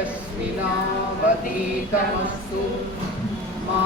तेजस्विनावतीतमस्तु मा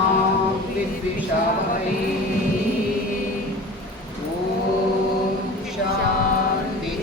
विद्विषावहै। ओम शांति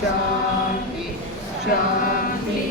शांति शांति।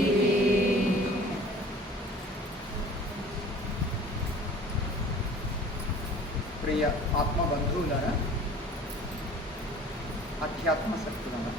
ప్రియ ఆత్మబంధువులారా, అధ్యాత్మ శక్తులారా,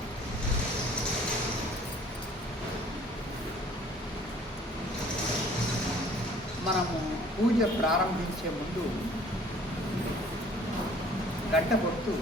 మనము పూజ ప్రారంభించే ముందు గంట కొడుతూ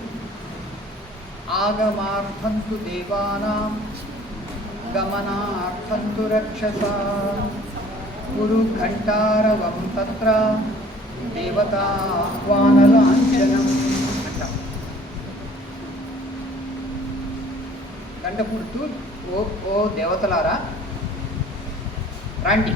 ఆగమార్థంతు దేవానాం గమనార్థంతు రక్షసా గురు ఘంటారవం తత్ర దేవతాహ్వానలాంఛనం అంటాం. గంట కొడుతూ ఓ దేవతలారా రండి,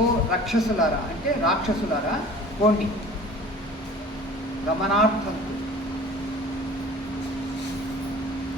ఓ రాక్షసులారా అంటే రాక్షసులారా పోండి. గమనార్థం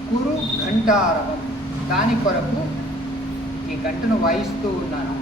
కురు ఘంటారవం, దాని కొరకు ఈ గంటను వాయిస్తూ ఉన్నాను.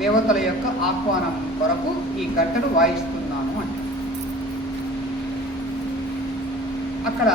దేవతల యొక్క ఆహ్వానం కొరకు ఈ గంటను వాయిస్తున్నాను అంటే అక్కడ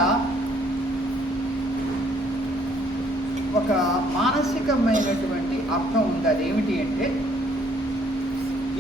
ఒక మానసికమైనటువంటి అర్థం ఉంది. అదేమిటి అంటే,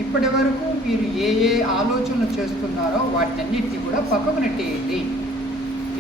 ఇప్పటి వరకు మీరు ఏ ఏ ఆలోచనలు చేస్తున్నారో వాటినన్నిటినీ కూడా పక్కకు నెట్టేయండి,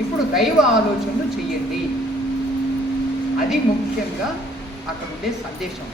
ఇప్పుడు దైవ ఆలోచనలు చెయ్యండి. అది ముఖ్యంగా అక్కడ ఉండే సందేశం.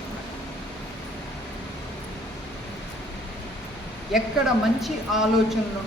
ఎక్కడ మంచి ఆలోచనలు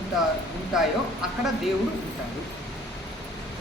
ఉంటాయో అక్కడ దేవుడు ఉంటాడు,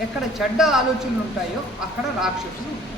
ఎక్కడ చెడ్డ ఆలోచనలు ఉంటాయో అక్కడ రాక్షసులు ఉంటారు.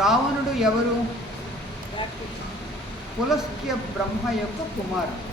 రావణుడు ఎవరు? పులస్త్య బ్రహ్మ యొక్క కుమారుడు.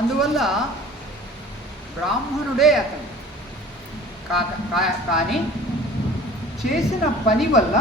అందువల్ల బ్రాహ్మణుడే అతను కానీ చేసిన పని వల్ల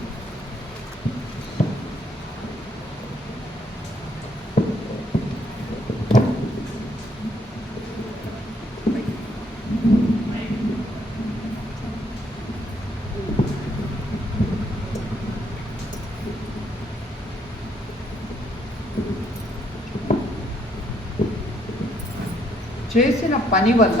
చేసిన పని వల్ల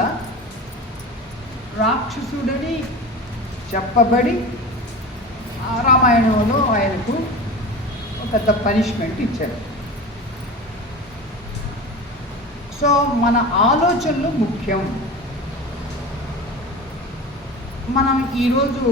రాక్షసుడని చెప్పబడి రామాయణంలో ఆయనకు ఒక పెద్ద పనిష్మెంట్ ఇచ్చారు. సో మన ఆలోచనలు ముఖ్యం. మనం ఈరోజు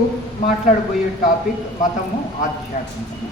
మాట్లాడబోయే టాపిక్ మతము, ఆధ్యాత్మికము.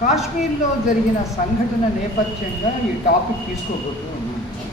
కాశ్మీర్లో జరిగిన సంఘటన నేపథ్యంగా ఈ టాపిక్ తీసుకోబోతూ ఉన్నాను.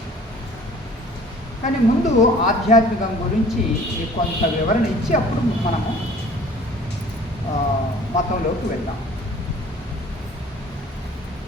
కానీ ముందు ఆధ్యాత్మికం గురించి కొంత వివరణ ఇచ్చి అప్పుడు మనము మతంలోకి వెళ్దాం.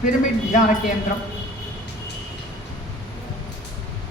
పిరమిడ్ ధ్యాన కేంద్రం.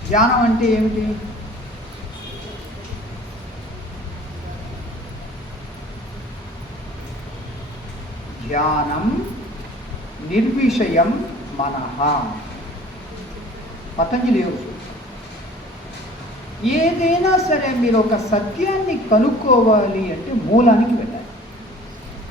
ధ్యానం అంటే ఏమిటి? ధ్యానం నిర్విషయం మనః. పతంజలి యోగి. ఏదైనా సరే మీరు ఒక సత్యాన్ని కనుక్కోవాలి అంటే మూలానికి వెళ్ళాలి.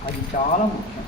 అది చాలా ముఖ్యం,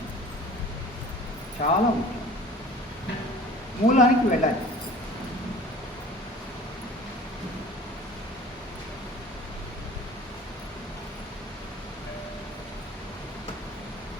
చాలా ముఖ్యం. మూలానికి వెళ్ళాలి.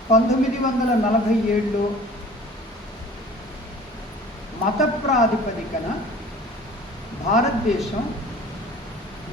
(1947) మత ప్రాతిపదికన భారతదేశం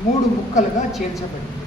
3 ముక్కలుగా చేర్చబడింది.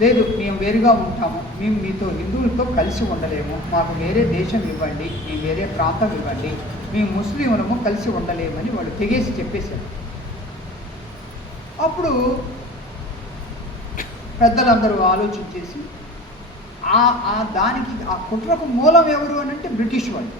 లేదు, మేము వేరుగా ఉంటాము, మేము మీతో హిందువులతో కలిసి ఉండలేము, మాకు వేరే దేశం ఇవ్వండి, మేము వేరే ప్రాంతం ఇవ్వండి, మేము ముస్లింలము కలిసి ఉండలేమని వాళ్ళు తెగేసి చెప్పేశారు. అప్పుడు పెద్దలందరూ ఆలోచించేసి దానికి ఆ కుట్రకు మూలం ఎవరు అని అంటే బ్రిటిష్ వాళ్ళు.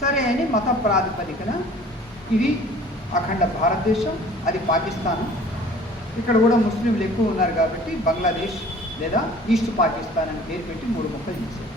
సరే అని మత ప్రాతిపదికన ఇది అఖండ భారతదేశం, అది పాకిస్తాను, ఇక్కడ కూడా ముస్లింలు ఎక్కువ ఉన్నారు కాబట్టి బంగ్లాదేశ్ లేదా ఈస్ట్ పాకిస్తాన్ అని పేరు పెట్టి 3 ముక్కలు చేశారు.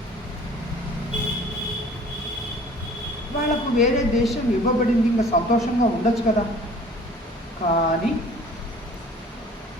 వాళ్ళకు వేరే దేశం ఇవ్వబడింది, ఇంకా సంతోషంగా ఉండొచ్చు కదా. కానీ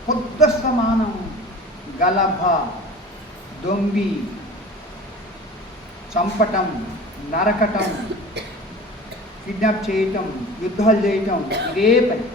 కొత్త సమానం గలభ, దొంబి, చంపటం, నరకటం, కిడ్నాప్ చేయటం, యుద్ధాలు చేయటం, ఇదే పని.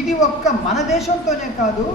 ఇది ఒక్క మన దేశంతోనే కాదు,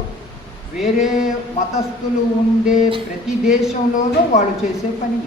వేరే మతస్థులు ఉండే ప్రతి దేశంలోనూ వాళ్ళు చేసే పని.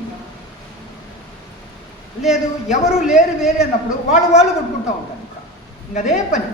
లేదు ఎవరు లేరు వేరే అన్నప్పుడు వాళ్ళు కొట్టుకుంటూ ఉంటారు. ఇంకా అదే పని.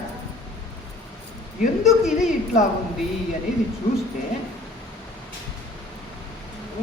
ఎందుకు ఇది ఇట్లా ఉంది అనేది చూస్తే,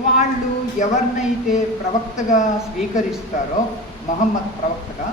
వాళ్ళు ఎవరినైతే ప్రవక్తగా స్వీకరిస్తారో, మొహమ్మద్ ప్రవక్తగా,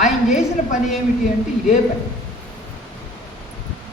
ఆయన చేసిన పని ఏమిటి అంటే ఇదే పని.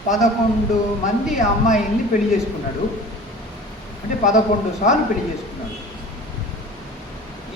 11 మంది అమ్మాయిల్ని పెళ్లి చేసుకున్నాడు, అంటే 11 సార్లు పెళ్లి చేసుకున్నాడు.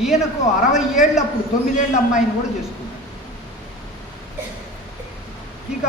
ఈయనకు 60 ఏళ్ళు, అప్పుడు 9 ఏళ్ళ అమ్మాయిని కూడా చేసుకున్నాడు. ఇక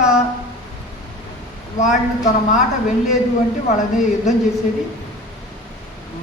వాళ్ళు తన మాట వెళ్ళలేదు అంటే వాళ్ళనే యుద్ధం చేసేది,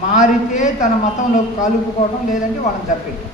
మారితే తన మతంలో కలుపుకోవడం, లేదంటే వాళ్ళని చంపేయడం.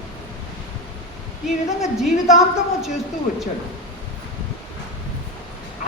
ఈ విధంగా జీవితాంతము చేస్తూ వచ్చాడు.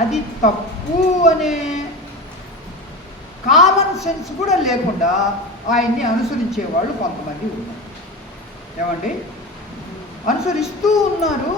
అది తప్పు అనే కామన్ సెన్స్ కూడా లేకుండా ఆయన్ని అనుసరించేవాళ్ళు కొంతమంది ఉన్నారు. ఏమండి, అనుసరిస్తూ ఉన్నారు.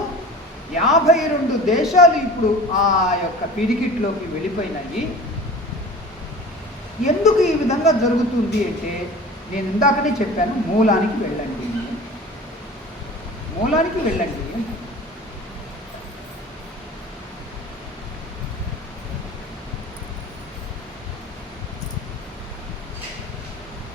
52 దేశాలు ఇప్పుడు ఆ యొక్క పిడికిట్లోకి వెళ్ళిపోయినాయి. ఎందుకు ఈ విధంగా జరుగుతుంది అంటే, నేను ఇందాకనే చెప్పాను, మూలానికి వెళ్ళండి, మూలానికి వెళ్ళండి.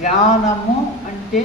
ధ్యానము అంటే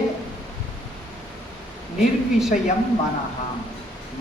నిర్విషయం మనః,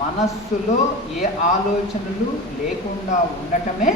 మనస్సులో ఏ ఆలోచనలు లేకుండా ఉండటమే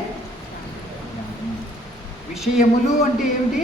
ధ్యానం. విషయములు అంటే ఏమిటి?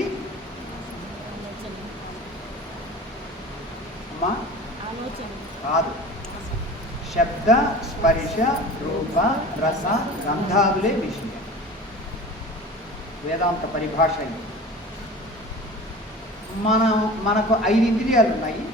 కాదు, శబ్ద, స్పర్శ, రూప, రస, గంధాదులే విషయం. వేదాంత పరిభాష ఇది. మనకు 5 ఇంద్రియాలు ఉన్నాయి.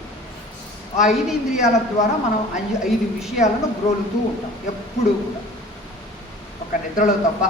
ఆ 5 ఇంద్రియాల ద్వారా మనం 5 విషయాలను గ్రోలుతూ ఉంటాం ఎప్పుడూ కూడా, ఒక నిద్రలో తప్ప.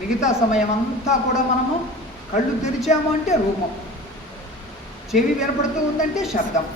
మిగతా సమయం అంతా కూడా మనము కళ్ళు తెరిచాము అంటే రూపం, చెవి వినపడుతూ ఉందంటే శబ్దం,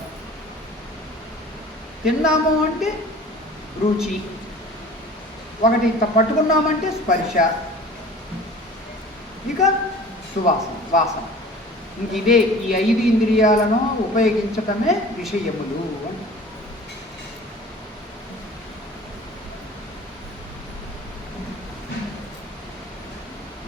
తిన్నాము అంటే రుచి, ఒకటి పట్టుకున్నామంటే స్పర్శ, ఇక సువాసన, వాసన. ఇంక ఇదే, ఈ 5 ఇంద్రియాలను ఉపయోగించటమే విషయములు అంటే.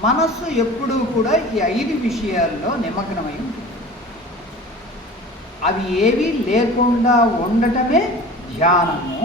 మనస్సు ఎప్పుడూ కూడా ఈ 5 విషయాల్లో నిమగ్నమై ఉంటుంది. అవి ఏవి లేకుండా ఉండటమే ధ్యానము.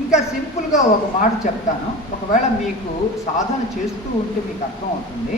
ఇంకా సింపుల్గా ఒక మాట చెప్తాను, ఒకవేళ మీకు సాధన చేస్తూ ఉంటే మీకు అర్థమవుతుంది.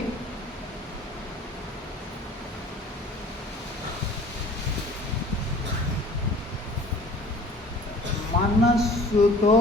మనస్సుతో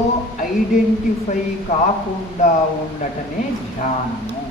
ఐడెంటిఫై కాకుండా ఉండటమే ధ్యానము.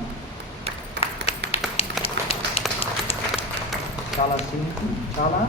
చాలా సింపుల్, చాలా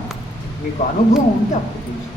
మీకు అనుభవం ఉంటే అప్పుడు తెలుసు.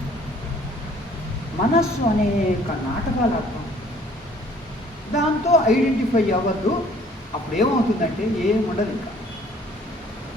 మనస్సు అనేక నాటకాలు ఆడతాం, దాంతో ఐడెంటిఫై అవ్వద్దు. అప్పుడు ఏమవుతుందంటే ఏముండదు. ఇంకా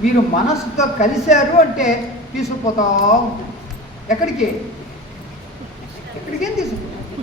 మీరు మనస్సుతో కలిశారు అంటే తీసుకుపోతా ఉంటుంది. ఎక్కడికేం తీసుకుంటుంది,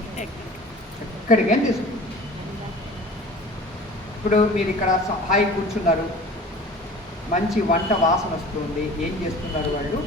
ఎక్కడికేం తీసుకుంటుంది. ఇప్పుడు మీరు ఇక్కడ హాయి కూర్చున్నారు, మంచి వంట వాసన వస్తుంది. ఏం చేస్తున్నారు వాళ్ళు?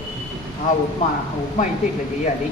ఉప్మా అయితే ఇట్లా చేయాలి,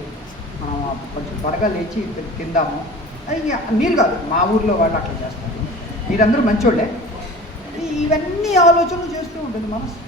మనం కొంచెం త్వరగా లేచి తిందాము. మీరు కాదు, మా ఊర్లో వాళ్ళు అట్లా చేస్తారు, మీరందరూ మంచోళ్ళే. ఇవన్నీ ఆలోచనలు చేస్తూ ఉంటుంది మనసు.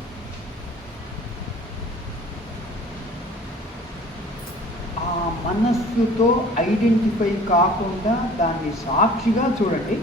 ఆ మనస్సుతో ఐడెంటిఫై కాకుండా దాన్ని సాక్షిగా చూడండి,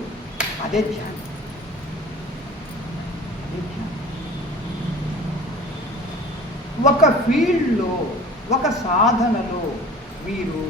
అదే ధ్యానం. ఒక ఫీల్డ్లో, ఒక సాధనలో మీరు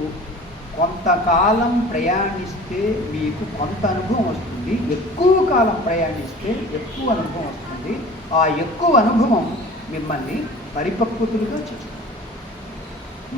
కొంతకాలం ప్రయాణిస్తే మీకు కొంత అనుభవం వస్తుంది, ఎక్కువ కాలం ప్రయాణిస్తే ఎక్కువ అనుభవం వస్తుంది. ఆ ఎక్కువ అనుభవం మిమ్మల్ని పరిపక్వతులుగా చేస్తుంది,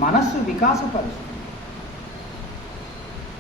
మనస్సు వికాసపరుస్తుంది,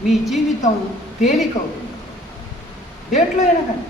మీ జీవితం తేలికవుతుంది. దేంట్లో అయినా కానీ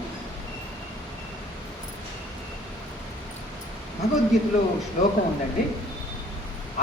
భగవద్గీతలో శ్లోకం ఉందండి,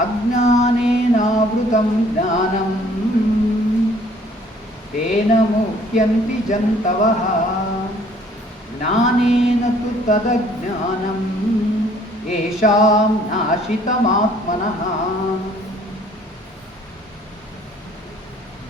అజ్ఞానేనావృతం జ్ఞానం తేన ముహ్యంతి జంతవః జ్ఞానేన తు తదజ్ఞానం ఏషాం నాశితమాత్మనః.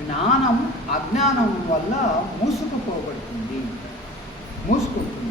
జ్ఞానం అజ్ఞానం వల్ల మూసుకుపోబడుతుంది, మూసుకుంటుంది.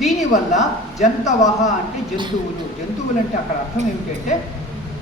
దీనివల్ల జంతవహ అంటే జంతువులు, జంతువులు అంటే అక్కడ అర్థం ఏమిటంటే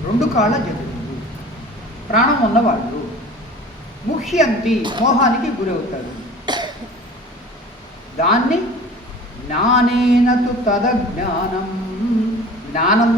2 కాళ్ళ జంతువులు, ప్రాణం ఉన్నవాళ్ళు. ముహ్యంతి మోహానికి గురవుతారు. దాన్ని జ్ఞానేనతు తదజ్ఞానం, జ్ఞానం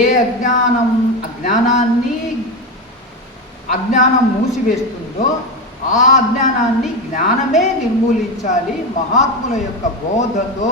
ఏ అజ్ఞానం మూసివేస్తుందో ఆ అజ్ఞానాన్ని జ్ఞానమే నిర్మూలించాలి. మహాత్ముల యొక్క బోధతో,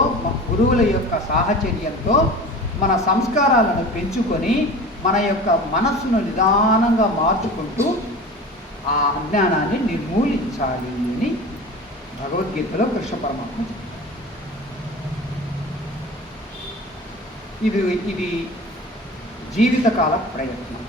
గురువుల యొక్క సాహచర్యంతో మన సంస్కారాలను పెంచుకొని మన యొక్క మనస్సును నిదానంగా మార్చుకుంటూ ఆ అజ్ఞానాన్ని నిర్మూలించాలి అని భగవద్గీతలో కృష్ణ పరమాత్మ చెప్తారు. ఇది జీవితకాల ప్రయత్నం.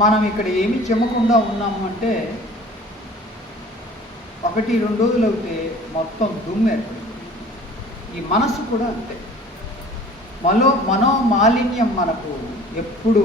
మనం ఇక్కడ ఏమి చెమ్మకుండా ఉన్నాము అంటే 1-2 రోజులు అవుతే మొత్తం దుమ్ము ఏర్పడుతుంది. ఈ మనస్సు కూడా అంతే. మనోమాలిన్యం మనకు ఎప్పుడు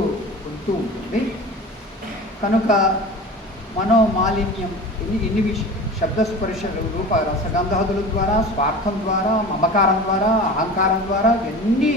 ఉంటూ ఉంటుంది. కనుక మనోమాలిన్యం ఎన్ని శబ్దస్పర్శ రూప రసగంధాదుల ద్వారా, స్వార్థం ద్వారా, మమకారం ద్వారా, అహంకారం ద్వారా ఎన్ని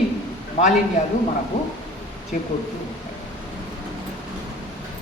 మాలిన్యాలు మనకు చేకూరుతూ ఉంటాయి.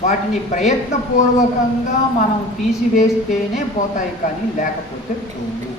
వాటిని ప్రయత్నపూర్వకంగా మనం తీసివేస్తేనే పోతాయి, కానీ లేకపోతే పోవు.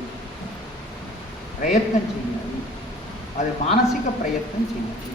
ప్రయత్నం చేయాలి, అది మానసిక ప్రయత్నం చేయాలి.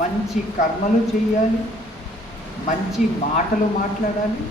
మంచి కర్మలు చేయాలి, మంచి మాటలు మాట్లాడాలి,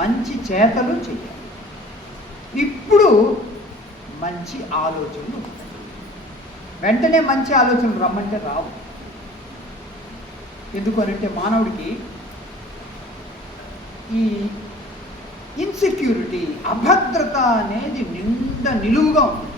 మంచి చేతలు చేయాలి. ఇప్పుడు మంచి ఆలోచనలు ఉంటాయి. వెంటనే మంచి ఆలోచనలు రమ్మంటే రావు. ఎందుకనంటే మానవుడికి ఈ ఇన్సెక్యూరిటీ, అభద్రత అనేది నిలువుగా ఉంది.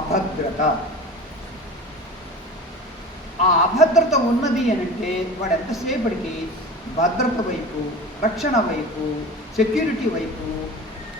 అభద్రత, ఆ అభద్రత ఉన్నది అనంటే వాడు ఎంతసేపటికి భద్రత వైపు, రక్షణ వైపు, సెక్యూరిటీ వైపు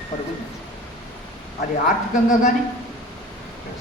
పరుగు తీస్తాడు. అది ఆర్థికంగా కానీ,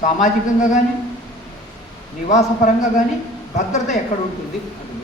సామాజికంగా కానీ, నివాసపరంగా కానీ భద్రత ఎక్కడ ఉంటుంది? అది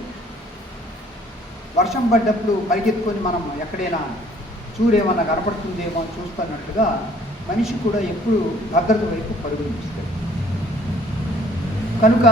వర్షం పడ్డప్పుడు పరిగెత్తుకొని మనం ఎక్కడైనా చూడేమన్నా కనపడుతుందేమో అని చూస్తున్నట్లుగా మనిషి కూడా ఎప్పుడు భద్రత వైపు పరుగులు తీస్తాడు. కనుక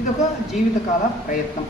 ఇదొక జీవితకాల ప్రయత్నం.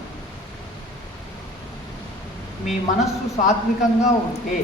మీ మనస్సు సాత్వికంగా ఉంటే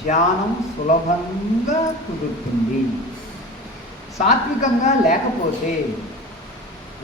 ధ్యానం సులభంగా కుదురుతుంది. సాత్వికంగా లేకపోతే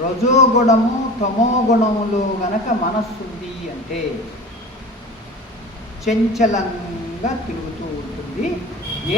రజోగుణము, తమోగుణములో గనక మనస్సుంది అంటే చంచలంగా తిరుగుతూ ఉంటుంది.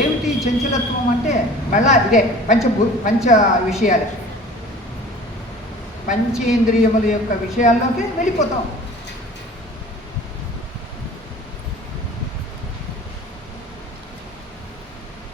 ఏమిటి చంచలత్వం అంటే మళ్ళా ఇదే పంచ విషయాలే, పంచేంద్రియముల యొక్క విషయాల్లోకి వెళ్ళిపోతాం.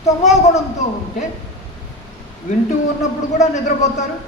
తమోగుణంతో ఉంటే వింటూ ఉన్నప్పుడు కూడా నిద్రపోతారు,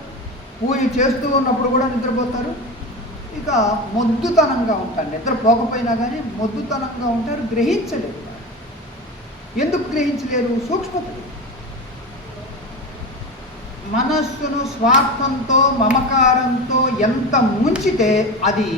పూజ చేస్తూ ఉన్నప్పుడు కూడా నిద్రపోతారు. ఇక మొద్దుతనంగా ఉంటారు, నిద్రపోకపోయినా కానీ మొద్దుతనంగా ఉంటారు, గ్రహించలేరు. ఎందుకు గ్రహించలేరు? సూక్ష్మత. మనస్సును స్వార్థంతో, మమకారంతో ఎంత ముంచితే అది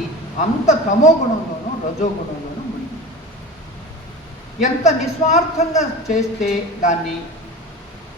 అంత తమోగుణంలోనూ రజోగుణంలోనూ మునిగి. ఎంత నిస్వార్థంగా చేస్తే దాన్ని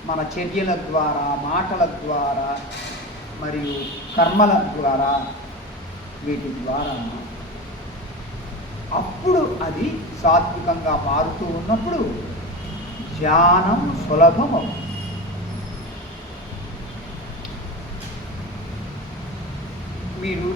మన చర్యల ద్వారా, మాటల ద్వారా మరియు కర్మల ద్వారా, వీటి ద్వారా అప్పుడు అది సాత్వికంగా మారుతూ ఉన్నప్పుడు ధ్యానం సులభం అవుతుంది. మీరు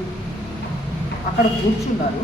అక్కడ కూర్చున్నారు,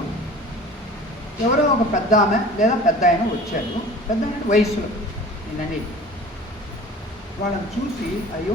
ఎవరో ఒక పెద్ద ఆమె లేదా పెద్ద ఆయన వచ్చారు, పెద్ద ఆయన వయసులో నేనండి, వాళ్ళని చూసి అయ్యో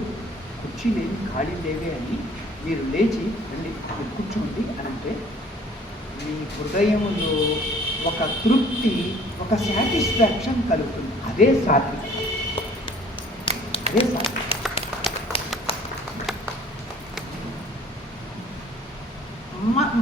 కుర్చీ లేని ఖాళీ లేవే అని మీరు లేచి వెళ్ళి మీరు కూర్చోండి అని అంటే మీ హృదయంలో ఒక తృప్తి, ఒక సాటిస్ఫాక్షన్ కలుగుతుంది. అదే సాత్వికత, అదే సాత్వికత.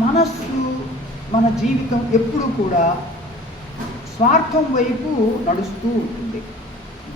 మనస్సు, మన జీవితం ఎప్పుడు కూడా స్వార్థం వైపు నడుస్తూ ఉంటుంది.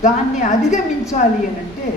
దాన్ని అధిగమించాలి అని అంటే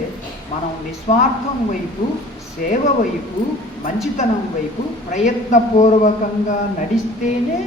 మనం నిస్వార్థం వైపు, సేవ వైపు, మంచితనం వైపు ప్రయత్నపూర్వకంగా నడిస్తేనే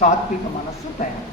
సాత్విక మనస్సు తయారు.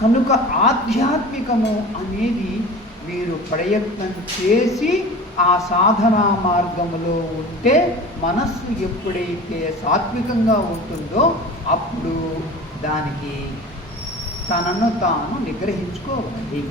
కనుక ఆధ్యాత్మికము అనేది మీరు ప్రయత్నం చేసి ఆ సాధనా మార్గంలో ఉంటే మనస్సు ఎప్పుడైతే సాత్వికంగా ఉంటుందో అప్పుడు దానికి తనను తాను నిగ్రహించుకోవాలి,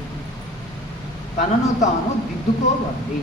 తనను తాను దిద్దుకోవాలి,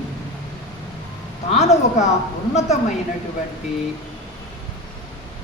తాను ఒక ఉన్నతమైనటువంటి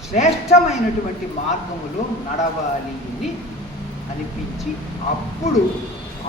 శ్రేష్టమైనటువంటి మార్గములో నడవాలి అని అనిపించి అప్పుడు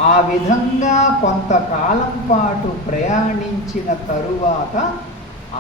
ఆ విధంగా కొంతకాలం పాటు ప్రయాణించిన తరువాత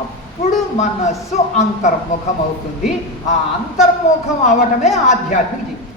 అప్పుడు మనస్సు అంతర్ముఖమవుతుంది. ఆ అంతర్ముఖం అవటమే ఆధ్యాత్మిక జీవితం,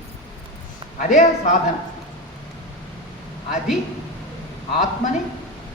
అదే సాధన. అది ఆత్మని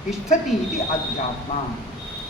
తిష్టతి ఇది అధ్యాత్మ.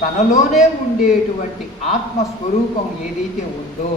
తనలోనే ఉండేటువంటి ఆత్మస్వరూపం ఏదైతే ఉందో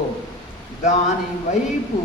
దాని వైపు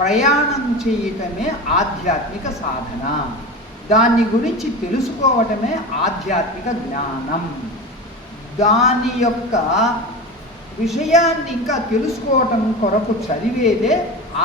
ప్రయాణం చేయటమే ఆధ్యాత్మిక సాధన. దాని గురించి తెలుసుకోవటమే ఆధ్యాత్మిక జ్ఞానం. దాని యొక్క విషయాన్ని ఇంకా తెలుసుకోవటం కొరకు చదివేదే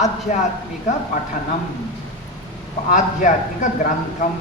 ఆధ్యాత్మిక పఠనం, ఆధ్యాత్మిక గ్రంథం.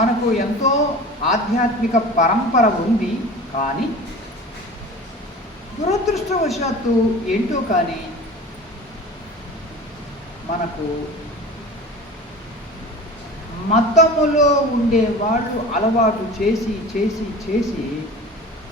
మనకు ఎంతో ఆధ్యాత్మిక పరంపర ఉంది, కానీ దురదృష్టవశాత్తు ఏంటో కానీ మనకు మతములో ఉండేవాళ్ళు అలవాటు చేసి చేసి చేసి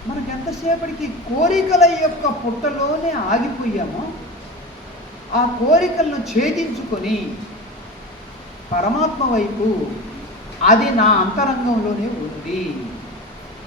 మనకు ఎంతసేపటికి కోరికల యొక్క పుట్టలోనే ఆగిపోయామో ఆ కోరికలను ఛేదించుకొని పరమాత్మ వైపు, అది నా అంతరంగంలోనే ఉంది,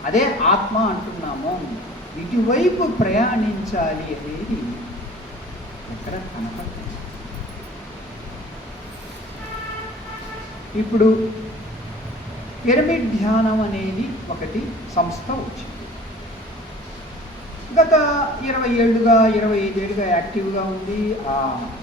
అదే ఆత్మ అంటున్నాము, ఇటువైపు ప్రయాణించాలి అనేది ఎక్కడ కనపడుతుంది. ఇప్పుడు పిరమిడ్ ధ్యానం అనేది ఒకటి సంస్థ వచ్చింది. గత 20 ఏళ్ళుగా 25 ఏళ్ళుగా యాక్టివ్గా ఉంది. ఆ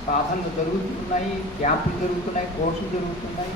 సాధనలు జరుగుతున్నాయి, క్యాంపులు జరుగుతున్నాయి, కోర్సులు జరుగుతున్నాయి.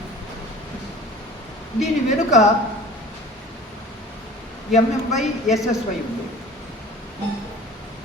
దీని వెనుక ఎంఎంవై ఎస్ఎస్వై ఉంది,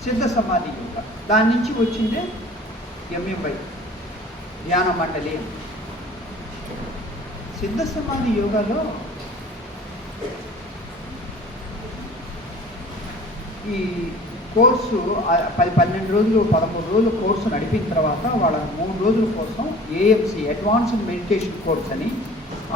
సిద్ధ సమాధి యోగ. దాని నుంచి వచ్చిందే ఎంఎంవై ధ్యాన మండలి. సిద్ధ సమాధి యోగాలో ఈ కోర్సు 10-12 రోజులు 13 రోజులు కోర్సు నడిపిన తర్వాత వాళ్ళ 3 రోజుల కోసం ఏఎంసి అడ్వాన్స్డ్ మెడిటేషన్ కోర్స్ అని,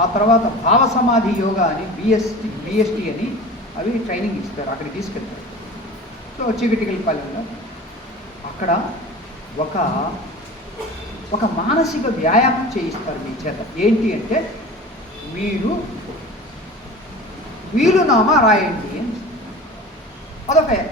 ఆ తర్వాత భావ సమాధి యోగా అని బిఎస్టి అని అవి ట్రైనింగ్ ఇస్తారు, అక్కడికి తీసుకెళ్తారు. సో చీకటికల్పల్లిలో అక్కడ ఒక మానసిక వ్యాయామం చేయిస్తారు మీ చేత. ఏంటి అంటే మీరు వీలునామా రాయండి అని.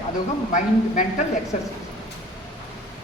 అదొక మెంటల్ ఎక్సర్సైజ్.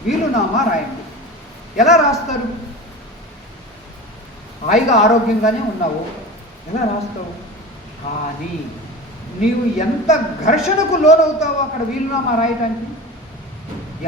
వీలునామా రాయండి. ఎలా రాస్తారు? హాయిగా ఆరోగ్యంగానే ఉన్నావు, ఎలా రాస్తావు? కానీ నీవు ఎంత ఘర్షణకు లోనవుతావో అక్కడ వీలునామా రాయటానికి.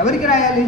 ఎవరికి రాయాలి?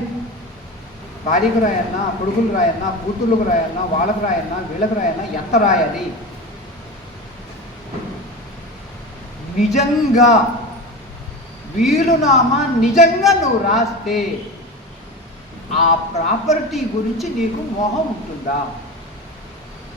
భార్యకు రాయన్నా, కొడుకులు రాయన్నా, కూతుర్లకు రాయన్నా, వాళ్ళకు రాయన్నా, వీళ్ళకు రాయన్నా, ఎంత రాయాలి? నిజంగా వీలునామా నిజంగా నువ్వు రాస్తే ఆ ప్రాపర్టీ గురించి నీకు మోహం ఉంటుందా?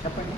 చెప్పండి.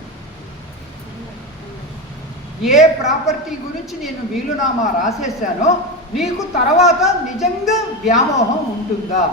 ఏ ప్రాపర్టీ గురించి నేను వీలునామా రాసేసానో నీకు తర్వాత నిజంగా వ్యామోహం ఉంటుందా?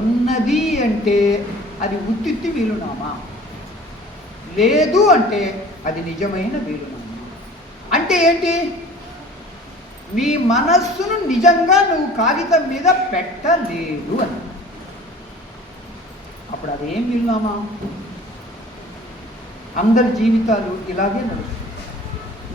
ఉన్నది అంటే అది ఉత్తిత్తి వీలునామా. లేదు అంటే అది నిజమైన వీలునామా. అంటే ఏంటి? నీ మనస్సును నిజంగా నువ్వు కాగితం మీద పెట్టలేదు అని. అప్పుడు అదేం వీలునామా? అందరి జీవితాలు ఇలాగే నడుస్తాయి.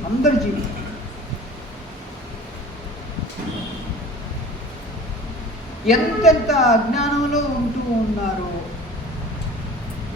అందరి జీవితం ఎంతెంత అజ్ఞానంలో ఉంటూ ఉన్నారు.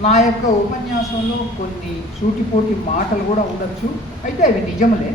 నా యొక్క ఉపన్యాసంలో కొన్ని సూటిపోటి మాటలు కూడా ఉండొచ్చు, అయితే అవి నిజములే,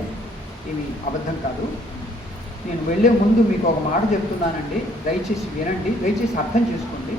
ఇవి అబద్ధం కాదు. నేను వెళ్ళే ముందు మీకు ఒక మాట చెప్తున్నానండి, దయచేసి వినండి, దయచేసి అర్థం చేసుకోండి.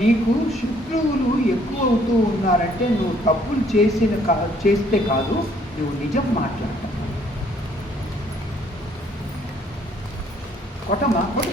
నీకు శత్రువులు ఎక్కువ అవుతూ ఉన్నారంటే నువ్వు తప్పులు చేస్తే కాదు, నువ్వు నిజం మాట్లాడతావు. కొట్టమ్మా కొట్టి.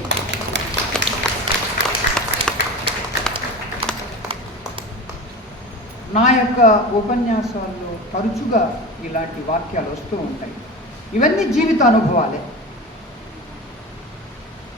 నా యొక్క ఉపన్యాసాల్లో తరచుగా ఇలాంటి వాక్యాలు వస్తూ ఉంటాయి. ఇవన్నీ జీవిత అనుభవాలే,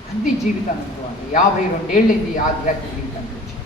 అన్ని జీవిత అనుభవాలు. 52 ఏళ్ళైంది ఆధ్యాత్మిక జీవితానికి వచ్చి.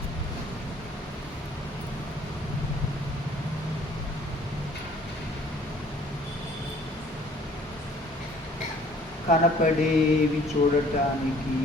కనపడేవి చూడటానికి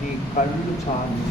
నీ కళ్ళు చాలు,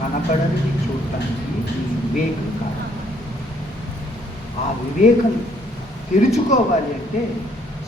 కనపడనిది చూడటానికి నీ వివేకం కాదు. ఆ వివేకం తెరుచుకోవాలి అంటే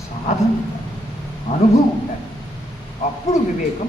సాధన, అనుభవం ఉండాలి. అప్పుడు వివేకం,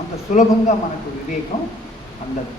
అంత సులభంగా మనకు వివేకం అందదు.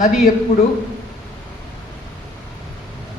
నది ఎప్పుడు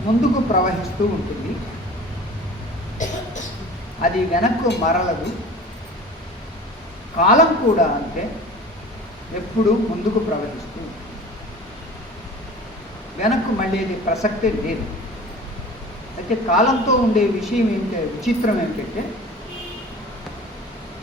ముందుకు ప్రవహిస్తూ ఉంటుంది, అది వెనక్కు మరలదు. కాలం కూడా అంతే, ఎప్పుడు ముందుకు ప్రవహిస్తూ వెనక్కు మళ్ళీ ప్రసక్తే లేదు. అయితే కాలంతో ఉండే విషయం ఏంటంటే, విచిత్రం ఏంటంటే,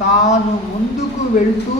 తాను ముందుకు వెళ్తూ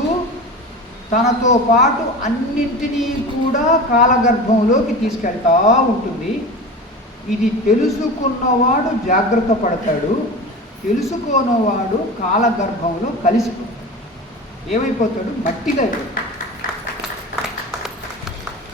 తనతో పాటు అన్నింటినీ కూడా కాలగర్భంలోకి తీసుకెళ్తా ఉంటుంది. ఇది తెలుసుకున్నవాడు జాగ్రత్త పడతాడు, తెలుసుకోనవాడు కాలగర్భంలో కలిసిపోతాడు. ఏమైపోతాడు? మట్టిగా అయిపోతాడు.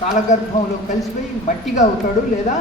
కాలగర్భంలో కలిసిపోయి మట్టిగా అవుతాడు. లేదా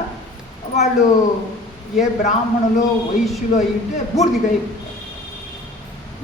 వాళ్ళు ఏ బ్రాహ్మణులో వైశ్యులో అయి ఉంటే బూడిదిగా అయిపోతాడు.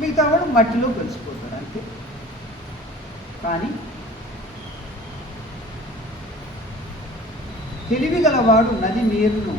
మిగతా వాడు మట్టిలో కలిసిపోతాడు, అంతే. కానీ తెలివిగలవాడు నది నీరును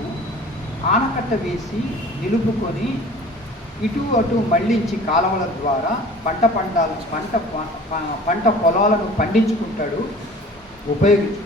ఆనకట్ట వేసి నిలుపుకొని ఇటు అటు మళ్లించి కాలువల ద్వారా పంట పొలాలను పండించుకుంటాడు, ఉపయోగించుకుంటాడు.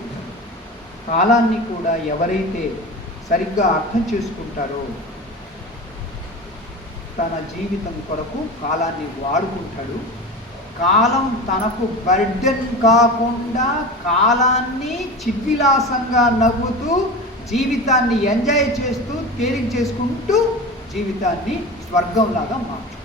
కాలాన్ని కూడా ఎవరైతే సరిగ్గా అర్థం చేసుకుంటారో తన జీవితం కొరకు కాలాన్ని వాడుకుంటాడు. కాలం తనకు బర్డెన్ కాకుండా కాలాన్ని చిద్విలాసంగా నవ్వుతూ జీవితాన్ని ఎంజాయ్ చేస్తూ తేలిక చేసుకుంటూ జీవితాన్ని స్వర్గంలాగా మార్చు.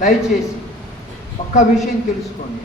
దయచేసి ఒక్క విషయం తెలుసుకోండి.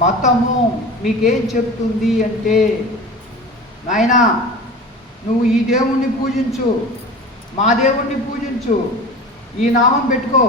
మతము మీకేం చెప్తుంది అంటే, నాయనా నువ్వు ఈ దేవుణ్ణి పూజించు, మా దేవుణ్ణి పూజించు, ఈ నామం పెట్టుకో,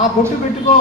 ఆ బొట్టు పెట్టుకో,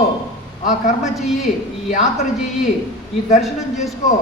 ఆ కర్మ చెయ్యి, ఈ యాత్ర చెయ్యి, ఈ దర్శనం చేసుకో,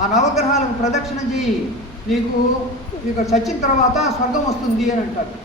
ఆ నవగ్రహాలకు ప్రదక్షిణ చెయ్యి, నీకు ఇక్కడ చచ్చిన తర్వాత స్వర్గం వస్తుంది అని అంటారు.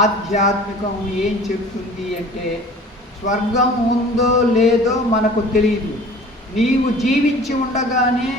ఆధ్యాత్మికం ఏం చెప్తుంది అంటే, స్వర్గం ఉందో లేదో మనకు తెలియదు. నీవు జీవించి ఉండగానే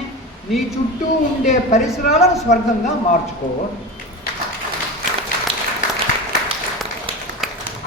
నీ చుట్టూ ఉండే పరిసరాలను స్వర్గంగా మార్చుకో.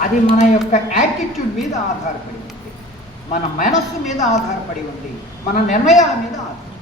అది మన యొక్క యాటిట్యూడ్ మీద ఆధారపడి ఉంది, మన మనస్సు మీద ఆధారపడి ఉంది, మన నిర్ణయాల మీద ఆధారపడి.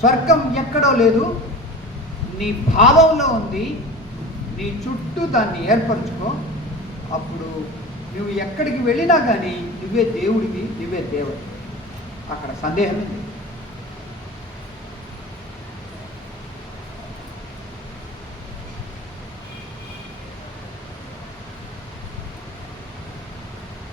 స్వర్గం ఎక్కడో లేదు, నీ భావంలో ఉంది. నీ చుట్టూ దాన్ని ఏర్పరచుకో. అప్పుడు నువ్వు ఎక్కడికి వెళ్ళినా కానీ నువ్వే దేవుడివి, నువ్వే దేవత. అక్కడ సందేహం లేదు.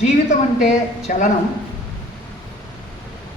జీవితం అంటే చలనం,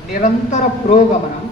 నిరంతర పురోగమనం,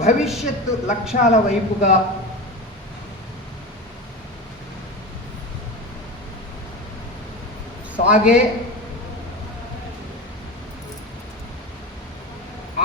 భవిష్యత్తు లక్ష్యాల వైపుగా సాగే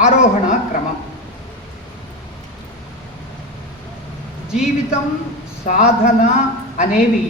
ఆరోహణ క్రమం. జీవితం, సాధన అనేవి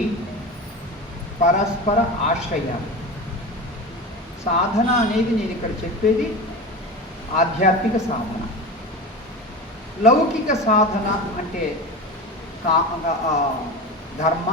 పరస్పర ఆశ్రయాలు. సాధన అనేది నేను ఇక్కడ చెప్పేది ఆధ్యాత్మిక సాధన. లౌకిక సాధన అంటే ధర్మ,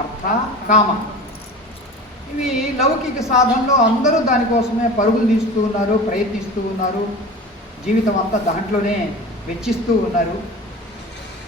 అర్థ, కామ. ఇవి లౌకిక సాధనలో అందరూ దానికోసమే పరుగులు తీస్తూ ఉన్నారు, ప్రయత్నిస్తూ ఉన్నారు, జీవితం అంతా దాంట్లోనే వెచ్చిస్తూ ఉన్నారు.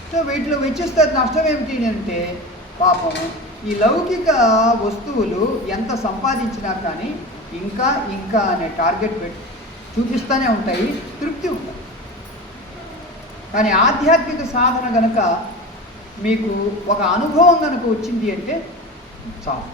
సో వీటిలో వెచ్చిస్తే నష్టం ఏమిటి అంటే, పాపం ఈ లౌకిక వస్తువులు ఎంత సంపాదించినా కానీ ఇంకా ఇంకా అనే టార్గెట్ చూపిస్తూనే ఉంటాయి, తృప్తి ఉంటుంది. కానీ ఆధ్యాత్మిక సాధన కనుక మీకు ఒక అనుభవం కనుక వచ్చింది అంటే చాలు,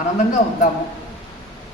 ఆనందంగా ఉందాము,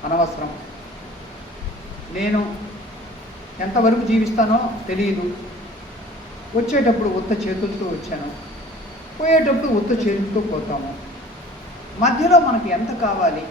అనవసరం నేను ఎంతవరకు జీవిస్తానో తెలియదు, వచ్చేటప్పుడు ఉత్త చేతులతో వచ్చాను, పోయేటప్పుడు ఉత్త చేతులతో పోతాము, మధ్యలో మనకు ఎంత కావాలి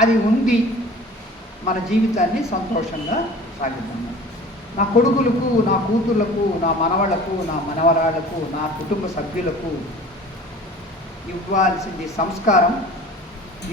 అది ఉంది, మన జీవితాన్ని సంతోషంగా సాగిద్దాము. నా కొడుకులకు, నా కూతుర్లకు, నా మనవళ్లకు, నా మనవరాళ్లకు, నా కుటుంబ సభ్యులకు ఇవ్వాల్సింది సంస్కారం,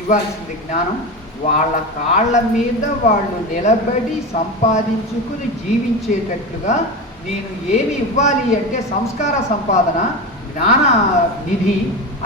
ఇవ్వాల్సింది జ్ఞానం. వాళ్ళ కాళ్ళ మీద వాళ్ళు నిలబడి సంపాదించుకుని జీవించేటట్లుగా నేను ఏమి ఇవ్వాలి అంటే సంస్కార సంపాదన, జ్ఞాన నిధి,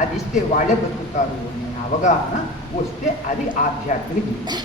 అది ఇస్తే వాళ్ళే బతుకుతారు అనే అవగాహన వస్తే అది ఆధ్యాత్మిక జీవితం.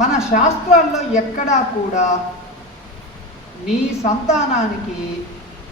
మన శాస్త్రాల్లో ఎక్కడా కూడా నీ సంతానానికి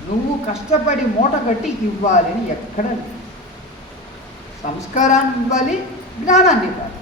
నువ్వు కష్టపడి మూట కట్టి ఇవ్వాలి అని ఎక్కడ సంస్కారాన్ని ఇవ్వాలి, జ్ఞానాన్ని ఇవ్వాలి,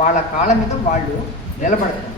వాళ్ళ కాళ్ళ మీద వాళ్ళు నిలబడతారు.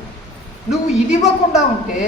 నువ్వు ఇది ఇవ్వకుండా ఉంటే,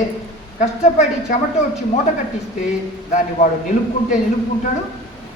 కష్టపడి చెమట వచ్చి మూట కట్టిస్తే దాన్ని వాడు నిలుపుకుంటాడు,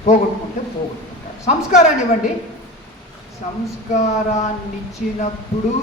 పోగొట్టుకుంటే పోగొట్టుకుంటాడు. సంస్కారాన్ని ఇవ్వండి. సంస్కారాన్ని ఇచ్చినప్పుడు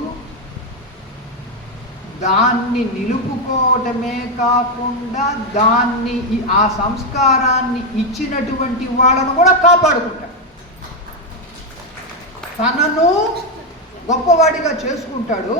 దాన్ని నిలుపుకోవటమే కాకుండా దాన్ని ఆ సంస్కారాన్ని ఇచ్చినటువంటి వాళ్ళను కూడా కాపాడుకుంటాడు. తనను గొప్పవాడిగా చేసుకుంటాడు,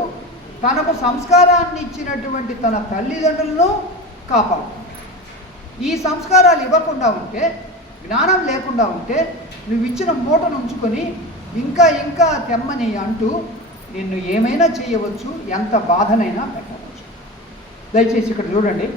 తనకు సంస్కారాన్ని ఇచ్చినటువంటి తన తల్లిదండ్రులను కాపాడుకుంటాడు. ఈ సంస్కారాలు ఇవ్వకుండా ఉంటే, జ్ఞానం లేకుండా ఉంటే, నువ్వు ఇచ్చిన మూటను ఉంచుకొని ఇంకా ఇంకా తెమ్మని అంటూ నిన్ను ఏమైనా చేయవచ్చు, ఎంత బాధనైనా పెట్టవచ్చు. దయచేసి ఇక్కడ చూడండి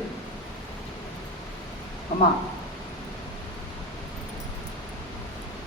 అమ్మా,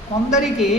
కొందరికి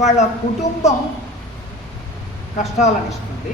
వాళ్ళ కుటుంబం కష్టాలను ఇస్తుంది,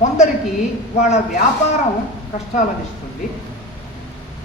కొందరికి వాళ్ళ వ్యాపారం కష్టాలను ఇస్తుంది,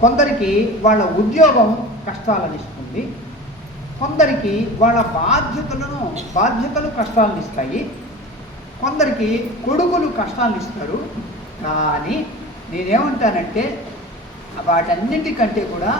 కొందరికి వాళ్ళ ఉద్యోగం కష్టాలను ఇస్తుంది, కొందరికి వాళ్ళ బాధ్యతలు కష్టాలను ఇస్తాయి, కొందరికి కొడుకులు కష్టాలను ఇస్తారు. కానీ నేనేమంటానంటే వాటన్నింటికంటే కూడా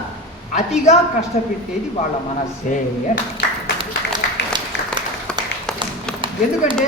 అతిగా కష్టపెట్టేది వాళ్ళ మనస్సే. ఎందుకంటే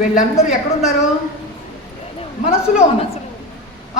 వీళ్ళందరూ ఎక్కడున్నారు? మనస్సులో ఉన్నారు.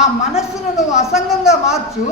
ఆ మనస్సును నువ్వు అసంగంగా మార్చు,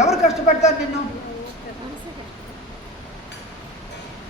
ఎవరు కష్టపెడతారు నిన్ను?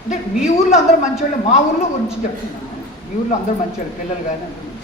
అంటే మీ ఊర్లో అందరూ మంచివాళ్ళు, మా ఊర్లో గురించి చెప్తున్నాను. మీ ఊర్లో అందరూ మంచివాళ్ళు, పిల్లలు కానీ అంటున్నారు.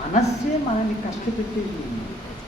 మనస్సే మనల్ని కష్టపెట్టేది.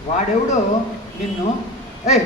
వాడెవడో నిన్ను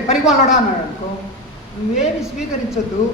పరిమాణోడా అన్నాడు అనుకో, నువ్వేమి స్వీకరించొద్దు.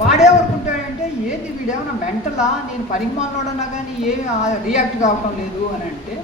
వాడేమనుకుంటాడంటే, ఏంటి వీడేమన్నా మెంటలా, నేను పరిమాణోడన్నా కానీ ఏమి రియాక్ట్ కావటం లేదు అని అంటే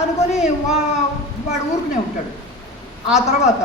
అనుకొని వాడు ఊరుకునే ఉంటాడు. ఆ తర్వాత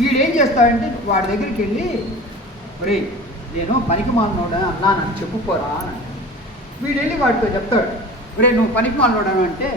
వీడేం చేస్తాడంటే వాడి దగ్గరికి వెళ్ళి, ఒరే నేను పనికిమాలినోడా అన్నానని చెప్పుకోరా అని అంటాడు. వీడు వెళ్ళి వాడితో చెప్తాడు, ఒరే నువ్వు పనికిమాలినోడాను అంటే,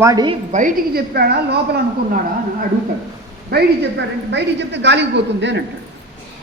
వాడి బయటికి చెప్పాడా లోపల అనుకున్నాడా అని అడుగుతాడు. బయటికి చెప్పాడంటే, బయటికి చెప్తే గాలికి పోతుంది అని అంటాడు.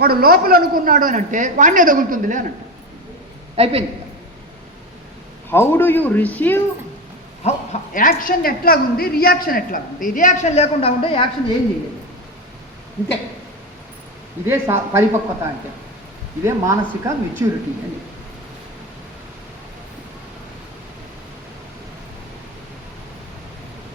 వాడు లోపల అనుకున్నాడు అని అంటే వాడినే తగులుతుందిలే అని అంటాడు. అయిపోయింది. How do you receive, action ఎట్లాగుంది, రియాక్షన్ ఎట్లాగుంది. రియాక్షన్ లేకుండా ఉంటే యాక్షన్ ఏం చేయలేదు. ఇంతే. ఇదే పరిపక్వత అంటే, ఇదే మానసిక మెచ్యూరిటీ అని.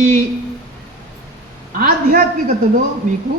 ఈ ఆధ్యాత్మికతలో మీకు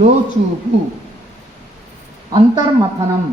లోచూపు, అంతర్మథనం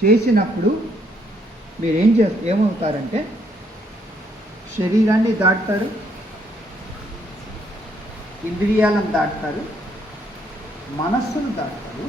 చేసినప్పుడు మీరేం ఏమవుతారంటే శరీరాన్ని దాటుతారు, ఇంద్రియాలను దాటుతారు, మనస్సును దాటుతారు,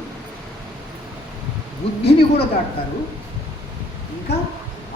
బుద్ధిని కూడా దాటుతారు, ఇంకా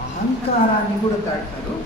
అహంకారాన్ని కూడా దాటుతారు.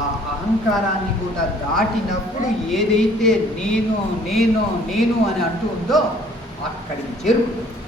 ఆ అహంకారాన్ని కూడా దాటినప్పుడు ఏదైతే నేను నేను నేను అని అంటూ ఉందో అక్కడికి చేరుకుంటుంది.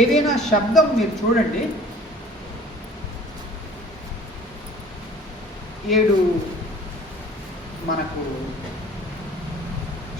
ఏదైనా శబ్దం మీరు చూడండి, 7 మనకు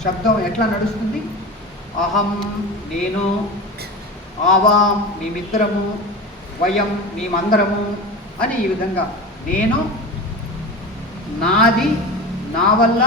శబ్దం ఎట్లా నడుస్తుంది? అహం నేను, ఆవాం మేమిద్దరము, వయం మేమందరము అని ఈ విధంగా నేను, నాది, నా వల్ల,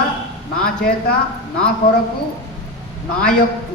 నా చేత, నా కొరకు,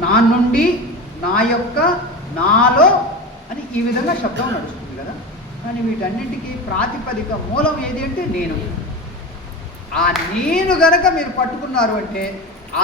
నా నుండి, నా యొక్క, నాలో అని ఈ విధంగా శబ్దం నడుస్తుంది కదా. కానీ వీటన్నింటికీ ప్రాతిపదిక మూలం ఏది అంటే నేను. ఆ నేను గనక మీరు పట్టుకున్నారు అంటే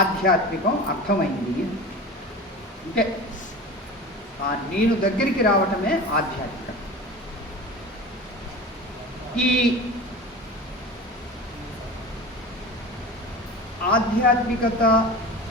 ఆధ్యాత్మికం అర్థమైంది. అంటే ఆ నేను దగ్గరికి రావటమే ఆధ్యాత్మికత. ఈ ఆధ్యాత్మికత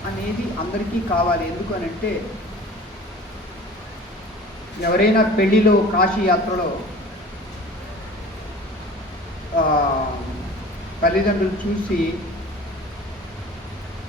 అనేది అందరికీ కావాలి. ఎందుకు అని అంటే, ఎవరైనా పెళ్లిలో, కాశీ యాత్రలో తల్లిదండ్రులు చూసి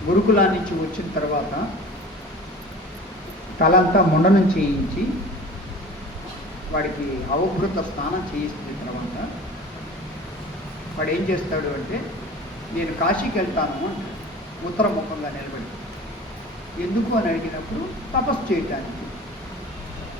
గురుకులా నుంచి వచ్చిన తర్వాత తలంతా ముండనం చేయించి వాడికి అవభృత స్నానం చేయిస్తున్న తర్వాత వాడు ఏం చేస్తాడు అంటే, నేను కాశీకి వెళ్తాను అంటాడు ఉత్తరముఖంగా నిలబడి. ఎందుకు అని అడిగినప్పుడు తపస్సు చేయటానికి.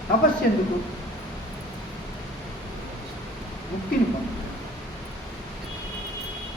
తపస్సు ఎందుకు? ముక్తిని పొందాలి.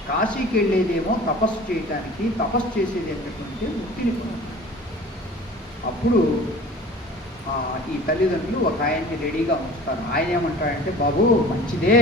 కాశీకి వెళ్ళేదేమో తపస్సు చేయటానికి, తపస్సు చేసేది ఎందుకంటే ముక్తిని పొందాలి. అప్పుడు ఈ తల్లిదండ్రులు ఒక ఆయన్ని రెడీగా ఉంచుతారు. ఆయన ఏమంటాడంటే, బాబు మంచిదే,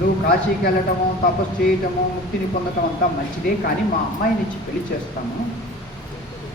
నువ్వు కాశీకి వెళ్ళటము, తపస్సు చేయటము, ముక్తిని పొందటం అంతా మంచిదే, కానీ మా అమ్మాయిని ఇచ్చి పెళ్లి చేస్తాము,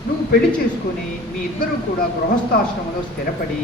నువ్వు పెళ్లి చేసుకొని మీ ఇద్దరు కూడా గృహస్థాశ్రమంలో స్థిరపడి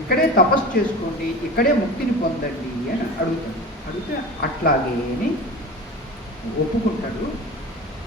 ఇక్కడే తపస్సు చేసుకోండి, ఇక్కడే ముక్తిని పొందండి అని అడుగుతాడు. అడిగితే అట్లాగే అని ఒప్పుకుంటాడు.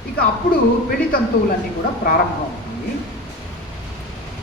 ఇక అప్పుడు పెళ్లి తంతువులన్నీ కూడా ప్రారంభం అవుతుంది.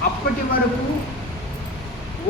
అప్పటి వరకు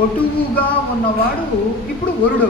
ఒటువుగా ఉన్నవాడు ఇప్పుడు వరుడు.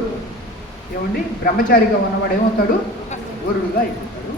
ఏమండి, బ్రహ్మచారిగా ఉన్నవాడు ఏమవుతాడు? వరుడుగా అయిపోతాడు.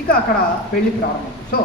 ఇక అక్కడ పెళ్లి ప్రారంభం. సో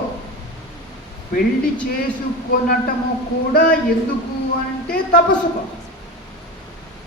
పెళ్లి చేసుకొనటము కూడా ఎందుకు అంటే తపస్సు కోసం.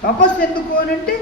తపస్సు ఎందుకు అనంటే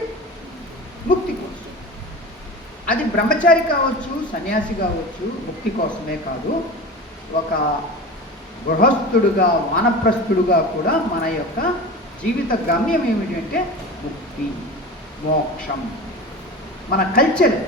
ముక్తి కోసం. అది బ్రహ్మచారి కావచ్చు, సన్యాసి కావచ్చు, ముక్తి కోసమే కాదు, ఒక గృహస్థుడుగా, వానప్రస్థుడుగా కూడా మన యొక్క జీవిత గమ్యం ఏమిటంటే ముక్తి, మోక్షం. మన కల్చర్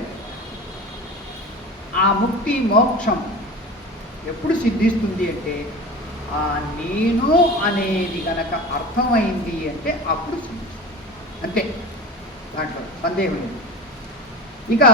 ఆ ముక్తి మోక్షం ఎప్పుడు సిద్ధిస్తుంది అంటే, ఆ నేను అనేది కనుక అర్థమైంది అంటే అప్పుడు సిద్ధిస్తుంది. అంతే, దాంట్లో సందేహం లేదు. ఇక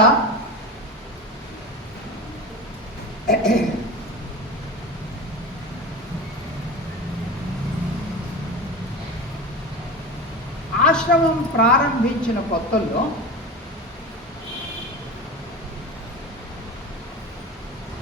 ఆశ్రమం ప్రారంభించిన కొత్తల్లో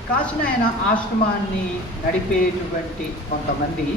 కాశీనాయన ఆశ్రమాన్ని నడిపేటువంటి కొంతమంది,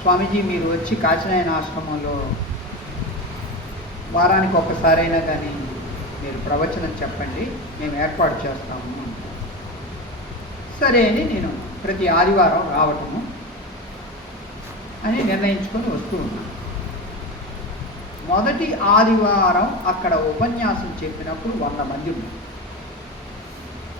స్వామీజీ మీరు వచ్చి కాశీనాయన ఆశ్రమంలో వారానికి ఒకసారైనా కానీ మీరు ప్రవచనం చెప్పండి, మేము ఏర్పాటు చేస్తాము. సరే అని నేను ప్రతి ఆదివారం రావటము అని నిర్ణయించుకొని వస్తూ ఉన్నాను. మొదటి ఆదివారం అక్కడ ఉపన్యాసం చెప్పినప్పుడు 100 మంది ఉన్నారు.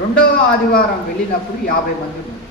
రెండవ ఆదివారం వెళ్ళినప్పుడు 50 మంది ఉన్నారు.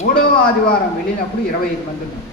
మూడవ ఆదివారం వెళ్ళినప్పుడు 25 మంది ఉన్నారు.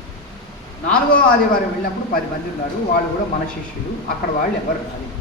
4వ ఆదివారం వెళ్ళినప్పుడు 10 మంది ఉన్నారు. వాళ్ళు కూడా మన శిష్యులు. అక్కడ వాళ్ళు ఎవరు రాలేదు.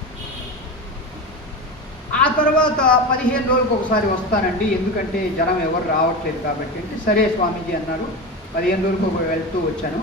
ఆ తర్వాత 15 రోజులకు ఒకసారి వస్తానండి, ఎందుకంటే జనం ఎవరు రావట్లేదు కాబట్టి అంటే, సరే స్వామీజీ అన్నారు. 15 రోజులకు వెళ్తూ వచ్చాను.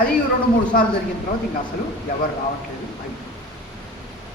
అది 2-3 సార్లు జరిగిన తర్వాత ఇంకా అసలు ఎవరు రావట్లేదు.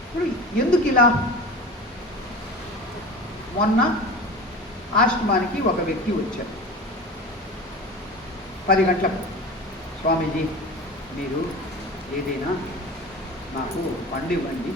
ఇప్పుడు ఎందుకు ఇలా? మొన్న ఆశ్రమానికి ఒక వ్యక్తి వచ్చారు 10 గంటలకు. స్వామీజీ మీరు ఏదైనా నాకు పండు ఇవ్వండి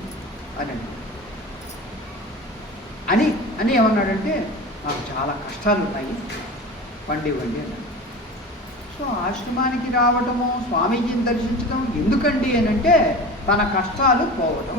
అని ఏమన్నాడంటే, నాకు చాలా కష్టాలు ఉన్నాయి, పండు ఇవ్వండి అన్నాడు. సో ఆశ్రమానికి రావటము, స్వామీజీని దర్శించడం ఎందుకండి అని అంటే, తన కష్టాలు పోవటం.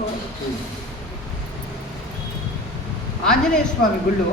ఆంజనేయ స్వామి గుళ్ళో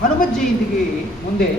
హనుమత్ జయంతికి ముందే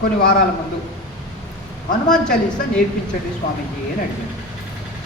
కొన్ని వారాల ముందు హనుమాన్ చాలీసా నేర్పించండి స్వామీజీ అని అడిగాడు.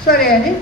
సరే అని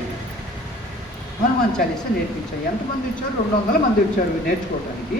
హనుమాన్ చాలీసా నేర్పించారు. ఎంతమంది వచ్చారు? 200 మంది వచ్చారు నేర్చుకోవడానికి.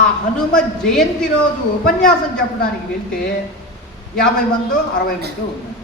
ఆ హనుమత్ జయంతి రోజు ఉపన్యాసం చెప్పడానికి వెళ్తే 50 మందో 60 మందో ఉన్నారు.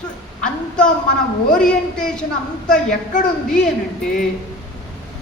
సో అంత మన ఓరియంటేషన్ అంతా ఎక్కడుంది అని అంటే,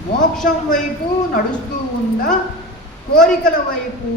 మోక్షం వైపు నడుస్తూ ఉందా, కోరికల వైపు,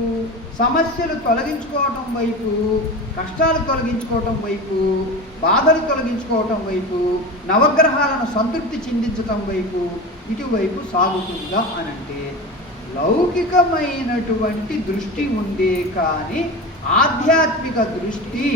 సమస్యలు తొలగించుకోవటం వైపు, కష్టాలు తొలగించుకోవటం వైపు, బాధలు తొలగించుకోవటం వైపు, నవగ్రహాలను సంతృప్తి చెందించటం వైపు, ఇటువైపు సాగుతుందా అనంటే, లౌకికమైనటువంటి దృష్టి ఉందే కానీ ఆధ్యాత్మిక దృష్టి,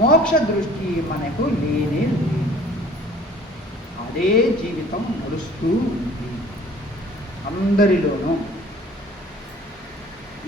మోక్ష దృష్టి మనకు లేనే లేదు. అదే జీవితం నడుస్తూ ఉంది అందరిలోనూ.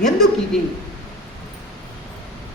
ఎందుకు ఇది?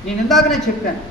నేను ఇందాకనే చెప్పాను,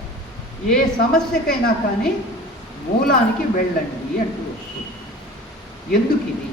ఏ సమస్యకైనా కానీ మూలానికి వెళ్ళండి అంటూ వస్తుంది. ఎందుకు ఇది?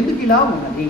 ఎందుకు ఇలా ఉన్నది?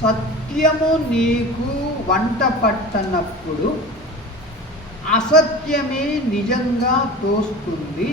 సత్యము నీకు వంట పట్టనప్పుడు అసత్యమే నిజంగా తోస్తుంది.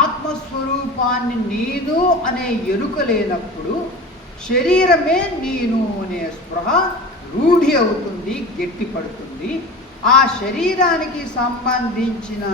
ఆత్మస్వరూపాన్ని నేను అనే ఎరుక లేనప్పుడు శరీరమే నేను అనే స్పృహ రూఢి అవుతుంది, గట్టిపడుతుంది. ఆ శరీరానికి సంబంధించిన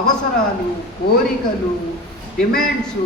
అవసరాలు, కోరికలు, డిమాండ్స్,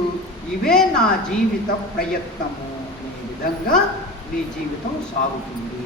ఇవే నా జీవిత ప్రయత్నము అనే విధంగా నీ జీవితం సాగుతుంది.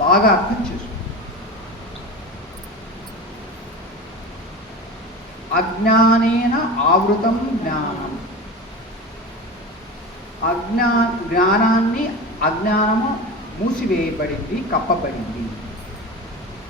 బాగా అర్థం చేసుకో. అజ్ఞానేన ఆవృతం జ్ఞానం. జ్ఞానాన్ని అజ్ఞానము మూసివేయబడింది, కప్పబడింది.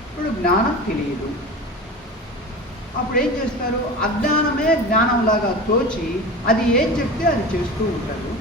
ఇప్పుడు జ్ఞానం తెలియదు. అప్పుడు ఏం చేస్తారు? అజ్ఞానమే జ్ఞానంలాగా తోచి అది ఏం చెప్తే అది చేస్తూ ఉంటారు.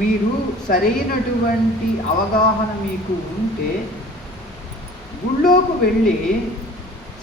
మీరు సరైనటువంటి అవగాహన మీకు ఉంటే గుళ్ళోకి వెళ్ళి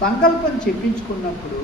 సంకల్పం చెప్పించుకున్నప్పుడు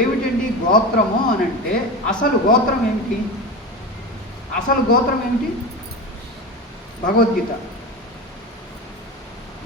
ఏమిటండి గోత్రము అని అంటే, అసలు గోత్రం ఏమిటి? అసలు గోత్రం ఏమిటి? భగవద్గీత.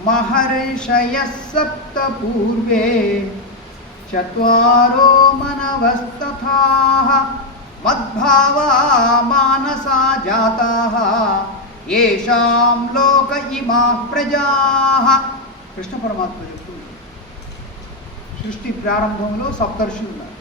మహర్షయః సప్త పూర్వే చత్వారో మనవస్తథాః మద్భావా మానసా జాతాః యేషాం లోక ఇమాః ప్రజాః. కృష్ణ పరమాత్మ చెప్తుంది, సృష్టి ప్రారంభంలో సప్తర్షులు ఉన్నారు.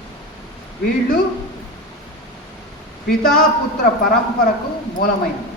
వీళ్ళు పితాపుత్ర పరంపరకు మూలమైనది.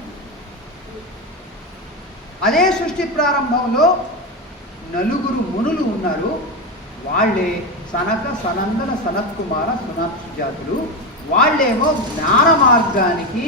అదే సృష్టి ప్రారంభంలో 4 మునులు ఉన్నారు. వాళ్ళే సనక, సనందన, సనత్కుమార, సునాత్సుజాతులు. వాళ్ళేమో జ్ఞాన మార్గానికి,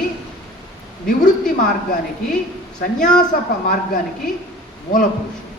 నివృత్తి మార్గానికి, సన్యాస మార్గానికి మూల పురుషులు.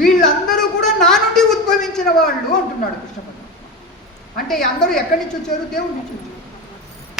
వీళ్ళందరూ కూడా నా నుండి ఉద్భవించిన వాళ్ళు అంటున్నాడు కృష్ణ పరమాత్మ. అంటే అందరూ ఎక్కడి నుంచి వచ్చారు? దేవుడి నుంచి వచ్చారు.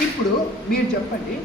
ఇప్పుడు మీరు చెప్పండి,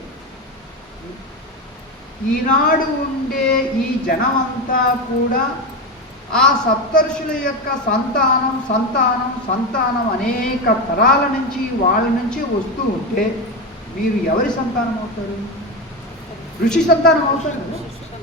ఈనాడు ఉండే ఈ జనమంతా కూడా ఆ సప్తర్షుల యొక్క సంతానం సంతానం సంతానం అనేక తరాల నుంచి వాళ్ళ నుంచి వస్తూ ఉంటే మీరు ఎవరి సంతానం అవుతారు? ఋషి సంతానం అవుతారు.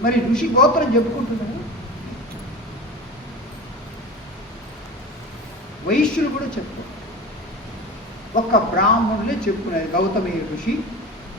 మరి ఋషి గోత్రం చెప్పుకుంటున్నారు. వైశ్యులు కూడా చెప్తారు. ఒక్క బ్రాహ్మణులే చెప్పుకునేది. గౌతమి ఋషి,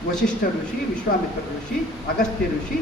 వశిష్ఠ ఋషి, విశ్వామిత్ర ఋషి, అగస్త్య ఋషి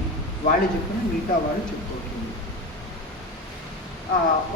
వాళ్ళే చెప్పుకుని మిగతా వాళ్ళు చెప్పుకోవట్లేదు.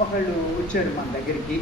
ఒకళ్ళు వచ్చారు మన దగ్గరికి,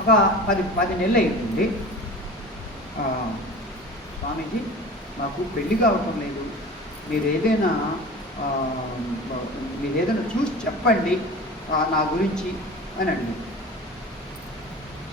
ఒక 10 నెలలు అవుతుంది. స్వామీజీ, నాకు పెళ్లి కావటం లేదు, మీరేదైనా చూసి చెప్పండి నా గురించి అని అడిగాను.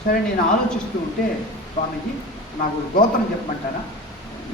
సరే, నేను ఆలోచిస్తూ ఉంటే, స్వామీజీ నాకు గోత్రం చెప్పమంటారా?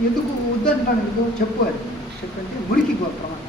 ఎందుకు వద్దంటాను, ఎందుకు చెప్పు అని చెప్పంటే, మురికి గోత్రం అన్న.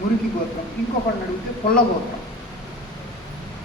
మురికి గోత్రం. ఇంకొకళ్ళని అడిగితే పొల్ల గోత్రం.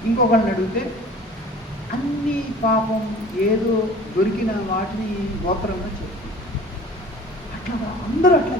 ఇంకొకళ్ళని అడిగితే అన్ని పాపం ఏదో దొరికిన వాటిని గోత్రంగా చెప్తారు. అట్లా అందరూ అట్లా,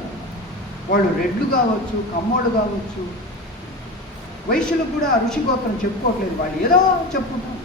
వాళ్ళు రెడ్లు కావచ్చు, కమ్మోళ్ళు కావచ్చు, వైశ్యులకు కూడా ఋషి గోత్రం చెప్పుకోవట్లేదు, వాళ్ళు ఏదో చెప్పుకుంటారు.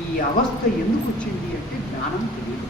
ఈ అవస్థ ఎందుకు వచ్చింది అంటే జ్ఞానం తెలియదు.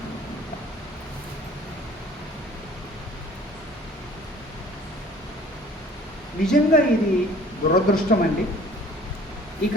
నిజంగా ఇది దురదృష్టం అండి. ఇక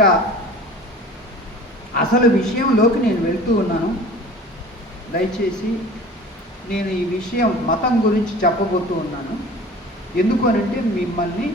అసలు విషయంలోకి నేను వెళ్తూ ఉన్నాను. దయచేసి నేను ఈ విషయం మతం గురించి చెప్పబోతూ ఉన్నాను. ఎందుకు అనంటే మిమ్మల్ని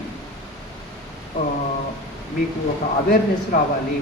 మీకు ఒక అవేర్నెస్ రావాలి,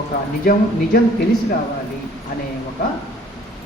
ఒక నిజం తెలిసి రావాలి అనే ఒక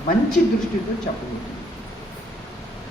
మంచి దృష్టితో చెప్పబోతుంది.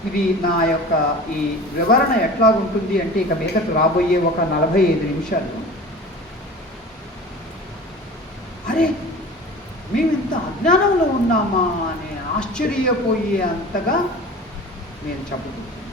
ఇది నా యొక్క ఈ వివరణ ఎట్లా ఉంటుంది అంటే, ఇక మీదట రాబోయే ఒక 45 నిమిషాలు అరే మేము ఇంత అజ్ఞానంలో ఉన్నామా అని ఆశ్చర్యపోయే అంతగా నేను చెప్పబోతున్నాను.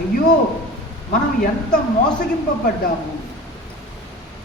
అయ్యో, మనం ఎంత మోసగింపబడ్డాము,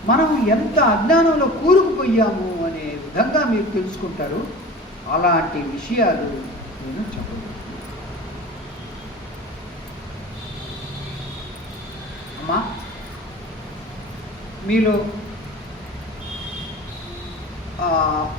మనం ఎంత అజ్ఞానంలో కూరుకుపోయాము అనే విధంగా మీరు తెలుసుకుంటారు. అలాంటి విషయాలు నేను చెప్పబోతున్నాను. అమ్మా, మీలో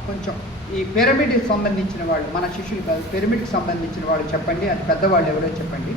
కొంచెం ఈ పిరమిడ్కి సంబంధించిన వాళ్ళు, మన శిష్యులు కాదు, పిరమిడ్కి సంబంధించిన వాళ్ళు చెప్పండి. అది పెద్దవాళ్ళు ఎవరో చెప్పండి.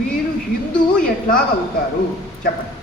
మీరు హిందువు ఎట్లాగవుతారు చెప్పండి.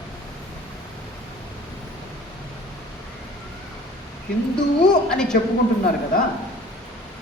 హిందువు అని చెప్పుకుంటున్నారు కదా,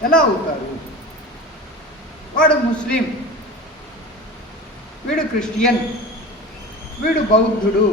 ఎలా అవుతారు? వాడు ముస్లిం, వీడు క్రిస్టియన్, వీడు బౌద్ధుడు,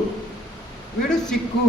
వీడు సిక్కు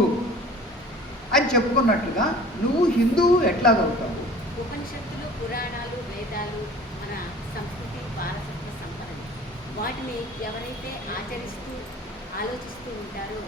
అని చెప్పుకున్నట్లుగా నువ్వు హిందువు ఎట్లాగవుతావు? ఉపనిషత్తులు, పురాణాలు, వేదాలు మన సంస్కృతి వారసత్వ సంపద. వాటిని ఎవరైతే ఆచరిస్తూ ఆలోచిస్తూ ఉంటారో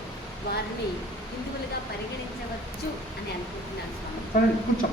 వారిని హిందువులుగా పరిగణించవచ్చు అని అనుకుంటున్నాను స్వామి. కూర్చో,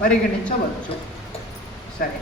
పరిగణించవచ్చు. సరే,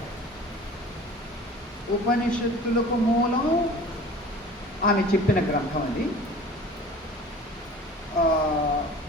ఉపనిషత్తులకు మూలం ఆమె చెప్పిన గ్రంథం అది.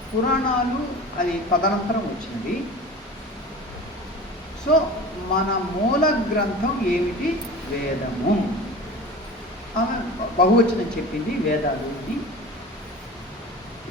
పురాణాలు అది తదనంతరం వచ్చినది. సో మన మూల గ్రంథం ఏమిటి? వేదము. ఆమె బహువచనం చెప్పింది వేదాలు. ఇది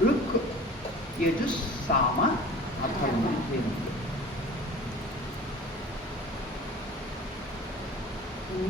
ఋక్, యజుస్, సామ, అథర్వ వేదం.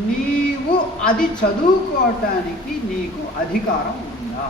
నీవు అది చదువుకోవటానికి నీకు అధికారం ఉందా?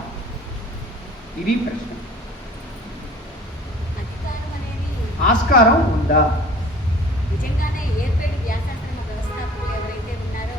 ఇది ప్రశ్న. ఆస్కారం ఉందా? నిజంగానే ఏర్పేడు వ్యాసాశ్రమ వ్యవస్థాపకులు ఎవరైతే ఉన్నారో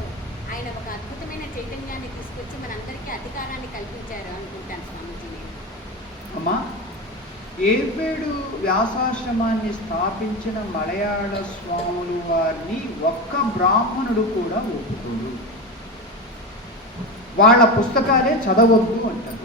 ఆయన ఒక అద్భుతమైన చైతన్యాన్ని తీసుకొచ్చి మనందరికీ అధికారాన్ని కల్పించారు అనుకుంటాను స్వామీజీ. అమ్మా, ఏర్పేడు వ్యాసాశ్రమాన్ని స్థాపించిన మలయాళ స్వాములు వారిని ఒక్క బ్రాహ్మణుడు కూడా ఒప్పుకోడు. వాళ్ళ పుస్తకాలే చదవద్దు అంటారు.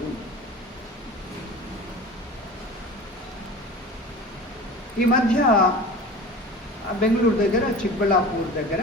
ఈ మధ్య బెంగళూరు దగ్గర చిక్బళ్ళాపూర్ దగ్గర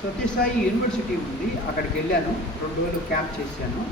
సత్యసాయి యూనివర్సిటీ ఉంది. అక్కడికి వెళ్ళాను, 2 రోజులు క్యాంప్ చేశాను.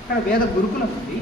అక్కడ వేద గురుకులం ఉంది.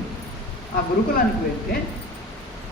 ఆ గురుకులానికి వెళ్తే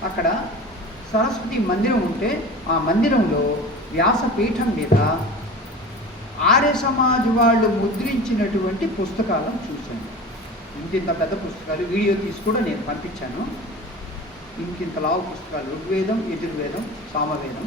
అక్కడ సరస్వతి మందిరం ఉంటే ఆ మందిరంలో వ్యాసపీఠం మీద ఆర్య సమాజ్ వాళ్ళు ముద్రించినటువంటి పుస్తకాలను చూశాను. ఇంత పెద్ద పుస్తకాలు వీడియో తీసి కూడా నేను పంపించాను. ఇంత లావు పుస్తకాలు, ఋగ్వేదం, యజుర్వేదం, సామవేదం.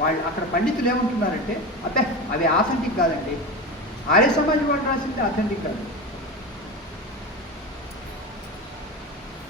వాళ్ళు అక్కడ పండితులు ఏమంటున్నారంటే, అబ్బే అవి ఆథెంటిక్ కాదండి, ఆర్య సమాజ్ వాళ్ళు రాసింది ఆథెంటిక్ కాదు.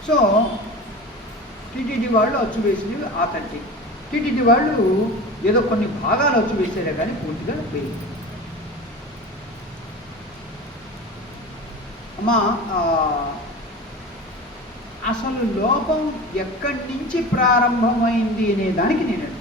సో టీటీడీ వాళ్ళు అచ్చు వేసినవి ఆథెంటిక్, టీటీడీ వాళ్ళు ఏదో కొన్ని భాగాలు అచ్చు వేసారే కానీ పూర్తిగా వేయలేదు. అమ్మా అసలు లోపం ఎక్కడి నుంచి ప్రారంభమైంది అనే దానికి నేను అడుగుతున్నాను.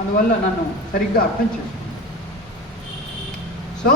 అందువల్ల నన్ను సరిగ్గా అర్థం చేసుకున్నాను. సో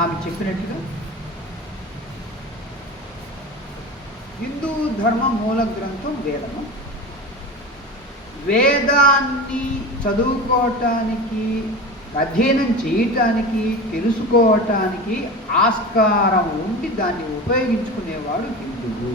ఆమె చెప్పినట్టుగా హిందూ ధర్మ మూల గ్రంథం వేదము. వేదాన్ని చదువుకోవటానికి, అధ్యయనం చేయటానికి, తెలుసుకోవటానికి ఆస్కారం ఉండి దాన్ని ఉపయోగించుకునేవాడు హిందువు.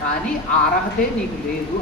కానీ ఆ అర్హతే నీకు లేదు.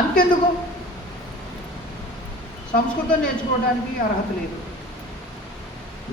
అంతెందుకు, సంస్కృతం నేర్చుకోవడానికి అర్హత లేదు,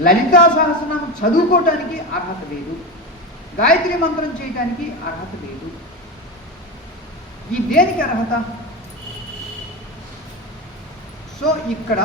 లలితా సహస్రనామం చదువుకోవటానికి అర్హత లేదు, గాయత్రి మంత్రం చేయటానికి అర్హత లేదు. ఈ దేనికి అర్హత? సో ఇక్కడ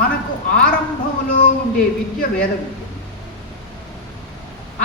మనకు ఆరంభంలో ఉండే విద్య వేద విద్య.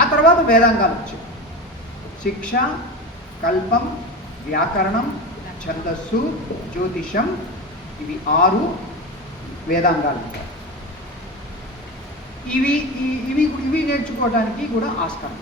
ఆ తర్వాత వేదాంగాలు వచ్చాయి. శిక్ష, కల్పం, వ్యాకరణం, ఛందస్సు, జ్యోతిషం, ఇవి 6 వేదాంగాలు. ఇవి ఇవి ఇవి నేర్చుకోవడానికి కూడా ఆస్కారం.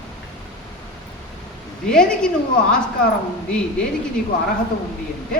దేనికి నువ్వు ఆస్కారం ఉంది, దేనికి నీకు అర్హత ఉంది అంటే,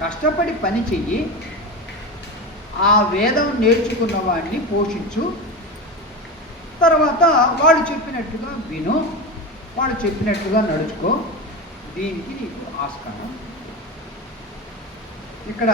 కష్టపడి పని చెయ్యి, ఆ వేదం నేర్చుకున్న వాడిని పోషించు, తర్వాత వాళ్ళు చెప్పినట్టుగా విను, వాళ్ళు చెప్పినట్టుగా నడుచుకో, దీనికి నీకు ఆస్కారం. ఇక్కడ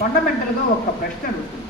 ఫండమెంటల్గా ఒక ప్రశ్న అడుగుతుంది.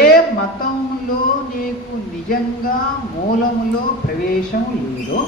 ఏ మతంలో నీకు నిజంగా మూలములో ప్రవేశం లేదో,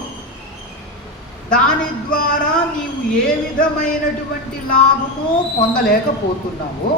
దాని ద్వారా నీవు ఏ విధమైనటువంటి లాభము పొందలేకపోతున్నావో,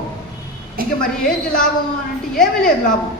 ఇంక మరి ఏంటి లాభం అని అంటే ఏమీ లేదు లాభం.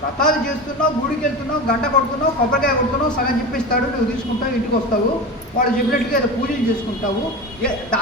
వ్రతాలు చేస్తున్నావు, గుడికి వెళ్తున్నావు, గంట కొడుతున్నావు, కొబ్బరికాయ కొడుతున్నావు, సగం చెప్పిస్తాడు, నువ్వు తీసుకుంటావు, ఇంటికి వస్తావు, వాళ్ళు చెప్పినట్టుగా ఏదో పూజలు చేసుకుంటావు.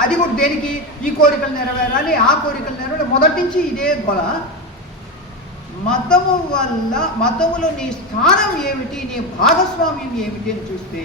అది కూడా దేనికి? ఈ కోరికలు నెరవేరాలి, ఆ కోరికలు నెరవేరాలి, మొదటి నుంచి ఇదే గొల. మతము వల్ల, మతములో నీ స్థానం ఏమిటి, నీ భాగస్వామ్యం ఏమిటి అని చూస్తే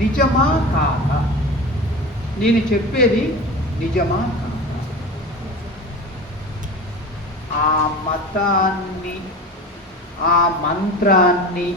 నిజమా కాదా, నేను చెప్పేది నిజమా కాదా, ఆ మతాన్ని, ఆ మంత్రాన్ని,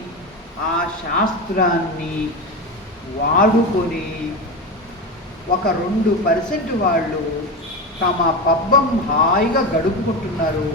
ఆ శాస్త్రాన్ని వాడుకొని ఒక 2% వాళ్ళు తమ పబ్బం హాయిగా గడుపుకుంటున్నారు,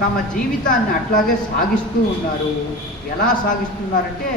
తమ జీవితాన్ని అట్లాగే సాగిస్తూ ఉన్నారు. ఎలా సాగిస్తున్నారంటే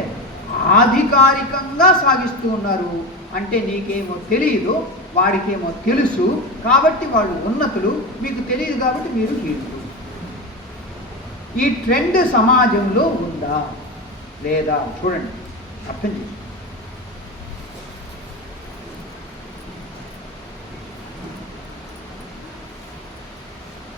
ఆధికారికంగా సాగిస్తూ ఉన్నారు. అంటే నీకేమో తెలియదు, వాడికేమో తెలుసు, కాబట్టి వాళ్ళు ఉన్నతులు, మీకు తెలియదు కాబట్టి మీరు హీనులు. ఈ ట్రెండ్ సమాజంలో ఉందా లేదా చూడండి, అర్థం చేసుకోండి.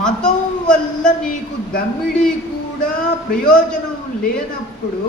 మతం వల్ల నీకు దమ్మిడి కూడా ప్రయోజనం లేనప్పుడు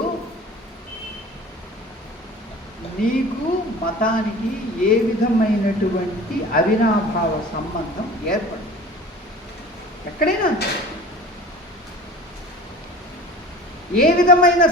నీకు మతానికి ఏ విధమైనటువంటి అవినాభావ సంబంధం ఏర్పడింది? ఎక్కడైనా ఏ విధమైన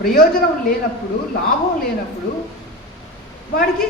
ప్రయోజనం లేనప్పుడు, లాభం లేనప్పుడు వాడికి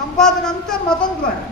సంపాదన అంతా మతం ద్వారా,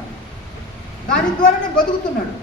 దాని ద్వారానే బతుకుతున్నాడు.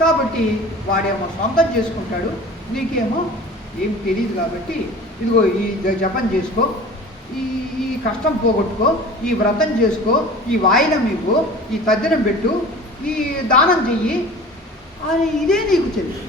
కాబట్టి వాడేమో సొంతం చేసుకుంటాడు, నీకేమో ఏం తెలియదు కాబట్టి ఇదిగో ఈ జపం చేసుకో, ఈ కష్టం పోగొట్టుకో, ఈ వ్రతం చేసుకో, ఈ వాయినం ఇవ్వు, ఈ తద్దినం పెట్టు, ఈ దానం చెయ్యి అని ఇదే నీకు తెలుసు.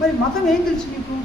మరి మతం ఏం తెలుసు నీకు?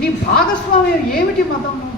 నీ భాగస్వామ్యం ఏమిటి మతము?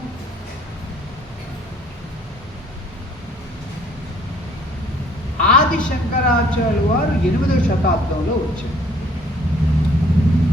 ఆది శంకరాచార్యులు వారు 8వ శతాబ్దంలో వచ్చారు.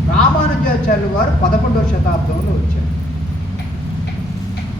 రామానుజాచార్యులు వారు 11వ శతాబ్దంలో వచ్చారు.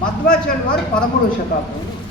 మధ్వాచార్యులు వారు 13వ శతాబ్దంలో వచ్చారు.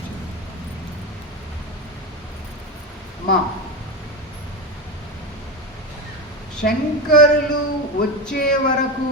శంకరులు వచ్చే వరకు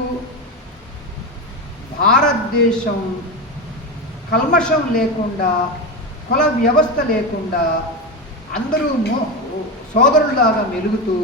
భారతదేశం కల్మషం లేకుండా, కుల వ్యవస్థ లేకుండా అందరూ సోదరులాగా మెలుగుతూ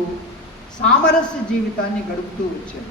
సామరస్య జీవితాన్ని గడుపుతూ వచ్చారు.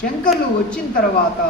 శంకరులు వచ్చిన తర్వాత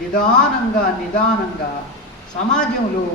నిదానంగా సమాజంలో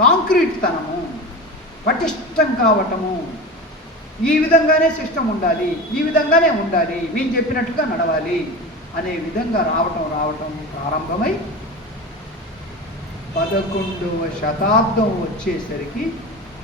కాంక్రీట్ తనము, పటిష్టం కావటము, ఈ విధంగానే సిస్టమ్ ఉండాలి, ఈ విధంగానే ఉండాలి, మేము చెప్పినట్టుగా నడవాలి అనే విధంగా రావటం ప్రారంభమై 11వ శతాబ్దం వచ్చేసరికి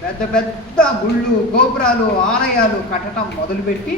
పెద్ద పెద్ద గుళ్ళు, గోపురాలు, ఆలయాలు కట్టడం మొదలుపెట్టి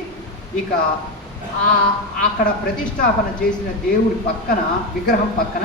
ఇక అక్కడ ప్రతిష్టాపన చేసిన దేవుడి పక్కన, విగ్రహం పక్కన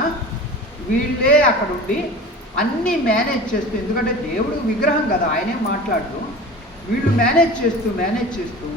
వీళ్ళే అక్కడుండి అన్నీ మేనేజ్ చేస్తూ, ఎందుకంటే దేవుడు విగ్రహం కదా, ఆయనే మాట్లాడుతూ వీళ్ళు మేనేజ్ చేస్తూ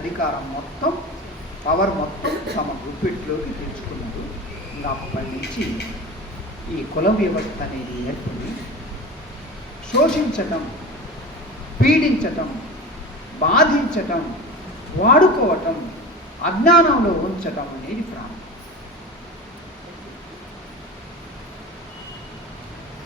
అధికారం మొత్తం, పవర్ మొత్తం తమ గుప్పిట్లోకి తెచ్చుకున్నారు. ఇంకా అప్పటి నుంచి ఈ కుల వ్యవస్థ అనేది ఏర్పడి శోషించటం, పీడించటం, బాధించటం, వాడుకోవటం, అజ్ఞానంలో ఉంచటం అనేది ప్రారంభం.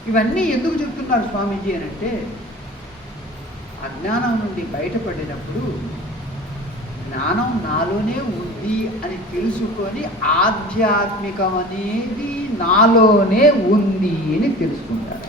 ఇవన్నీ ఎందుకు చెప్తున్నారు స్వామీజీ అని అంటే, అజ్ఞానం నుండి బయటపడినప్పుడు జ్ఞానం నాలోనే ఉంది అని తెలుసుకొని ఆధ్యాత్మికం అనేది నాలోనే ఉంది అని తెలుసుకుంటారు.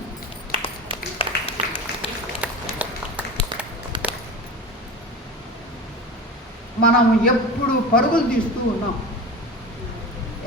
మనం ఎప్పుడు పరుగులు తీస్తూ ఉన్నాం.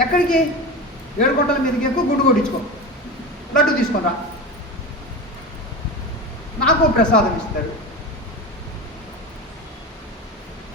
ఎక్కడికి? 7 కొండల మీదకి ఎక్కువ గుండు కొట్టించుకో, లడ్డు తీసుకొని రా, నాకు ప్రసాదం ఇస్తారు.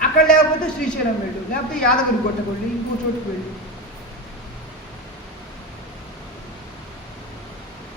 అక్కడ లేకపోతే శ్రీశైలం వెళ్ళు, లేకపోతే యాదగిరి కొట్టకొళ్ళి, ఇంకో చోటుకు వెళ్ళి.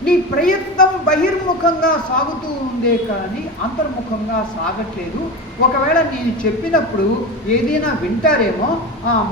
నీ ప్రయత్నం బహిర్ముఖంగా సాగుతూ ఉందే కానీ అంతర్ముఖంగా సాగట్లేదు. ఒకవేళ నేను చెప్పినప్పుడు ఏదైనా వింటారేమో,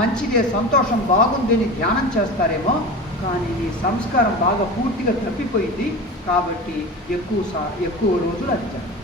మంచిదే, సంతోషం, బాగుంది అని ధ్యానం చేస్తారేమో, కానీ నీ సంస్కారం బాగా పూర్తిగా తప్పిపోయింది. కాబట్టి ఎక్కువ రోజులు అది జరగదు.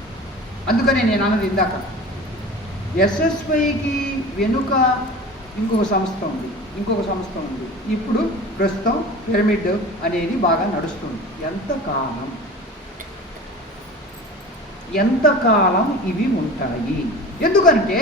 అందుకనే నేను అన్నది ఇందాక, ఎస్ఎస్వైకి వెనుక ఇంకొక సంస్థ ఉంది. ఇప్పుడు ప్రస్తుతం పిరమిడ్ అనేది బాగా నడుస్తుంది. ఎంతకాలం ఇవి ఉంటాయి? ఎందుకంటే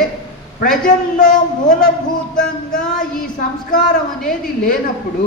ప్రజల్లో మూలభూతంగా ఈ సంస్కారం అనేది లేనప్పుడు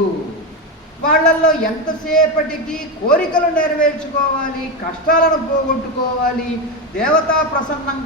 వాళ్ళల్లో ఎంతసేపటికి కోరికలు నెరవేర్చుకోవాలి, కష్టాలను పోగొట్టుకోవాలి, దేవతా ప్రసన్నం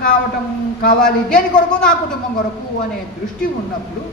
కావాలి, దేని కొరకు? నా కుటుంబం కొరకు అనే దృష్టి ఉన్నప్పుడు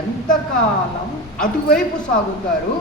ఎంతకాలం అటువైపు సాగుతారు,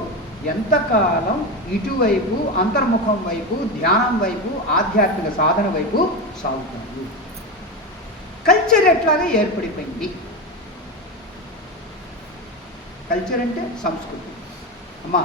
ఎంతకాలం ఇటువైపు అంతర్ముఖం వైపు, ధ్యానం వైపు, ఆధ్యాత్మిక సాధన వైపు సాగుతారు. కల్చర్ ఎట్లాగా ఏర్పడిపోయింది. కల్చర్ అంటే సంస్కృతి. అమ్మా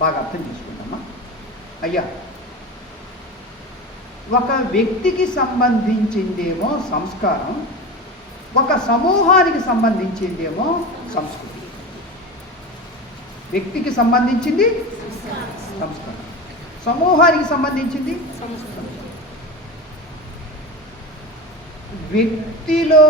బాగా అర్థం చేసుకుంటామా అయ్యా. ఒక వ్యక్తికి సంబంధించిందేమో సంస్కారం, ఒక సమూహానికి సంబంధించిందేమో సంస్కృతి. వ్యక్తికి సంబంధించింది సంస్కారం, సమూహానికి సంబంధించింది సంస్కృతి. వ్యక్తిలో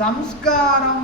సంస్కారం,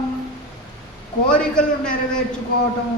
కోరికలు నెరవేర్చుకోవటం,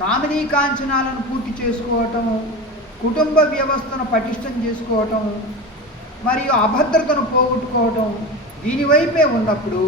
కామినీ కాంచనాలను పూర్తి చేసుకోవటం, కుటుంబ వ్యవస్థను పటిష్టం చేసుకోవటం, మరియు అభద్రతను పోగొట్టుకోవటం, దీనివైపే ఉన్నప్పుడు,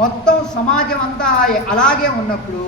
మొత్తం సమాజం అంతా అలాగే ఉన్నప్పుడు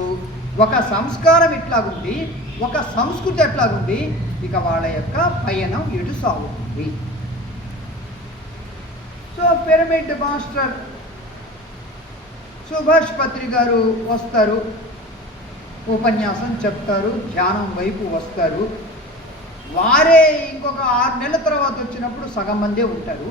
ఒక సంస్కారం ఎట్లాగుంది, ఒక సంస్కృతి ఎట్లాగుంది, ఇక వాళ్ళ యొక్క పయనం ఎటు సాగుతుంది. సో పిరమిడ్ మాస్టర్ సుభాష్ పత్రి గారు వస్తారు, ఉపన్యాసం చెప్తారు, ధ్యానం వైపు వస్తారు. వారే ఇంకొక 6 నెలల తర్వాత వచ్చినప్పుడు సగం మందే ఉంటారు.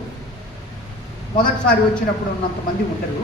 మొదటిసారి వచ్చినప్పుడు ఉన్నంతమంది ఉండరు.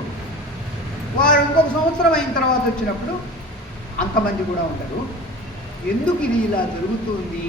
వారు ఇంకొక సంవత్సరం అయిన తర్వాత వచ్చినప్పుడు అంతమంది కూడా ఉండరు. ఎందుకు ఇది ఇలా జరుగుతుంది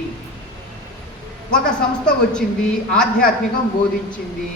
ఒక సంస్థ వచ్చింది, ఆధ్యాత్మికం బోధించింది.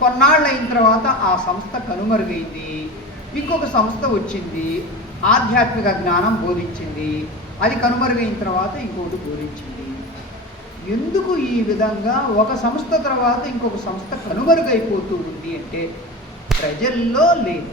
కొన్నాళ్ళు అయిన తర్వాత ఆ సంస్థ కనుమరుగైంది. ఇంకొక సంస్థ వచ్చింది, ఆధ్యాత్మిక జ్ఞానం బోధించింది. అది కనుమరుగైన తర్వాత ఇంకొకటి బోధించింది. ఎందుకు ఈ విధంగా ఒక సంస్థ తర్వాత ఇంకొక సంస్థ కనుమరుగైపోతూ ఉంది అంటే ప్రజల్లో లేదు,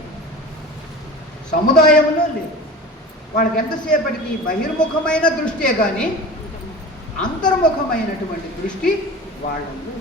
సముదాయంలో లేదు. వాళ్ళకి ఎంతసేపటికి బహిర్ముఖమైన దృష్టే కానీ అంతర్ముఖమైనటువంటి దృష్టి వాళ్ళలో.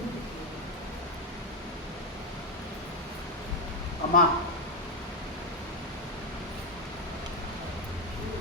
అమ్మా,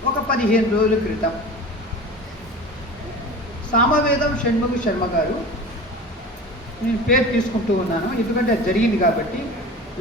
ఒక 15 రోజుల క్రితం సామవేదం షణ్ముఖ శర్మ గారు, నేను పేరు తీసుకుంటూ ఉన్నాను ఎందుకంటే అది జరిగింది కాబట్టి,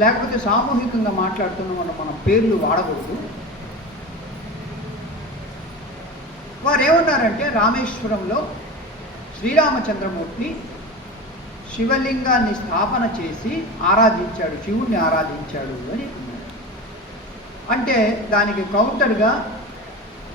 లేకపోతే సామూహికంగా మాట్లాడుతున్న మనం పేర్లు వాడకూడదు. వారు ఏమన్నారంటే, రామేశ్వరంలో శ్రీరామచంద్రమూర్తి శివలింగాన్ని స్థాపన చేసి ఆరాధించాడు, శివుణ్ణి ఆరాధించాడు అని అన్నారు. అంటే దానికి కౌంటర్గా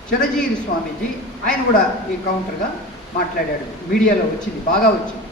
చిరంజీవి స్వామీజీ ఆయన కూడా ఈ కౌంటర్గా మాట్లాడాడు. మీడియాలో వచ్చింది, బాగా వచ్చింది.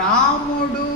రాముడు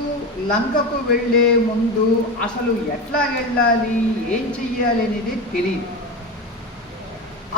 లంకకు వెళ్ళే ముందు అసలు ఎట్లా వెళ్ళాలి, ఏం చెయ్యాలి అనేది తెలియదు.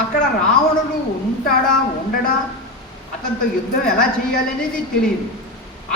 అక్కడ రావణుడు ఉంటాడా ఉండడా, అతనితో యుద్ధం ఎలా చేయాలి అనేది తెలియదు.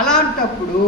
అలాంటప్పుడు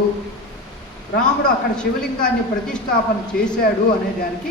రాముడు అక్కడ శివలింగాన్ని ప్రతిష్టాపన చేశాడు అనే దానికి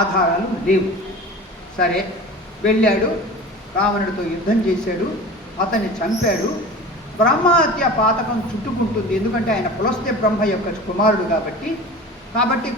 ఆధారాలు లేవు. సరే, వెళ్ళాడు, రావణుడితో యుద్ధం చేశాడు, అతన్ని చంపాడు. బ్రహ్మహత్య పాతకం చుట్టుకుంటుంది, ఎందుకంటే ఆయన పులస్త్య బ్రహ్మ యొక్క కుమారుడు కాబట్టి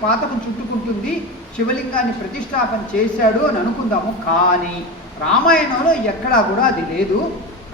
పాతకం చుట్టుకుంటుంది. శివలింగాన్ని ప్రతిష్టాపన చేశాడు అని అనుకుందాము. కానీ రామాయణంలో ఎక్కడా కూడా అది లేదు.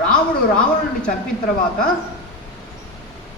రాముడు రావణుడిని చంపిన తర్వాత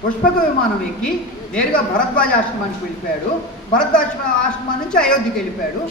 పుష్పక విమానం ఎక్కి నేరుగా భరద్వాజ ఆశ్రమానికి వెళ్ళిపోయాడు. భరద్వాజ ఆశ్రమం నుంచి అయోధ్యకి వెళ్ళిపోయాడు.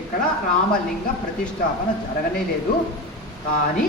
ఇక్కడ రామలింగ ప్రతిష్టాపన జరగనే లేదు. కానీ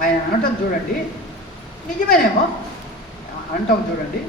ఆయన అనటం చూడండి, నిజమేనేమో అంటాం చూడండి,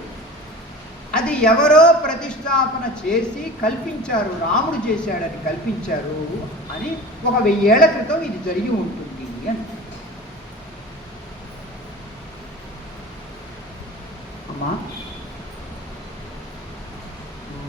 అది ఎవరో ప్రతిష్టాపన చేసి కల్పించారు, రాముడు చేశాడని కల్పించారు అని 1000 ఏళ్ల క్రితం ఇది జరిగి ఉంటుంది అని. అమ్మా,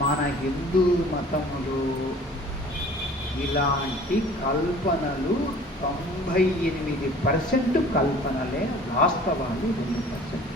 మన హిందూ మతములో ఇలాంటి కల్పనలు 98% కల్పనలే, వాస్తవాలు 2%.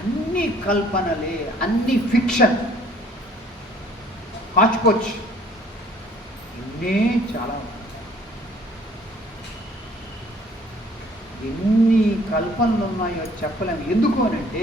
అన్ని కల్పనలే, అన్ని ఫిక్షన్, హాచ్పోచ్, ఇన్నే చాలా. ఎన్ని కల్పనలు ఉన్నాయో చెప్పలేము. ఎందుకు అనంటే,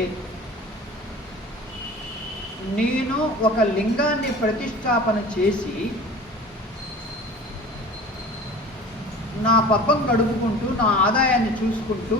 నేను ఒక లింగాన్ని ప్రతిష్టాపన చేసి నా పబ్బం గడుపుకుంటూ నా ఆదాయాన్ని చూసుకుంటూ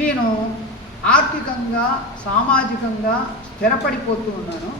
నేను ఆర్థికంగా సామాజికంగా స్థిరపడిపోతూ ఉన్నాను.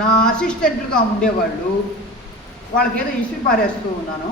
నా అసిస్టెంట్లుగా ఉండేవాళ్ళు వాళ్ళకి ఏదో ఇసి పారేస్తూ ఉన్నాను.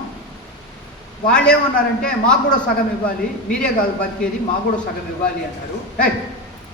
వాళ్ళు ఏమన్నారంటే, మాకు కూడా సగం ఇవ్వాలి, మీరే కాదు బతికేది, మాకు కూడా సగం ఇవ్వాలి అన్నారు.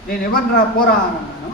నేను ఇవ్వను పోరా అని అన్నాను.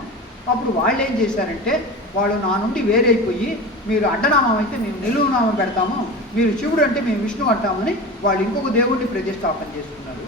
అప్పుడు వాళ్ళు ఏం చేశారంటే, వాళ్ళు నా నుండి వేరైపోయి, మీరు అడ్డనామం అయితే మేము నిలువునామం పెడతాము, మీరు శివుడు అంటే మేము విష్ణు అంటామని వాళ్ళు ఇంకొక దేవుడిని ప్రతిష్టాపన చేస్తున్నారు.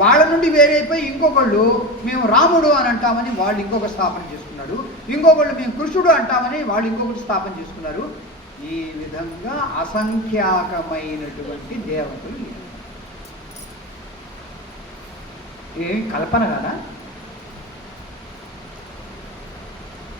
వాళ్ళ నుండి వేరైపోయి ఇంకొకళ్ళు మేము రాముడు అని అంటామని వాళ్ళు ఇంకొక స్థాపన చేసుకున్నారు. ఇంకొకళ్ళు మేము కృష్ణుడు అంటామని వాళ్ళు ఇంకొకటి స్థాపన చేసుకున్నారు. ఈ విధంగా అసంఖ్యాకమైనటువంటి దేవతలు. ఏమి కల్పన కదా?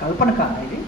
కల్పన కాదా ఇది?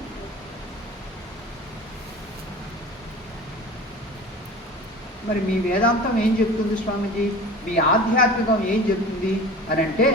మరి మీ వేదాంతం ఏం చెప్తుంది స్వామీజీ, మీ ఆధ్యాత్మికం ఏం చెప్తుంది అని అంటే,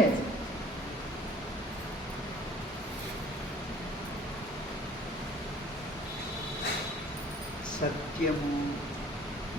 సత్యము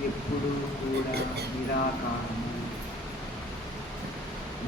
ఎప్పుడూ కూడా నిరాకారము,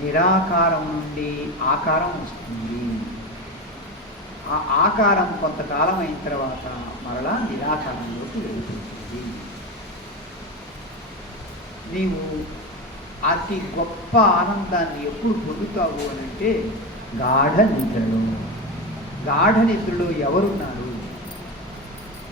నిరాకారం నుండి ఆకారం వస్తుంది. ఆ ఆకారం కొంతకాలం అయిన తర్వాత మరలా నిరాకారంలోకి వెళ్తుంది. నీవు అతి గొప్ప ఆనందాన్ని ఎప్పుడు పొందుతావు అని అంటే గాఢ నిద్రలో. గాఢ నిద్రలో ఎవరున్నారు?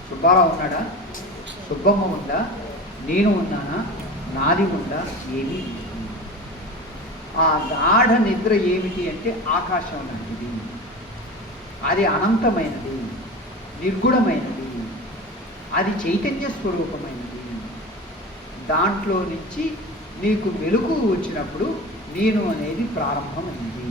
సుబ్బారావు ఉన్నాడా? సుబ్బమ్మ ఉందా? నేను ఉన్నానా? నాది ఉందా? ఏమీ లేదు. ఆ గాఢ నిద్ర ఏమిటి అంటే ఆకాశం లాంటిది. అది అనంతమైనది, నిర్గుణమైనది, అది చైతన్య స్వరూపమైనది. దాంట్లో నుంచి నీకు మెలకు వచ్చినప్పుడు నేను అనేది ప్రారంభమైంది.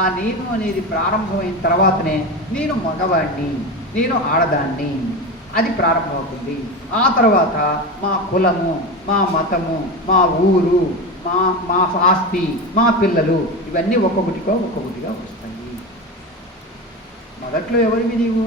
ఆ నేను అనేది ప్రారంభమైన తర్వాతనే నేను మగవాడిని, నేను ఆడదాన్ని, అది ప్రారంభమవుతుంది. ఆ తర్వాత మా కులము, మా మతము, మా ఊరు, మా మా ఆస్తి, మా పిల్లలు, ఇవన్నీ ఒక్కొక్కటిగా వస్తాయి. మొదట్లో ఎవరివి నీవు?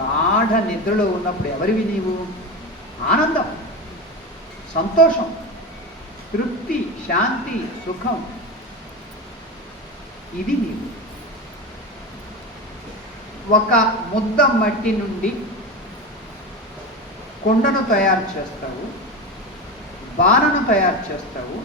గాఢ నిద్రలో ఉన్నప్పుడు ఎవరివి నీవు? ఆనందం, సంతోషం, తృప్తి, శాంతి, సుఖం, ఇది నీవు. ఒక ముద్ద మట్టి నుండి కొండను తయారు చేస్తావు, బాణను తయారు చేస్తావు,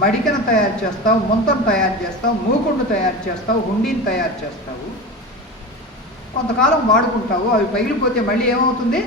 మడికను తయారు చేస్తావు, ముంతను తయారు చేస్తావు, మూకుడును తయారు చేస్తావు, హుండీని తయారు చేస్తావు. కొంతకాలం వాడుకుంటావు, అవి పగిలిపోతే మళ్ళీ ఏమవుతుందండి?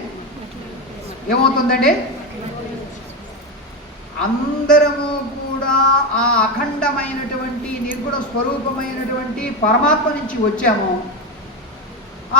అందరము కూడా ఆ అఖండమైనటువంటి నిర్గుణ స్వరూపమైనటువంటి పరమాత్మ నుంచి వచ్చాము.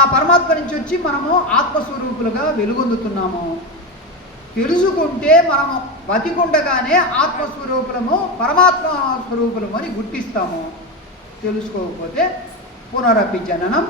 ఆ పరమాత్మ నుంచి వచ్చి మనము ఆత్మస్వరూపులుగా వెలుగొందుతున్నాము. తెలుసుకుంటే మనము బతికుండగానే ఆత్మస్వరూపులము, పరమాత్మ స్వరూపులము అని గుర్తిస్తాము. తెలుసుకోకపోతే పునరపి జననం.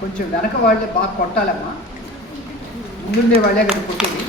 కొంచెం వెనక వాళ్ళే బాగా కొట్టాలమ్మా, ముందుండే వాళ్ళే కదా కొట్టేది.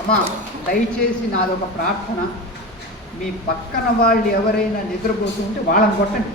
అమ్మా దయచేసి నాదొక ప్రార్థన, మీ పక్కన వాళ్ళు ఎవరైనా నిద్రపోతుంటే వాళ్ళని కొట్టండి.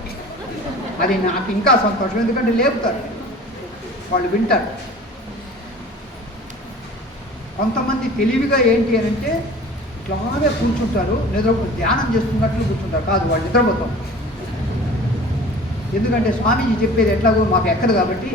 అది నాకు ఇంకా సంతోషం, ఎందుకంటే లేపుతారు, వాళ్ళు వింటారు. కొంతమంది తెలివిగా ఏంటి అని అంటే ఇట్లాగే కూర్చుంటారు, ధ్యానం చేస్తున్నట్లు కూర్చుంటారు. కాదు, వాళ్ళు నిద్రపోతాం. ఎందుకంటే స్వామీజీ చెప్పేది ఎట్లాగో మాకు ఎక్కదు కాబట్టి.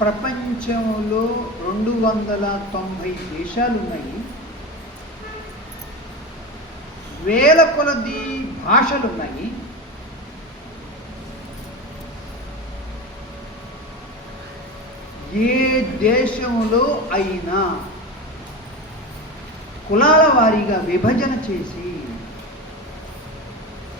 ప్రపంచంలో 290 దేశాలు ఉన్నాయి, వేల కొలది భాషలున్నాయి. ఏ దేశంలో అయినా కులాల వారీగా విభజన చేసి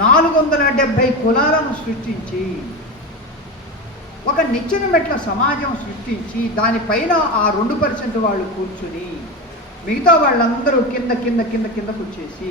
470 కులాలను సృష్టించి ఒక నిచ్చెన మెట్ల సమాజం సృష్టించి దానిపైన ఆ 2% వాళ్ళు కూర్చుని మిగతా వాళ్ళందరూ కిందకు వచ్చేసి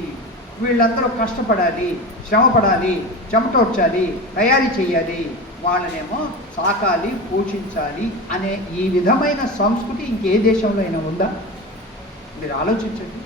వీళ్ళందరూ కష్టపడాలి, శ్రమపడాలి, చెమటోడ్చాలి, తయారీ చేయాలి, వాళ్ళనేమో సాకాలి, పోషించాలి అనే ఈ విధమైన సంస్కృతి ఇంకే దేశంలో అయినా ఉందా? మీరు ఆలోచించండి.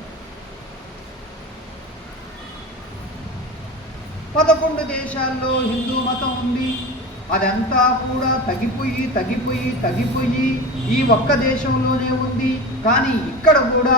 11 దేశాల్లో హిందూ మతం ఉంది. అదంతా కూడా తగ్గిపోయి ఈ ఒక్క దేశంలోనే ఉంది. కానీ ఇక్కడ కూడా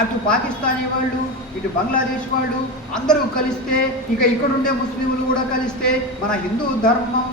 అటు పాకిస్తానీ వాళ్ళు, ఇటు బంగ్లాదేశ్ వాళ్ళు అందరూ కలిస్తే, ఇక ఇక్కడుండే ముస్లింలు కూడా కలిస్తే మన హిందూ ధర్మం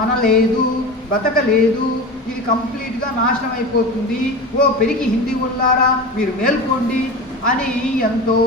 మనలేదు, బతకలేదు, ఇది కంప్లీట్గా నాశనం అయిపోతుంది. ఓ పెరిగి హిందీ ఉన్నారా, మీరు మేల్కోండి అని ఎంతో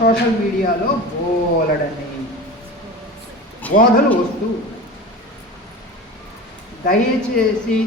సోషల్ మీడియాలో బోలడని బోధలు వస్తూ, దయచేసి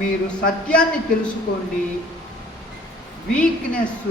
మీరు సత్యాన్ని తెలుసుకోండి. వీక్నెస్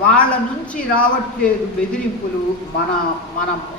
వాళ్ళ నుంచి రావట్లేదు, బెదిరింపులు.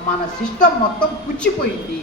మన సిస్టమ్ మొత్తం పుచ్చిపోయింది.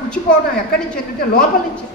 పుచ్చిపోవడం ఎక్కడి నుంచి అంటే లోపల నుంచి.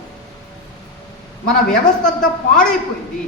మన వ్యవస్థ అంతా పాడైపోయింది.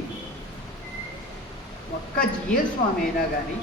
ఒక్క జిఎస్ స్వామి అయినా కానీ,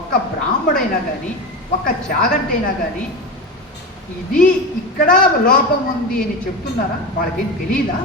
ఒక్క బ్రాహ్మడైనా కానీ, ఒక్క చాగంటైనా కానీ ఇది ఇక్కడ లోపం ఉంది అని చెప్తున్నారా? వాళ్ళకేం తెలియదా?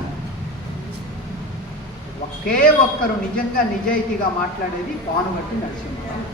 ఒకే ఒక్కరు నిజంగా నిజాయితీగా మాట్లాడేది పానుగంటి నరసింహరావు.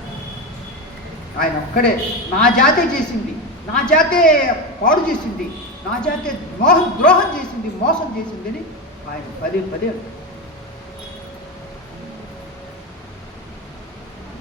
ఆయన ఒక్కడే నా జాతే చేసింది, నా జాతే పాడు చేసింది, నా జాతే ద్రోహం చేసింది, మోసం చేసింది అని ఆయన పదే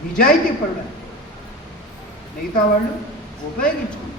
నిజాయితీ పడడానికి. మిగతా వాళ్ళు ఉపయోగించుకుంటారు.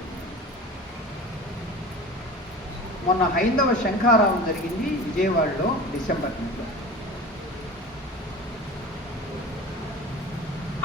మొన్న హైందవ శంఖారావం జరిగింది విజయవాడలో డిసెంబర్ నెలలో.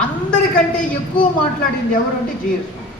అందరికంటే ఎక్కువ మాట్లాడింది ఎవరు అంటే జిఎస్ స్వామి.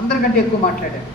అందరికంటే ఎక్కువ మాట్లాడారు.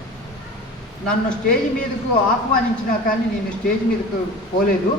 నన్ను స్టేజ్ మీదకు ఆహ్వానించినా కానీ నేను స్టేజ్ మీదకు పోలేదు.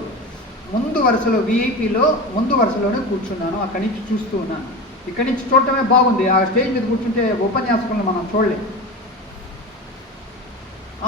ముందు వరుసలో విఐపిలో ముందు వరుసలోనే కూర్చున్నాను. అక్కడి నుంచి చూస్తూ ఉన్నాను. ఇక్కడి నుంచి చూడటమే బాగుంది. ఆ స్టేజ్ మీద కూర్చుంటే ఉపన్యాసకులను మనం చూడలేము.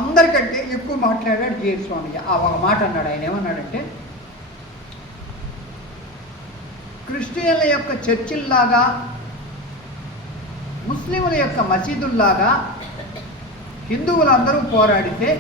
అందరికంటే ఎక్కువ మాట్లాడాడు జిఎస్ స్వామి. ఆ ఒక మాట అన్నాడు. ఆయన ఏమన్నాడంటే, క్రిస్టియన్ల యొక్క చర్చిల్లాగా, ముస్లింల యొక్క మసీదుల్లాగా హిందువులందరూ పోరాడితే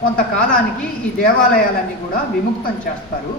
కొంతకాలానికి ఈ దేవాలయాలన్నీ కూడా విముక్తం చేస్తారు.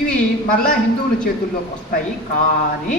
ఇవి మరలా హిందువుల చేతుల్లోకి వస్తాయి. కానీ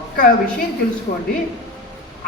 ఒక్క విషయం తెలుసుకోండి,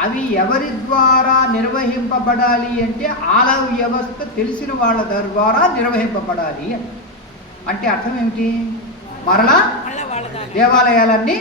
అవి ఎవరి ద్వారా నిర్వహింపబడాలి అంటే ఆలయ వ్యవస్థ తెలిసిన వాళ్ళ ద్వారా నిర్వహింపబడాలి. అంటే అర్థం ఏమిటి? మరలా దేవాలయాలన్నీ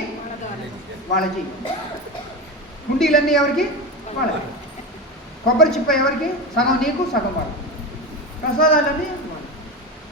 వాళ్ళకి, హుండీలన్నీ ఎవరికి? వాళ్ళకి. కొబ్బరి చిప్ప ఎవరికి? సగం నీకు, సగం వాళ్ళకి. ప్రసాదాలన్నీ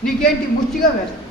నీకేంటి? ముష్టిగా వేస్తాయి.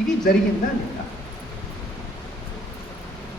ఇది జరిగిందా లేదా?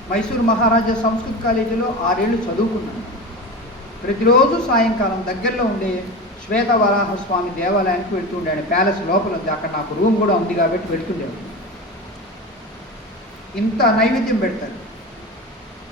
మైసూరు మహారాజా సంస్కృత కాలేజీలో 6 ఏళ్ళు చదువుకున్నాను. ప్రతిరోజు సాయంకాలం దగ్గరలో ఉండే శ్వేతవరాహస్వామి దేవాలయానికి వెళ్తుండే. ప్యాలెస్ లోపల ఉంది. అక్కడ నాకు రూమ్ కూడా ఉంది కాబట్టి వెళ్తుండేవాడు. ఇంత నైవేద్యం పెడతారు.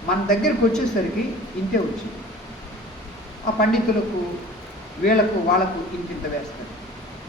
మన దగ్గరికి వచ్చేసరికి ఇంతే వచ్చింది. ఆ పండితులకు వీళ్ళకు వాళ్ళకు ఇంత వేస్తారు.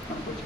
మనకు వచ్చి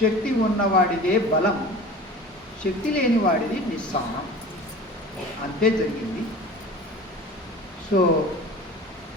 శక్తి ఉన్నవాడిదే బలం, శక్తి లేని వాడిది నిస్సారం. అంతే జరిగింది. సో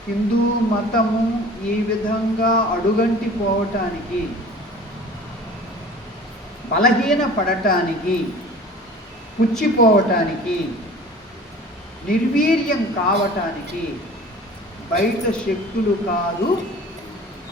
హిందూ మతము ఈ విధంగా అడుగంటి పోవటానికి, బలహీన పడటానికి, పుచ్చిపోవటానికి, నిర్వీర్యం కావటానికి బయట శక్తులు కాదు,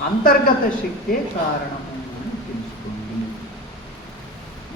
అంతర్గత శక్తే కారణము అని తెలుసుకోండి.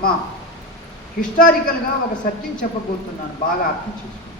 మా హిస్టారికల్గా ఒక సత్యం చెప్పబోతున్నాను, బాగా అర్థం చేసుకోండి.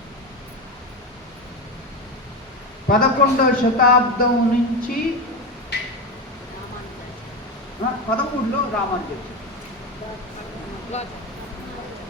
11వ శతాబ్దం నుంచి 13లో రామానుజాచార్యులు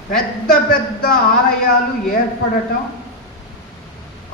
పెద్ద పెద్ద ఆలయాలు ఏర్పడటం,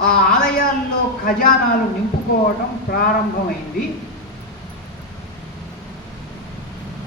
ఆ ఆలయాల్లో ఖజానాలు నింపుకోవటం ప్రారంభమైంది.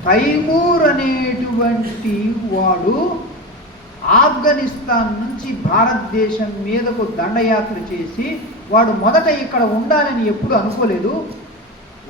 తైమూర్ అనేటువంటి వాడు ఆఫ్ఘనిస్తాన్ నుంచి భారతదేశం మీదకు దండయాత్ర చేసి, వాడు మొదట ఇక్కడ ఉండాలని ఎప్పుడు అనుకోలేదు.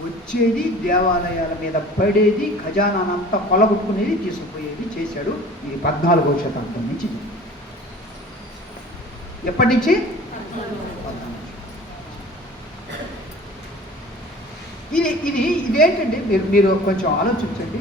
వచ్చేది దేవాలయాల మీద పడేది, ఖజానానంతా కొలగొట్టుకునేది, తీసుకుపోయేది చేశాడు. ఇది 14వ శతాబ్దం నుంచి. ఎప్పటి నుంచి? ఇదేంటండి, మీరు కొంచెం ఆలోచించండి.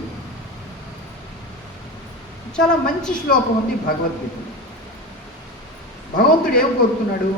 చాలా మంచి శ్లోకం ఉంది భగవద్గీత. భగవంతుడు ఏం కోరుతున్నాడు?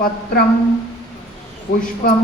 పత్రం పుష్పం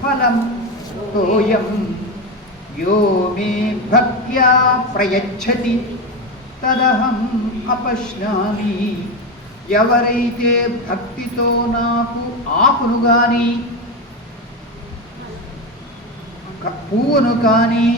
ఫలం తోయం యో మే భక్త్యా ప్రయచ్చతి తదహం అపశ్నామి. ఎవరైతే భక్తితో నాకు ఆకును కానీ, పువ్వును కానీ,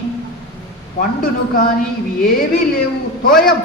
పండును కానీ, ఇవి ఏవీ లేవు, తోయం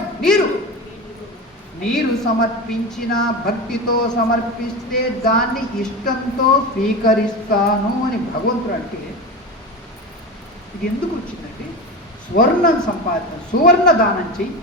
నీరు సమర్పించిన, భక్తితో సమర్పిస్తే దాన్ని ఇష్టంతో స్వీకరిస్తాను అని భగవంతుడు అంటే, ఇది ఎందుకు వచ్చిందంటే, స్వర్ణం సంపాదన, సువర్ణ దానం చెయ్యి,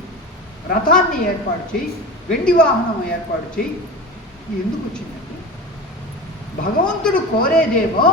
రథాన్ని ఏర్పాటు చేయి, వెండి వాహనం ఏర్పాటు చేయి. ఇది ఎందుకు వచ్చిందంటే, భగవంతుడు కోరేదేమో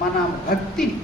మన భక్తిని.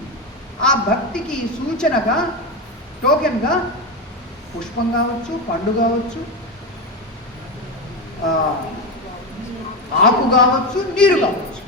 ఆ భక్తికి సూచనగా, టోకెన్గా పుష్పం కావచ్చు, పండు కావచ్చు, ఆకు కావచ్చు, నీరు కావచ్చు.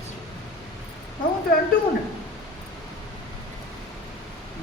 భగవంతుడు అంటూ ఉన్నాడు.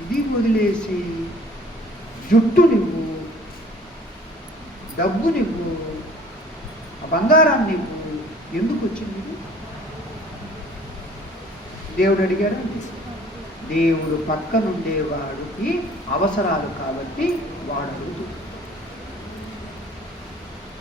ఇది వదిలేసి జుట్టు నువ్వు, డబ్బు నువ్వు, బంగారాన్ని నువ్వు, ఎందుకు వచ్చింది? దేవుడు అడిగాడు. దేవుడు పక్కనుండేవాడికి అవసరాలు కాబట్టి వాడు అడుగుతుంది.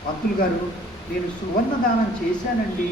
పంతులు గారు నేను సువర్ణ దానం చేశానండి,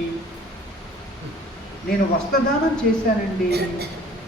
నేను వస్త్రదానం చేశానండి,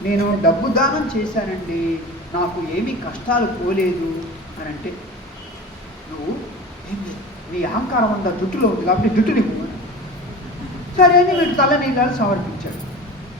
నేను డబ్బు దానం చేశానండి, నాకు ఏమీ కష్టాలు పోలేదు అని అంటే నువ్వు నీ అహంకారం అంతా జుట్టులో ఉంది కాబట్టి జుట్టుని సరే అని వీడు తలనీళ్ళు సమర్పించాడు.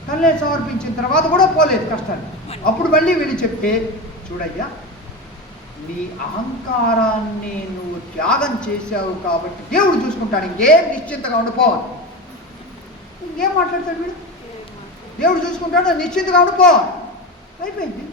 తలనీళ్ళు సమర్పించిన తర్వాత కూడా పోలేదు కష్టాలు. అప్పుడు మళ్ళీ వీళ్ళు చెప్తే చూడయ్యా, నీ అహంకారాన్ని నువ్వు త్యాగం చేశావు కాబట్టి దేవుడు చూసుకుంటాడు, ఇంకేం నిశ్చింతగా ఉండిపోవాలి. ఇంకేం మాట్లాడతాడు వీడు? దేవుడు చూసుకుంటాడు, నిశ్చింతగా ఉండిపోవాలి, అయిపోయింది.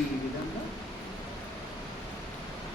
ఈ విధంగా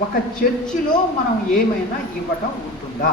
ఒక చర్చిలో మనం ఏమైనా ఇవ్వటం ఉంటుందా?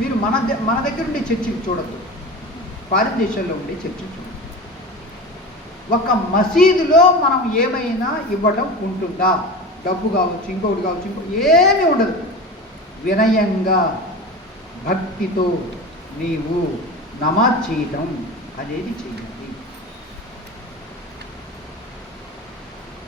మీరు మన దగ్గర ఉండే చర్చిని చూడద్దు, ఫారిన్ దేశాల్లో ఉండే చర్చిని చూడండి. ఒక మసీదులో మనం ఏమైనా ఇవ్వడం ఉంటుందా? డబ్బు కావచ్చు, ఇంకొకటి కావచ్చు, ఏమీ ఉండదు. వినయంగా భక్తితో నీవు నమాజ్ చేయటం అనేది చేయాలి.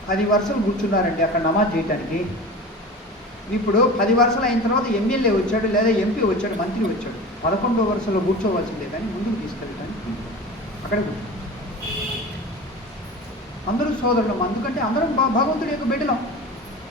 10 వరుసలు కూర్చున్నారండి అక్కడ నమాజ్ చేయటానికి. ఇప్పుడు 10 వరుసలు అయిన తర్వాత ఎమ్మెల్యే వచ్చాడు, లేదా ఎంపీ వచ్చాడు, మంత్రి వచ్చాడు. 11వ వరుసలో కూర్చోవలసిందే, కానీ ముందుకు తీసుకెళ్ళడానికి అక్కడే కూర్చో. అందరూ సోదరులం, అందుకంటే అందరం భగవంతుడి యొక్క బిడ్డలం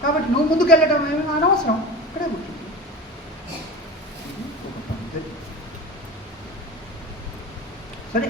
కాబట్టి నువ్వు ముందుకు వెళ్ళటం ఏమీ అనవసరం, అక్కడే కూర్చుంది. సరే,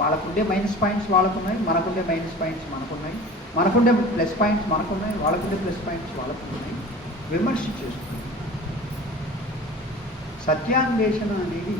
వాళ్ళకుండే మైనస్ పాయింట్స్ వాళ్ళకున్నాయి, మనకుండే మైనస్ పాయింట్స్ మనకున్నాయి, మనకుండే ప్లస్ పాయింట్స్ మనకున్నాయి, వాళ్ళకుండే ప్లస్ పాయింట్స్ వాళ్ళకున్నాయి. విమర్శ చేస్తుంది. సత్యాన్వేషణ అనేది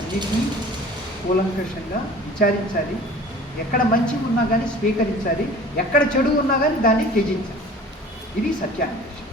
అన్నిటినీ కూలంకషంగా విచారించాలి. ఎక్కడ మంచి ఉన్నా కానీ స్వీకరించాలి, ఎక్కడ చెడు ఉన్నా కానీ దాన్ని త్యజించాలి. ఇది సత్యాన్వేషణ.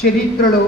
చరిత్రలో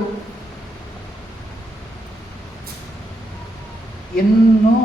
ఎన్నో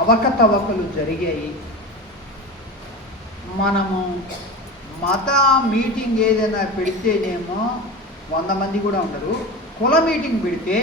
అవకతవకలు జరిగాయి. మనము మత మీటింగ్ ఏదైనా పెడితేనేమో 100 మంది కూడా ఉండరు. కుల మీటింగ్ పెడితే,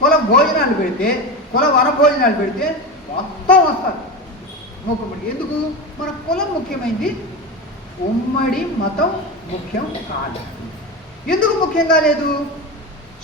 కుల భోజనాలు పెడితే, కుల వనభోజనాలు పెడితే మొత్తం వస్తారు మూకుమ్మడి. ఎందుకు? మన కులం ముఖ్యమైంది, ఉమ్మడి మతం ముఖ్యం కాదు. ఎందుకు ముఖ్యం కాలేదు?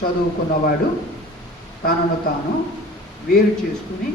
చదువుకున్నవాడు తనను తాను వేరు చేసుకుని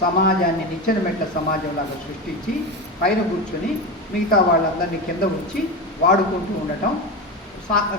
సమాజాన్ని నిచ్చెన మెట్ల సమాజంలాగా సృష్టించి పైన కూర్చొని మిగతా వాళ్ళందరినీ కింద ఉంచి వాడుకుంటూ ఉండటం,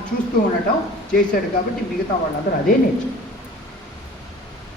చూస్తూ ఉండటం చేశాడు. కాబట్టి మిగతా వాళ్ళందరూ అదే నేర్చుకున్నారు.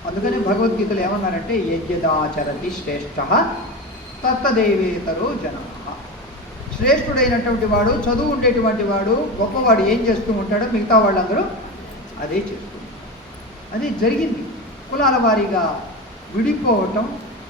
అందుకని భగవద్గీతలు ఏమన్నారంటే, యజ్ఞదాచరతి శ్రేష్ఠ తత్తదేవేతరో జన. శ్రేష్ఠుడైనటువంటి వాడు, చదువు ఉండేటువంటి వాడు, గొప్పవాడు ఏం చేస్తూ ఉంటాడో మిగతా వాళ్ళందరూ అదే చేస్తున్నారు. అది జరిగింది. కులాల వారీగా విడిపోవటం,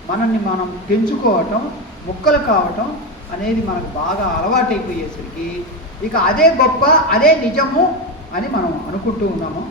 మనల్ని మనం పెంచుకోవటం, ముక్కలు కావటం అనేది మనకు బాగా అలవాటైపోయేసరికి ఇక అదే గొప్ప, అదే నిజము అని మనం అనుకుంటూ ఉన్నాము.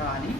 కానీ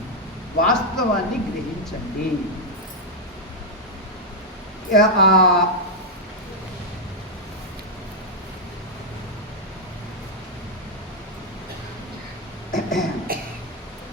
వాస్తవాన్ని గ్రహించండి.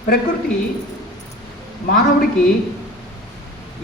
ప్రకృతి మానవుడికి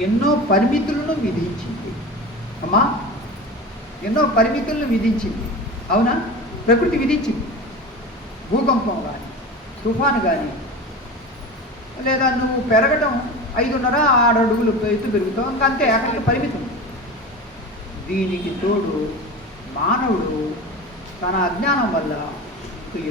ఎన్నో పరిమితులను విధించింది. అమ్మా, ఎన్నో పరిమితులను విధించింది. అవునా? ప్రకృతి విధించింది. భూకంపం కానీ, తుఫాను కానీ, లేదా నువ్వు పెరగటం 5.5-6 అడుగులు ఎత్తు పెరుగుతావు, ఇంకంతే, అక్కడికి పరిమితం. దీనికి తోడు మానవుడు తన అజ్ఞానం వల్ల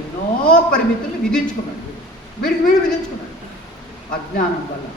ఎన్నో పరిమితులను విధించుకున్నాడు. వీడికి వీడు విధించుకున్నాడు అజ్ఞానం వల్ల.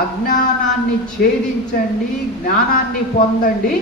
అజ్ఞానాన్ని ఛేదించండి, జ్ఞానాన్ని పొందండి.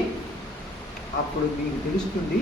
అప్పుడు మీకు తెలుస్తుంది,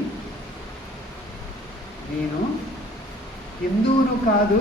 నేను హిందువును కాదు,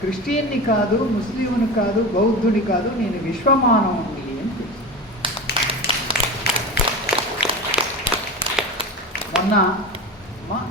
క్రిస్టియన్ని కాదు, ముస్లింను కాదు, బౌద్ధుని కాదు, నేను విశ్వమానవుని అని తెలుసు.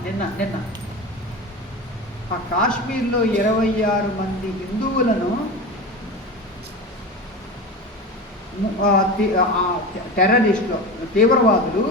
నిన్న ఆ కాశ్మీర్లో 26 మంది హిందువులను టెర్రరిస్టులు, తీవ్రవాదులు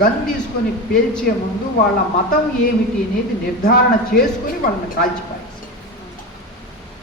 గన్ తీసుకొని పేల్చే ముందు వాళ్ళ మతం ఏమిటి అనేది నిర్ధారణ చేసుకొని వాళ్ళని కాల్చిపారేశారు.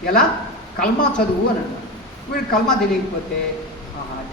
ఎలా? కల్మా చదువు అని అన్నారు. వీడు కల్మా తెలియకపోతే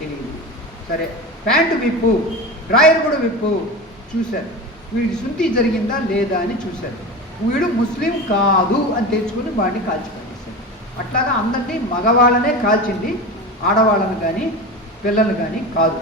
తెలియదు. సరే, ప్యాంటు విప్పు, డ్రాయర్ కూడా విప్పు, చూశారు. వీడికి శుద్ధి జరిగిందా లేదా అని చూశారు. వీడు ముస్లిం కాదు అని తెచ్చుకుని వాడిని కాల్చిపట్టేశారు. అట్లాగా అందరినీ మగవాళ్ళనే కాల్చింది, ఆడవాళ్ళని కానీ పిల్లల్ని కానీ కాదు.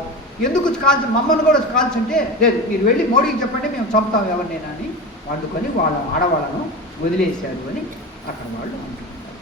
ఎందుకు మమ్మల్ని కూడా కాల్చుంటే లేదు, మీరు వెళ్ళి మోడీకి చెప్పండి మేము చంపుతాం ఎవరినైనా అని వండుకొని వాళ్ళ ఆడవాళ్ళను వదిలేశారు అని అక్కడ వాళ్ళు అంటున్నారు.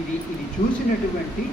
ఇది చూసినటువంటి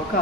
ఒక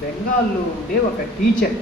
బెంగాల్లో ఉండే ఒక టీచర్,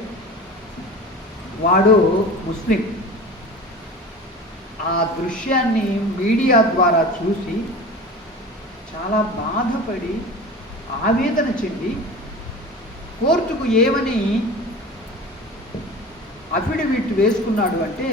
వాడు ముస్లిం, ఆ దృశ్యాన్ని మీడియా ద్వారా చూసి చాలా బాధపడి ఆవేదన చెంది కోర్టుకు ఏమని అఫిడవిట్ వేసుకున్నాడు అంటే,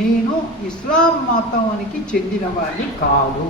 నేను ఇస్లాం మతానికి చెందిన వాడిని కాదు,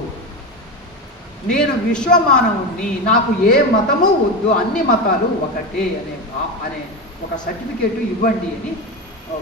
నేను విశ్వమానవుణ్ణి, నాకు ఏ మతము వద్దు, అన్ని మతాలు ఒకటే అనే ఒక సర్టిఫికేట్ ఇవ్వండి అని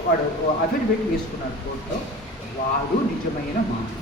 వాడు అఫిడవిట్ వేసుకున్నాడు కోర్టులో. వాడు నిజమైన మానవుడు.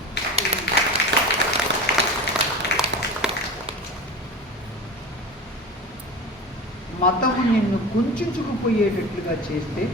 మతము నిన్ను కుంచుకుపోయేటట్లుగా చేస్తే,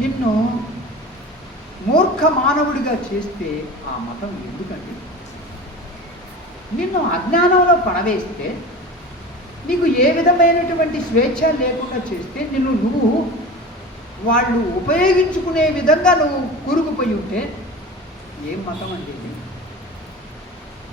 నిన్ను మూర్ఖ మానవుడిగా చేస్తే ఆ మతం ఎందుకండి? నిన్ను అజ్ఞానంలో పడవేస్తే, నీకు ఏ విధమైనటువంటి స్వేచ్ఛ లేకుండా చేస్తే, నువ్వు వాళ్ళు ఉపయోగించుకునే విధంగా నువ్వు కూరుకుపోయి ఉంటే ఏం మతం అండి?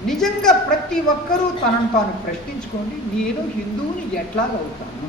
నిజంగా ప్రతి ఒక్కరూ తనను తాను ప్రశ్నించుకోండి, నేను హిందువుని ఎట్లాగవుతాను,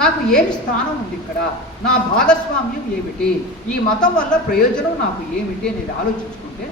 నాకు ఏమి స్థానం ఉంది ఇక్కడ, నా భాగస్వామ్యం ఏమిటి, ఈ మతం వల్ల ప్రయోజనం నాకు ఏమిటి అనేది ఆలోచించుకుంటే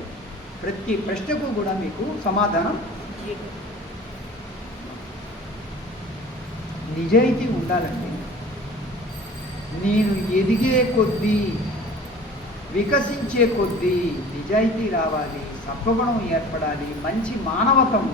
ప్రతి ప్రశ్నకు కూడా మీకు సమాధానం. నిజాయితీ ఉండాలండి. నేను ఎదిగే కొద్దీ, వికసించే కొద్దీ నిజాయితీ రావాలి, సత్వగుణం ఏర్పడాలి, మంచి మానవత్వం,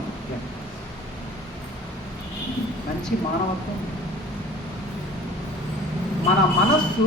మంచి మానవత్వం. మన మనస్సు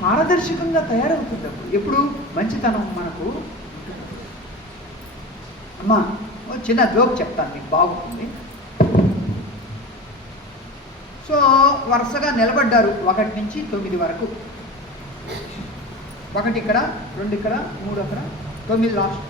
పారదర్శకంగా తయారవుతుంది ఎప్పుడు మంచితనం మనకు. అమ్మా చిన్న జోక్ చెప్తాను, మీకు బాగుంటుంది. సో వరుసగా నిలబడ్డారు 1 నుంచి 9 వరకు. 1 ఇక్కడ, 2 ఇక్కడ, 3 అక్కడ, 9 లాస్ట్.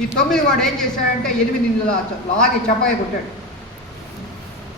ఈ 9 వాడు ఏం చేశాడంటే 8 లాగి చపాయి కొట్టాడు.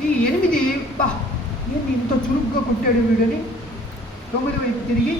ఈ 8 నేను ఇంత చురుగ్గా కొట్టాడు వీడని 9 వైపు తిరిగి,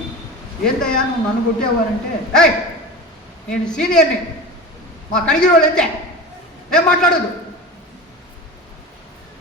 ఏందయ్యా నువ్వు నన్ను కొట్టేవారంటే, ఏయ్ నేను సీనియర్ని, మా కడిగిన వాళ్ళు అంతే, ఏం మాట్లాడదు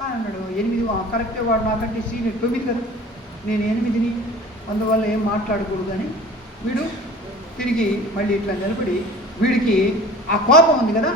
అన్నాడు. 8 కరెక్టే, వాడు నాకంటే సీనియర్, 9 కదా, నేను 8ని, అందువల్ల ఏం మాట్లాడకూడదు అని వీడు తిరిగి మళ్ళీ ఇట్లా నిలబడి, వీడికి ఆ కోపం ఉంది కదా,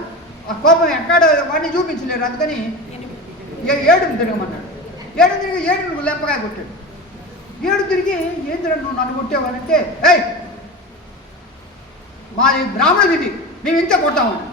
ఆ కోపం ఎక్కడ వాడిని చూపించలేరు, అందుకని 7 తిరగమన్నాడు. 7 తిరిగి 7 లెప్పగా కొట్టాడు. 7 తిరిగి ఏంద్ర నువ్వు నన్ను కొట్టేవానంటే, ఏయ్ మాది బ్రాహ్మణ విధి, మేము ఇంతే కొట్టామని.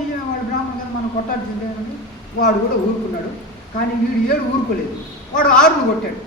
నిజమే, వాడు బ్రాహ్మణ కదా, మనం కొట్టాల్సిందేనని వాడు కూడా ఊరుకున్నాడు. కానీ వీడు 7 ఊరుకోలేదు, వాడు 6 కొట్టాడు.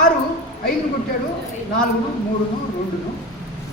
6, 5 కొట్టాడు, 4, 3, 2,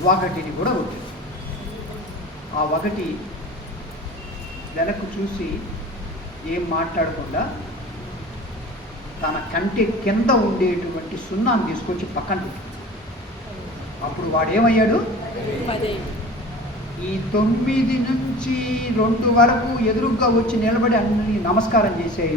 1ని కూడా కొట్టాడు. ఆ 1 వెనక్కు చూసి ఏం మాట్లాడకుండా తన కంటి కింద ఉండేటువంటి సున్నాన్ని తీసుకొచ్చి పక్కన పెట్టాడు. అప్పుడు వాడేమయ్యాడు? ఈ 9 నుంచి 2 వరకు ఎదురుగ్గా వచ్చి నిలబడి అన్ని నమస్కారం చేసాయి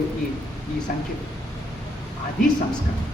ఈ సంఖ్యలు. అది సంస్కారం.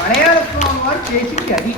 మలయాళ స్వామి వారు చేసింది అది.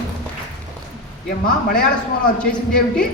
ఏమ్మా మలయాళ స్వామి వారు చేసింది ఏమిటి?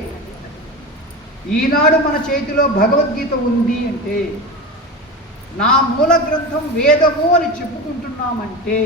ఈనాడు మన చేతిలో భగవద్గీత ఉంది అంటే, నా మూల గ్రంథం వేదము అని చెప్పుకుంటున్నామంటే,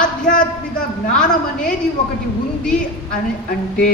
ఆధ్యాత్మిక జ్ఞానం అనేది ఒకటి ఉంది అని అంటే,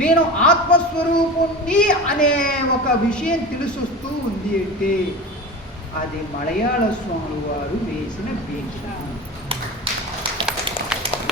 నేను ఆత్మస్వరూపుణ్ణి అనే ఒక విషయం తెలుసొస్తూ ఉంది అంటే, అది మలయాళ స్వాములు వారు వేసిన బీజం.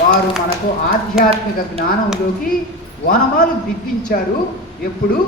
వారు మనకు ఆధ్యాత్మిక జ్ఞానంలోకి వనమాలు దిద్దించారు. ఎప్పుడు?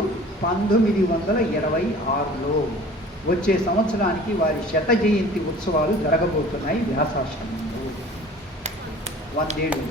1926లో. వచ్చే సంవత్సరానికి వారి 100వ జయంతి ఉత్సవాలు జరగబోతున్నాయి వ్యాసాశ్రమంలో. 100 ఏళ్ళు.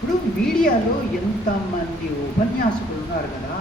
ఇప్పుడు మీడియాలో ఎంతమంది ఉపన్యాసకులు ఉన్నారు కదా,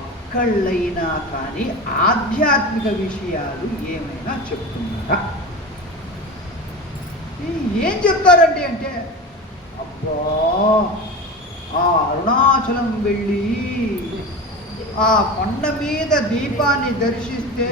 ఒక్కళ్ళైనా కానీ ఆధ్యాత్మిక విషయాలు ఏమైనా చెప్తున్నారా? ఏం చెప్తారండి అంటే, అబ్బా ఆ అరుణాచలం వెళ్ళి ఆ కొండ మీద దీపాన్ని దర్శిస్తే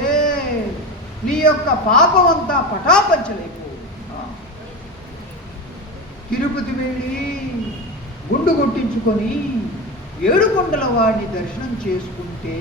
నీ యొక్క పాపం అంతా పటాపంచలైపో. తిరుపతి వెళ్ళి గుండు కొట్టించుకొని ఏడుకొండల వాడిని దర్శనం చేసుకుంటే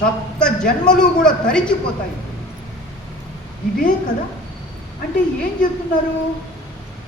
సప్త జన్మలు కూడా తరిచిపోతాయి. ఇదే కదా అంటే ఏం చెప్తున్నారు?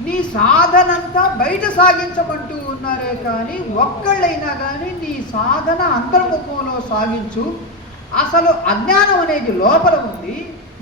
నీ సాధనంతా బయట సాగించమంటూ ఉన్నారే కానీ ఒక్కళ్ళైనా కానీ నీ సాధన అంతర్ముఖంలో సాగించు. అసలు అజ్ఞానం అనేది లోపల ఉంది.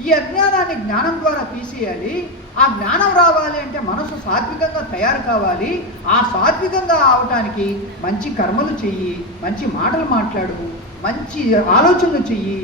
ఈ అజ్ఞానాన్ని జ్ఞానం ద్వారా తీసేయాలి. ఆ జ్ఞానం రావాలి అంటే మనసు సాత్వికంగా తయారు కావాలి. ఆ సాత్వికంగా అవటానికి మంచి కర్మలు చెయ్యి, మంచి మాటలు మాట్లాడు, మంచి ఆలోచనలు చెయ్యి,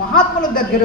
మహాత్ముల దగ్గర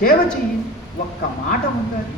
సేవ చెయ్యి. ఒక్క మాట ఉండాలి,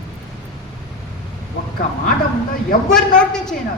ఒక్క మాట ఉందా? ఎవరి నోటి నుంచి అయినా.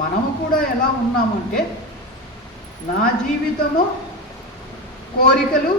మనము కూడా ఎలా ఉన్నామంటే, నా జీవితము కోరికలు,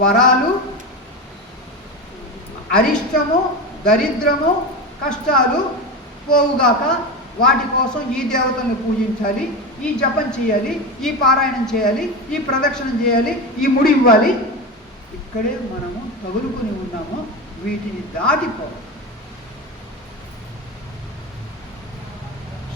వరాలు, అరిష్టము, దరిద్రము, కష్టాలు పోవుగాక, వాటి కోసం ఈ దేవతలను పూజించాలి, ఈ జపం చేయాలి, ఈ పారాయణం చేయాలి, ఈ ప్రదక్షిణం చేయాలి, ఈ ముడి ఇవ్వాలి. ఇక్కడే మనము తగులుకొని ఉన్నాము. వీటిని దాటిపోవాలి.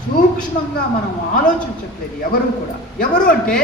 సూక్ష్మంగా మనం ఆలోచించట్లేదు ఎవరు కూడా. ఎవరు అంటే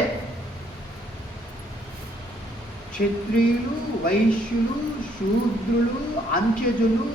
క్షత్రియులు, వైశ్యులు, శూద్రులు, అంత్యజులు,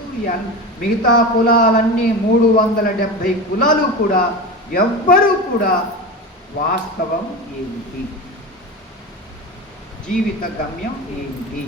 మిగతా కులాలన్నీ 370 కులాలు కూడా ఎవ్వరూ కూడా వాస్తవం ఏమిటి, జీవిత గమ్యం ఏమిటి?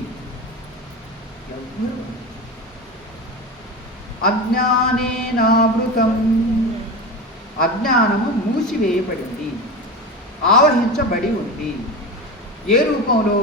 ఎవ్వరు. అజ్ఞానేనావృతం, అజ్ఞానము మూసివేయబడింది, ఆవహించబడి ఉంది. ఏ రూపంలో?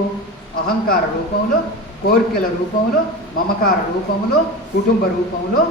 అహంకార రూపంలో, కోరికల రూపంలో, మమకార రూపంలో, కుటుంబ రూపంలో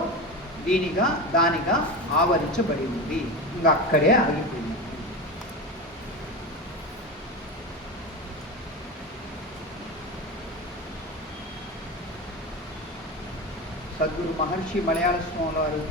దానిగా ఆవరించబడి ఉంది. ఇంకా అక్కడే ఆగిపోయింది. సద్గురు మహర్షి మలయాళ స్వామి వారు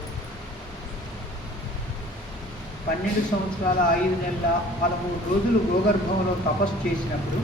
12 సంవత్సరాల 5 నెలల 13 రోజులు గోగర్భంలో తపస్సు చేసినప్పుడు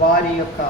వారి యొక్క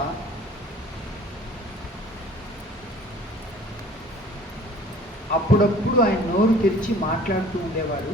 అప్పుడప్పుడు ఆయన నోరు తెరిచి మాట్లాడుతూ ఉండేవారు.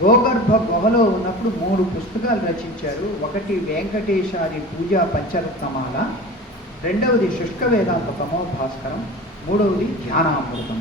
గోగర్భ గుహలో ఉన్నప్పుడు 3 పుస్తకాలు రచించారు. ఒకటి వెంకటేశారి పూజా పంచరత్నమాల, రెండవది శుష్క వేదాంత తమోభాస్కరం, మూడవది ధ్యానామృతం.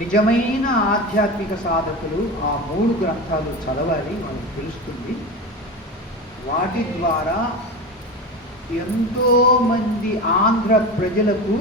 నిజమైన ఆధ్యాత్మిక సాధకులు ఆ 3 గ్రంథాలు చదవాలి, వాళ్ళకి తెలుస్తుంది. వాటి ద్వారా ఎంతోమంది ఆంధ్ర ప్రజలకు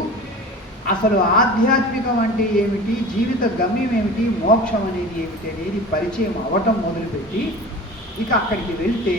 అసలు ఆధ్యాత్మికం అంటే ఏమిటి, జీవిత గమ్యం ఏమిటి, మోక్షం అనేది ఏమిటి అనేది పరిచయం అవటం మొదలుపెట్టి ఇక అక్కడికి వెళ్తే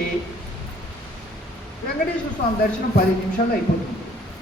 వెంకటేశ్వర స్వామి దర్శనం 10 నిమిషాల్లో అయిపోతుంది.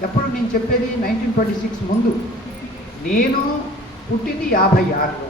ఎప్పుడు నేను చెప్పేది 1926 ముందు. నేను పుట్టింది 56లో.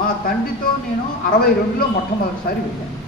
మా తండ్రితో నేను 62లో మొట్టమొదటిసారి వెళ్ళాను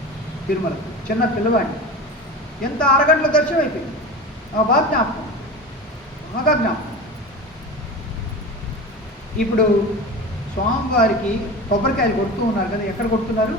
తిరుమలకు. చిన్న పిల్లవాడిని. ఎంత అరగంటల దర్శనం అయిపోయింది. బాగా జ్ఞాపకం, బాగా జ్ఞాపకం. ఇప్పుడు స్వామివారికి కొబ్బరికాయలు కొడుతూ ఉన్నారు కదా, ఎక్కడ కొడుతున్నారు?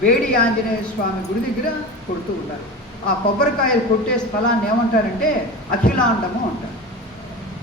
వేడి ఆంజనేయ స్వామి గుడి దగ్గర కొడుతూ ఉన్నారు. ఆ కొబ్బరికాయలు కొట్టే స్థలాన్ని ఏమంటారంటే అఖిలాండము అంటారు.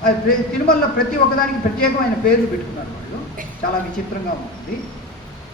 అది తిరుమలలో ప్రతి ఒక్కదానికి ప్రత్యేకమైన పేర్లు పెట్టుకున్నారు వాళ్ళు. చాలా విచిత్రంగా ఉంటుంది.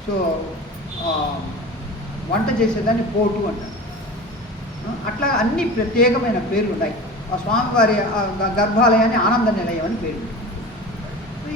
సో వంట చేసేదాన్ని పోటు అంటారు. అట్లా అన్ని ప్రత్యేకమైన పేర్లు ఉన్నాయి. ఆ స్వామివారి గర్భాలయాన్ని ఆనంద నిలయం అని పేరు,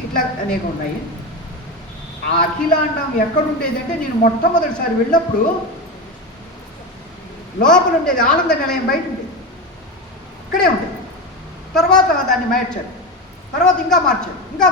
ఇట్లా అనేక ఉన్నాయి. ఆ అఖిలాండం ఎక్కడుండేది అంటే, నేను మొట్టమొదటిసారి వెళ్ళినప్పుడు లోపల ఉండేది ఆనంద నిలయం, బయట ఉండేది, ఇక్కడే ఉండేది. తర్వాత దాన్ని మార్చారు, తర్వాత ఇంకా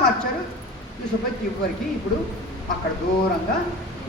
మార్చారు తీసుకుపోయి తిరుపతికి ఇప్పుడు అక్కడ దూరంగా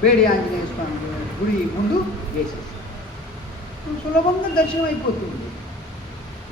వేడి ఆంజనేయ స్వామి గుడి ముందు వేసేసి సులభంగా దర్శనం అయిపోతుంది.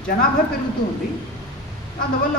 జనాభా పెరుగుతూ ఉంది, అందువల్ల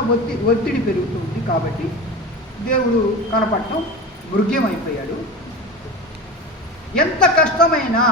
ఒత్తిడి పెరుగుతూ ఉంది. కాబట్టి దేవుడు కనపడటం మృగ్యమైపోయాడు. ఎంత కష్టమైనా,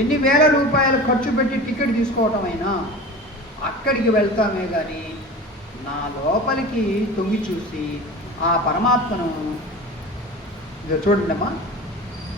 ఎన్ని వేల రూపాయలు ఖర్చు పెట్టి టికెట్ తీసుకోవటమైనా అక్కడికి వెళ్తామే కానీ నా లోపలికి తొంగి చూసి ఆ పరమాత్మను చూడండమ్మా,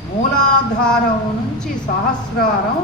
మూలాధారం నుంచి సహస్రారం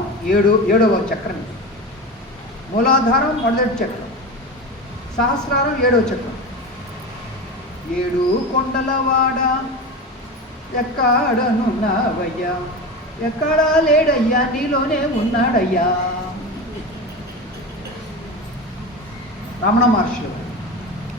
ఏడవ చక్రం. మూలాధారం మొదటి చక్రం, సహస్రారం 7వ చక్రం. 7 కొండలవాడ ఎక్కడనున్నావయ్యా, ఎక్కడా లేడయ్యా, నీలోనే ఉన్నాడయ్యా. రమణ మహర్షి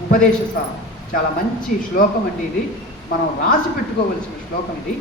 ఉపదేశ సారం. చాలా మంచి శ్లోకం అండి ఇది, మనం రాసి పెట్టుకోవలసిన శ్లోకం ఇది.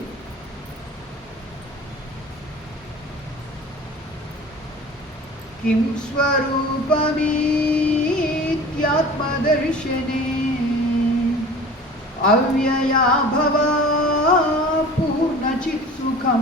కిం స్వరూపమీత్యాత్మదర్శనే అవ్యయా భవా పూర్ణచిత్సుఖం.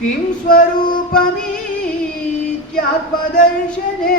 కిం స్వరూపమీత్యాత్మదర్శనే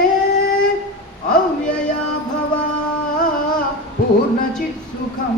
అవ్యయా భవా పూర్ణచిత్సుఖం.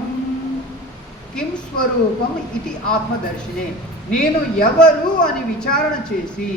కిం స్వరూపం ఇది ఆత్మదర్శనే. నేను ఎవరు అని విచారణ చేసి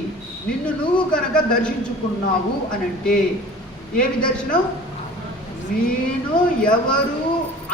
నిన్ను నువ్వు కనుక దర్శించుకున్నావు అనంటే ఏమి దర్శనం? నేను ఎవరు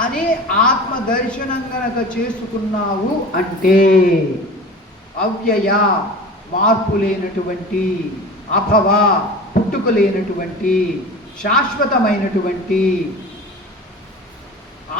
అనే ఆత్మ దర్శనం కనుక చేసుకున్నావు అంటే అవ్యయ, మార్పు లేనటువంటి, అభవ, పుట్టుక లేనటువంటి, శాశ్వతమైనటువంటి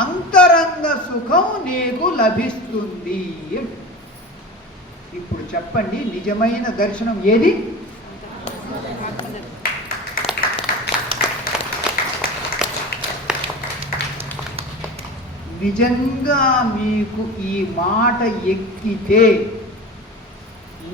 అంతరంగ సుఖం నీకు లభిస్తుంది. ఇప్పుడు చెప్పండి, నిజమైన దర్శనం ఏది? నిజంగా మీకు ఈ మాట ఎక్కితే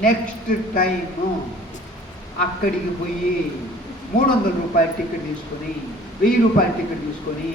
నెక్స్ట్ టైము అక్కడికి పోయి 300 రూపాయల టికెట్ తీసుకొని, 1000 రూపాయల టికెట్ తీసుకొని,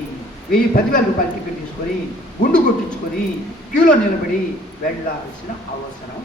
10,000 రూపాయల టికెట్ తీసుకొని, గుండు కొట్టించుకొని క్యూలో నిలబడి వెళ్ళాల్సిన అవసరం.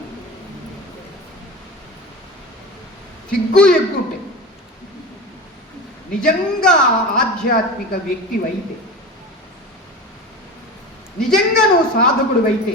సిగ్గు ఎక్కుంటే నిజంగా ఆధ్యాత్మిక వ్యక్తివైతే, నిజంగా నువ్వు సాధకుడివైతే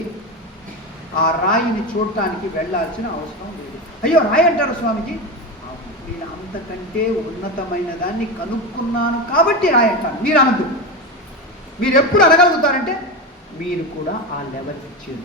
ఆ రాయిని చూడటానికి వెళ్ళాల్సిన అవసరం లేదు. అయ్యో రాయి అంటారు స్వామిజీ, నేను అంతకంటే ఉన్నతమైన దాన్ని కనుక్కున్నాను కాబట్టి రాయి అంటాను. మీరు అనద్దు. మీరు ఎప్పుడు అనగలుగుతారంటే మీరు కూడా ఆ లెవెల్ ఇచ్చారు.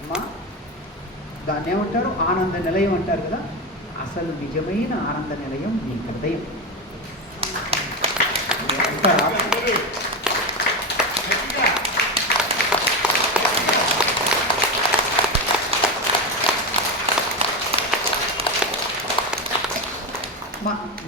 అమ్మా, దాన్ని ఏమంటారు? ఆనంద నిలయం అంటారు కదా. అసలు నిజమైన ఆనంద నిలయం మీ హృదయం.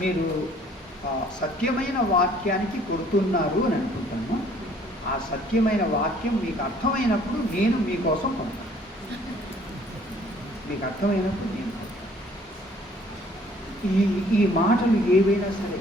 మీరు సత్యమైన వాక్యానికి కొడుతున్నారు అని అనుకుంటాను. ఆ సత్యమైన వాక్యం మీకు అర్థమైనప్పుడు నేను మీకోసం కొడతాను. మీకు అర్థమైనప్పుడు నేను ఈ మాటలు ఏవైనా సరే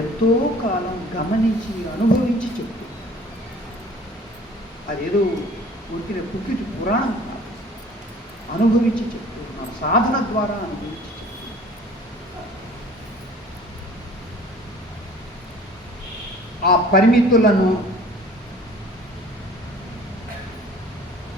ఎంతో కాలం గమనించి అనుభవించి చెప్తాను. అదేదో ఉరికిన పుట్టిటి పురాణం కాదు, అనుభవించి చెప్తున్నాను. సాధన ద్వారా అనుభవించి ఆ పరిమితులను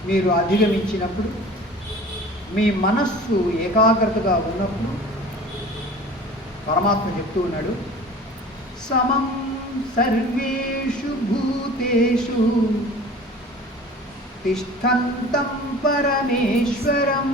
మీరు అధిగమించినప్పుడు, మీ మనస్సు ఏకాగ్రతగా ఉన్నప్పుడు పరమాత్మ చెప్తూ ఉన్నాడు, సమం సర్వేషు భూతేషు తిష్టంతం పరమేశ్వరం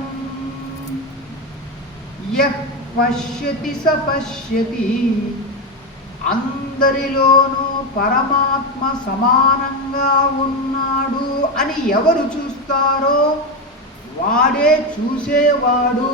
యః పశ్యతి స పశ్యతి. అందరిలోనూ పరమాత్మ సమానంగా ఉన్నాడు అని ఎవరు చూస్తారో వాడే చూసేవాడు,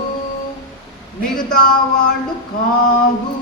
మిగతా వాళ్ళు కాదు.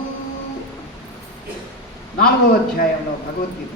4వ అధ్యాయంలో భగవద్గీత.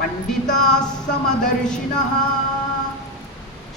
పండితా సమదర్శినః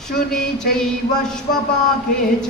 శుని చైవ శ్వపాకే చ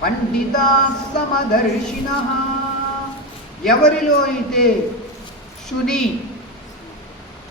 పండితా సమదర్శినః. ఎవరిలో అయితే శుని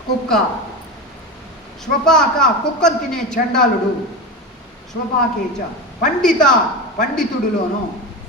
కుక్క, శ్వపాక కుక్కను తినే చండాలుడు, శ్వపాకేచ పండిత పండితుడిలోను,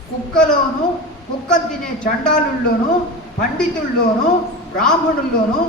కుక్కలోను కుక్కను తినే చండాలుల్లోనూ పండితుల్లోనూ బ్రాహ్మణుల్లోనూ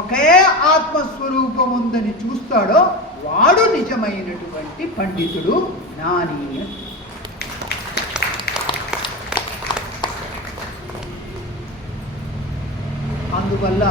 ఒకే ఆత్మస్వరూపం ఉందని చూస్తాడో వాడు నిజమైనటువంటి పండితుడు, జ్ఞాని. అందువల్ల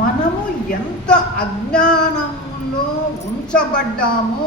మనము ఎంత అజ్ఞానంలో ఉంచబడ్డామో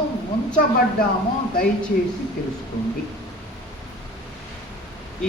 దయచేసి తెలుసుకోండి.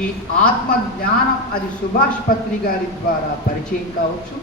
ఈ ఆత్మజ్ఞానం అది సుభాష్ పత్రి గారి ద్వారా పరిచయం కావచ్చు,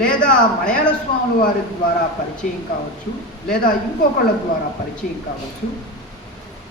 లేదా మలయాళ స్వాముల వారి ద్వారా పరిచయం కావచ్చు, లేదా ఇంకొకళ్ళ ద్వారా పరిచయం కావచ్చు.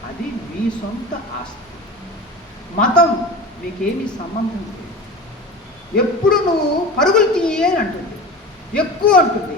అది మీ సొంత ఆస్తి. మతం మీకేమీ సంబంధం లేదు. ఎప్పుడు నువ్వు పరుగులు తీయే అని అంటుంది, ఎక్కువ అంటుంది,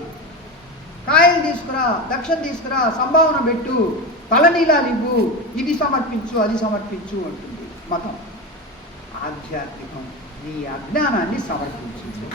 కాయలు తీసుకురా, దక్షిణ తీసుకురా, సంభావన పెట్టు, తలనీలాలు ఇవ్వు, ఇది సమర్పించు, అది సమర్పించు అంటుంది మతం. ఆధ్యాత్మికం నీ అజ్ఞానాన్ని సమర్పించింది.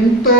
ఎంతో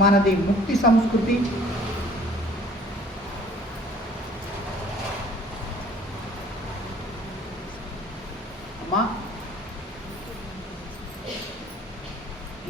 మనది ముక్తి సంస్కృతి. అమ్మా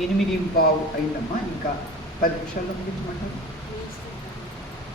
8:15 అయిందమ్మా, ఇంకా 10 నిమిషాల్లో ముగించమంటారు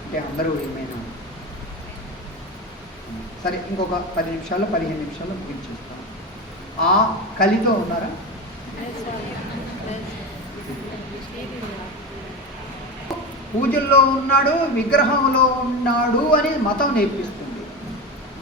అంటే అందరూ ఏమైనా సరే, ఇంకొక 10 నిమిషాల్లో 15 నిమిషాల్లో ముగించేస్తాను. ఆ కలితో ఉన్నారా? పూజల్లో ఉన్నాడు, విగ్రహంలో ఉన్నాడు అని మతం నేర్పిస్తుంది.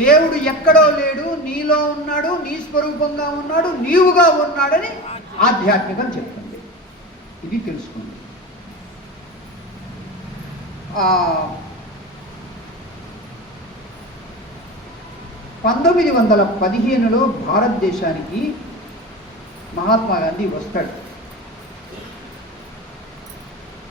దేవుడు ఎక్కడో లేడు, నీలో ఉన్నాడు, నీ స్వరూపంగా ఉన్నాడు, నీవుగా ఉన్నాడని ఆధ్యాత్మికం చెప్తుంది. ఇది తెలుసుకోండి. 1915లో భారతదేశానికి మహాత్మా గాంధీ వస్తాడు.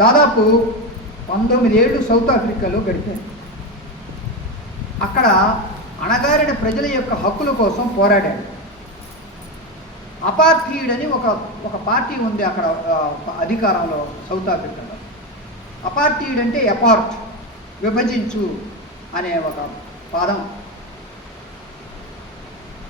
దాదాపు 19 ఏళ్ళు సౌత్ ఆఫ్రికాలో గడిపారు. అక్కడ అణగారిన ప్రజల యొక్క హక్కుల కోసం పోరాడాడు. అపార్థీయుడ్ అని ఒక పార్టీ ఉంది అక్కడ అధికారంలో సౌత్ ఆఫ్రికాలో. అపార్థీయుడ్ అంటే అపార్ట్, విభజించు అనే ఒక పదం.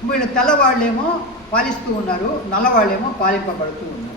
వీళ్ళు తెల్లవాళ్ళేమో పాలిస్తూ ఉన్నారు, నల్లవాళ్ళేమో పాలింపబడుతూ ఉన్నారు.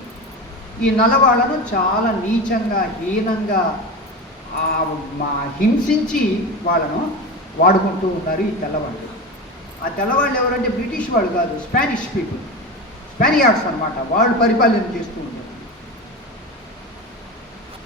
ఈ నల్లవాళ్లను చాలా నీచంగా, హీనంగా హింసించి వాళ్ళను వాడుకుంటూ ఉన్నారు ఈ తెల్లవాళ్ళు. ఆ తెల్లవాళ్ళు ఎవరంటే బ్రిటిష్ వాళ్ళు కాదు, స్పానిష్ పీపుల్, స్పానియార్డ్స్ అన్నమాట. వాళ్ళు పరిపాలన చేస్తూ ఉన్నారు.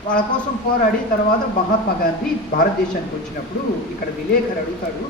వాళ్ళ కోసం పోరాడి తర్వాత మహాత్మా గాంధీ భారతదేశానికి వచ్చినప్పుడు ఇక్కడ విలేకరు అడుగుతాడు,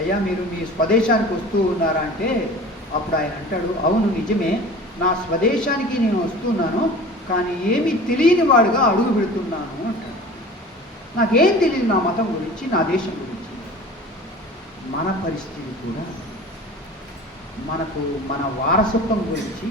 అయ్యా మీరు మీ స్వదేశానికి వస్తూ ఉన్నారా అంటే అప్పుడు ఆయన అంటాడు, అవును నిజమే, నా స్వదేశానికి నేను వస్తున్నాను, కానీ ఏమీ తెలియని వాడుగా అడుగు పెడుతున్నాను అంటాడు. నాకేం తెలియదు నా మతం గురించి, నా దేశం గురించి. మన పరిస్థితి కూడా మనకు మన వారసత్వం గురించి,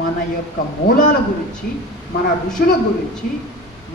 మన యొక్క మూలాల గురించి, మన ఋషుల గురించి,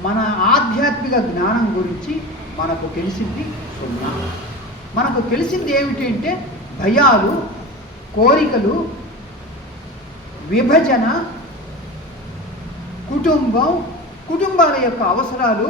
మన ఆధ్యాత్మిక జ్ఞానం గురించి మనకు తెలిసింది సున్నా. మనకు తెలిసింది ఏమిటంటే భయాలు, కోరికలు, విభజన, కుటుంబాల యొక్క అవసరాలు.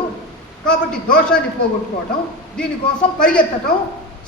కాబట్టి దోషాన్ని పోగొట్టుకోవటం, దీనికోసం పరిగెత్తటం,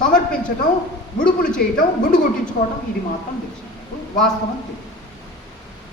సమర్పించటం, ముడుపులు చేయటం, గుండు కొట్టించుకోవటం, ఇది మాత్రం తెలిసినట్టు వాస్తవం తెలియదు.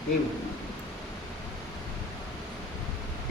దేవుడు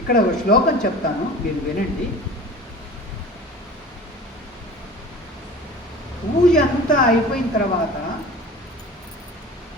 ఇక్కడ ఒక శ్లోకం చెప్తాను, మీరు వినండి. పూజ అంతా అయిపోయిన తర్వాత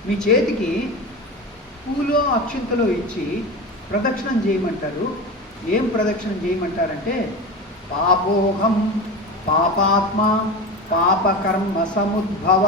మీ చేతికి పూలో అక్షింతలో ఇచ్చి ప్రదక్షిణం చేయమంటారు. ఏం ప్రదక్షిణం చేయమంటారంటే పాపోహం పాపాత్మ పాపకర్మ సముద్భవ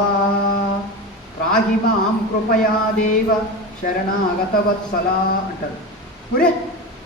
త్రాహి మాం కృపయా దేవ శరణాగతవత్సల అంటారు. ఒరే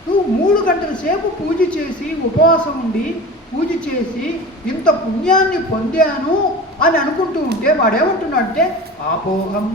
నువ్వు 3 గంటల సేపు పూజ చేసి ఉపవాసం ఉండి పూజ చేసి ఇంత పుణ్యాన్ని పొందాను అని అనుకుంటూ ఉంటే వాడేమంటున్నాడంటే పాపోహం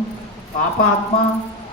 పాపాత్మ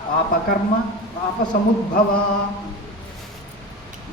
పాపకర్మ పాప సముద్భవ,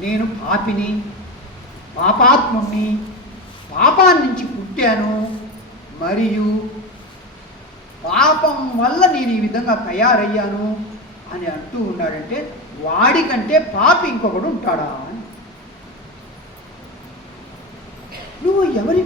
నేను పాపిని, పాపాత్ముణ్ణి, పాపాన్ని నుంచి పుట్టాను, మరియు పాపం వల్ల నేను ఈ విధంగా తయారయ్యాను అని అంటూ ఉన్నాడంటే వాడికంటే పాపి ఇంకొకడు ఉంటాడా అని. నువ్వు ఎవరి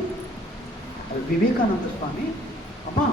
వివేకానంద స్వామి, అమ్మా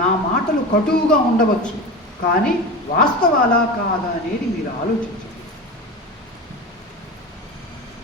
నా మాటలు కటువుగా ఉండవచ్చు, కానీ వాస్తవాలా కాదా అనేది మీరు ఆలోచించండి.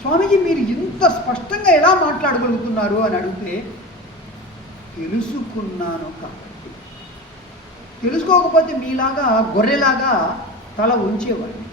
స్వామీజీ మీరు ఇంత స్పష్టంగా ఎలా మాట్లాడగలుగుతున్నారు అని అడిగితే, తెలుసుకున్నాను కాబట్టి. తెలుసుకోకపోతే మీలాగా గొర్రెలాగా తల ఉంచేవాడిని.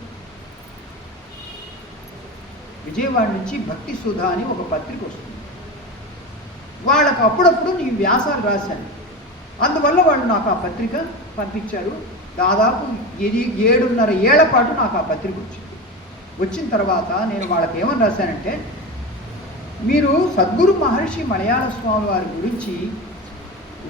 విజయవాడ నుంచి భక్తి సుధా అని ఒక పత్రిక వస్తుంది. వాళ్ళకు అప్పుడప్పుడు నీ వ్యాసాలు రాశాను, అందువల్ల వాళ్ళు నాకు ఆ పత్రిక పంపించారు. దాదాపు 7.5 ఏళ్ల పాటు నాకు ఆ పత్రిక వచ్చింది. వచ్చిన తర్వాత నేను వాళ్ళకి ఏమని రాశానంటే, మీరు సద్గురు మహర్షి మలయాళ స్వామి వారి గురించి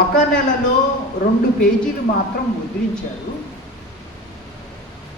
1 నెలలో 2 పేజీలు మాత్రం ముద్రించారు.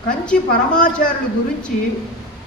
కంచి పరమాచార్యుల గురించి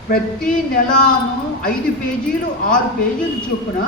ప్రతి నెలను 5 పేజీలు 6 పేజీలు చొప్పున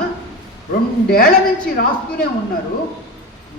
2 ఏళ్ల నుంచి రాస్తూనే ఉన్నారు.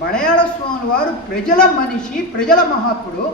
మలయాళ స్వామి వారు ప్రజల మనిషి, ప్రజల మహాత్ముడు.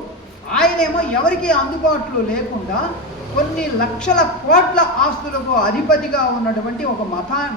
ఆయనేమో ఎవరికీ అందుబాటులో లేకుండా కొన్ని లక్షల కోట్ల ఆస్తులకు అధిపతిగా ఉన్నటువంటి ఒక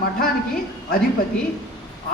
మఠానికి అధిపతి.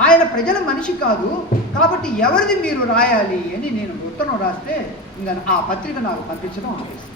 ఆయన ప్రజల మనిషి కాదు, కాబట్టి ఎవరిది మీరు రాయాలి అని నేను ఉత్తరం రాస్తే ఇంకా ఆ పత్రిక నాకు పంపించడం ఆపేసింది.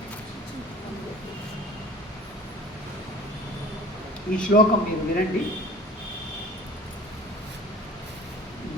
ఈ శ్లోకం మీరు వినండి.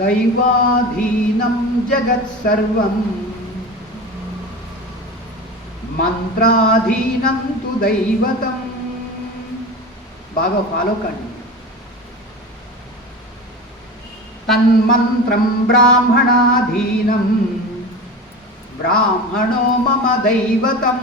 దైవాధీనం జగత్ సర్వం మంత్రాధీనం తు దైవతం. బాగా ఫాలో కండి. తన్మంత్రం బ్రాహ్మణాధీనం బ్రాహ్మణో మమ దైవతం.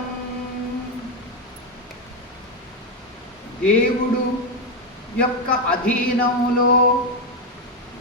దేవుడు యొక్క అధీనంలో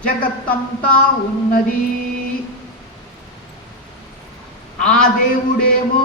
జగత్తంతా ఉన్నది. ఆ దేవుడేమో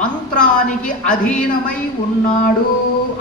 మంత్రానికి అధీనమై ఉన్నాడు,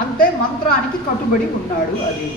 అంటే మంత్రానికి కట్టుబడి ఉన్నాడు. అది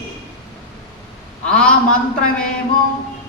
ఆ మంత్రమేమో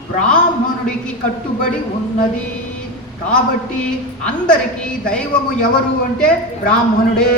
బ్రాహ్మణుడికి కట్టుబడి ఉన్నది. కాబట్టి అందరికీ దైవము ఎవరు అంటే బ్రాహ్మణుడే.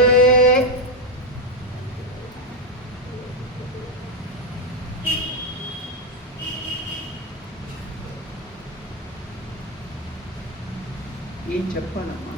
ఏం చెప్పాలమ్మా?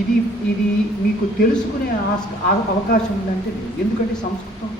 ఇది మీకు తెలుసుకునే అవకాశం ఉందంటే లేదు, ఎందుకంటే సంస్కృతం.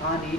కానీ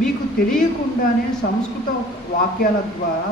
మీకు తెలియకుండానే సంస్కృత వాక్యాల ద్వారా,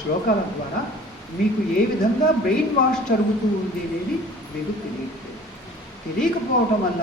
శ్లోకాల ద్వారా మీకు ఏ విధంగా బ్రెయిన్ వాష్ జరుగుతూ ఉంది అనేది మీకు తెలియట్లేదు. తెలియకపోవటం వల్ల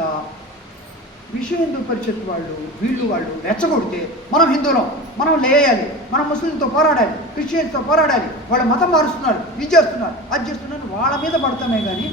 విశ్వ హిందూ పరిషత్ వాళ్ళు రెచ్చగొడితే మనం హిందువులం, మనం లేయాలి, మనం ముస్లింతో పోరాడాలి, క్రిస్టియన్స్తో పోరాడాలి, వాళ్ళ మతం మారుస్తున్నారు, ఇది చేస్తున్నారు, అది చేస్తున్నారు, వాళ్ళ మీద పడతామే. కానీ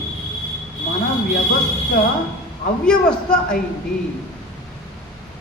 మన వ్యవస్థ అవ్యవస్థ అయింది,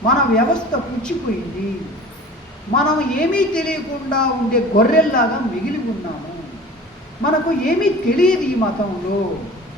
మన వ్యవస్థ పుచ్చిపోయింది. మనం ఏమీ తెలియకుండా ఉండే గొర్రెల్లాగా మిగిలి ఉన్నాము. మనకు ఏమీ తెలియదు, ఈ మతంలో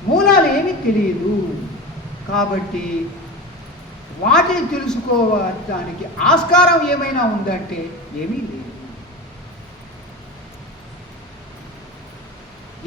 మూలాలు ఏమీ తెలియదు. కాబట్టి వాటిని తెలుసుకోవడానికి ఆస్కారం ఏమైనా ఉందంటే ఏమీ లేదు.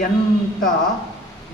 ఎంత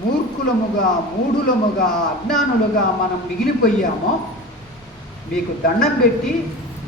మూర్ఖులముగా, మూఢులముగా, అజ్ఞానులుగా మనం మిగిలిపోయామో మీకు దండం పెట్టి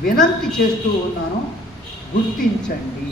వినంతి చేస్తూ ఉన్నాను. గుర్తించండి,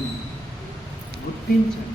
గుర్తించండి.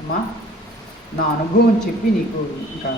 అమ్మా, నా అనుభవం చెప్పి నీకు ఇంకా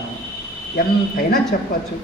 ఎంతైనా చెప్పచ్చు.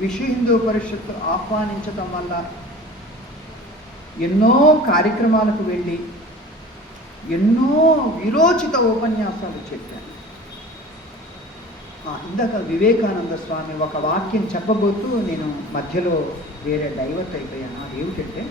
విశ్వ హిందూ పరిషత్తు ఆహ్వానించడం వల్ల ఎన్నో కార్యక్రమాలకు వెళ్ళి ఎన్నో విరోచిత ఉపన్యాసాలు చెప్పాను. ఇందాక వివేకానంద స్వామి ఒక వాక్యం చెప్పబోతూ నేను మధ్యలో వేరే డైవర్ట్ అయిపోయాను. అదేమిటంటే,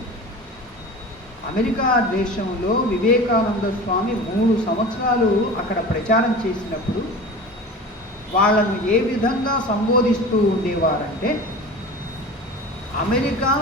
అమెరికా దేశంలో వివేకానంద స్వామి 3 సంవత్సరాలు అక్కడ ప్రచారం చేసినప్పుడు వాళ్ళను ఏ విధంగా సంబోధిస్తూ ఉండేవారంటే, అమెరికా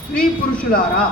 స్త్రీ పురుషులారా,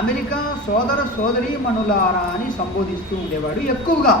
అమెరికా సోదర సోదరీమణులారా అని సంబోధిస్తూ ఉండేవాడు. ఎక్కువగా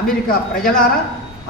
అమెరికా ప్రజలారా,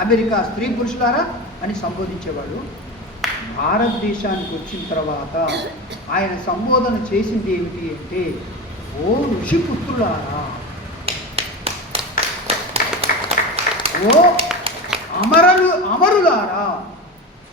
అమెరికా స్త్రీ పురుషులారా అని సంబోధించేవాడు. భారతదేశానికి వచ్చిన తర్వాత ఆయన సంబోధన చేసింది ఏమిటి అంటే, ఓ ఋషిపుత్రులారా, ఓ అమరులారా,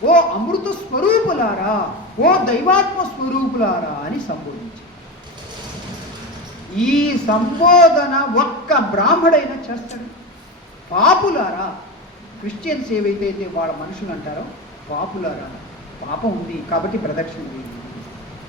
ఓ అమృత స్వరూపులారా, ఓ దైవాత్మ స్వరూపులారా అని సంబోధించారు. ఈ సంబోధన ఒక్క బ్రాహ్మడైనా చేస్తాడు. పాపులారా, క్రిస్టియన్స్ ఏవైతే వాళ్ళ మనుషులు అంటారో పాపులారా, పాపం ఉంది కాబట్టి ప్రదక్షిణ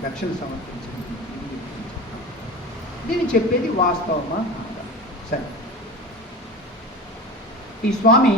దక్షిణ సమర్పించింది. దీన్ని చెప్పేది వాస్తవమా కాదా? సరే, ఈ స్వామి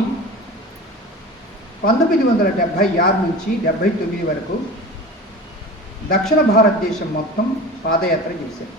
1976 నుంచి 79 వరకు దక్షిణ భారతదేశం మొత్తం పాదయాత్ర చేశారు.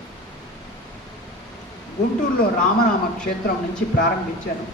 గుంటూరులో రామనామ క్షేత్రం నుంచి ప్రారంభించాను.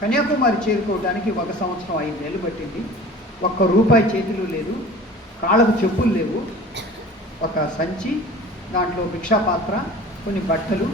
కన్యాకుమారి చేరుకోవడానికి 1 సంవత్సరం 5 నెలలు పట్టింది. ₹1 చేతిలో లేదు, కాళ్ళకు చెప్పులు లేవు, ఒక సంచి, దాంట్లో భిక్షాపాత్ర, కొన్ని బట్టలు,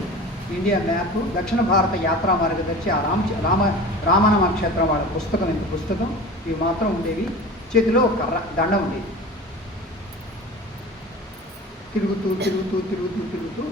ఇండియా మ్యాప్, దక్షిణ భారత యాత్రా మార్గదర్శి, ఆ రామనామ క్షేత్రం వాళ్ళ పుస్తకం, ఇంత పుస్తకం, ఇవి మాత్రం ఉండేవి. చేతిలో ఒక కర్ర, దండ ఉండేది. తిరుగుతూ తిరుగుతూ తిరుగుతూ తిరుగుతూ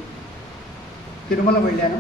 తిరుమల వెళ్ళాను.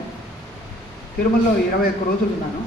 తిరుమలలో 21 రోజులు ఉన్నాను.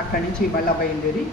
అక్కడి నుంచి మళ్ళా బయలుదేరి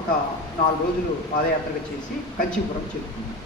ఒక 4 రోజులు పాదయాత్రగా చేసి కంచీపురం చేరుకున్నాను.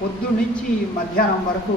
పొద్దున్న నుంచి మధ్యాహ్నం వరకు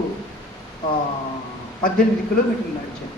18 కిలోమీటర్లు నడిచాను.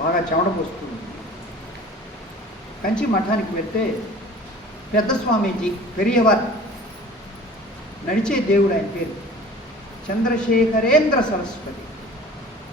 బాగా చెమట పోస్తుంది. కంచి మఠానికి వెళ్తే పెద్ద స్వామీజీ పెరియవర్, నడిచే దేవుడు, ఆయన పేరు చంద్రశేఖరేంద్ర సరస్వతి,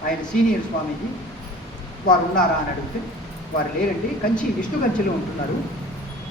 ఆయన సీనియర్ స్వామీజీ. వారు ఉన్నారా అని అడిగితే వారు లేరండి, కంచి విష్ణు కంచిలో ఉంటున్నారు,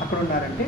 అక్కడ ఉన్నారంటే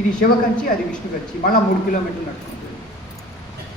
ఇది శివకంచి, అది విష్ణు కంచి, మళ్ళీ 3 కిలోమీటర్లు నడుచుకుంటుంది.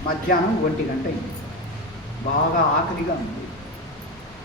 మధ్యాహ్నం 1 గంట అయింది. బాగా ఆకలిగా ఉంది.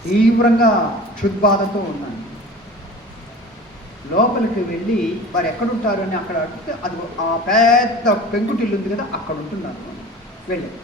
తీవ్రంగా క్షుద్బాధతో ఉన్నాను. లోపలికి వెళ్ళి వారు ఎక్కడుంటారు అని అక్కడ అడిగితే, అది ఆ పెద్ద పెంకుటిల్లు ఉంది కదా, అక్కడ ఉంటున్నారు. వెళ్ళాను.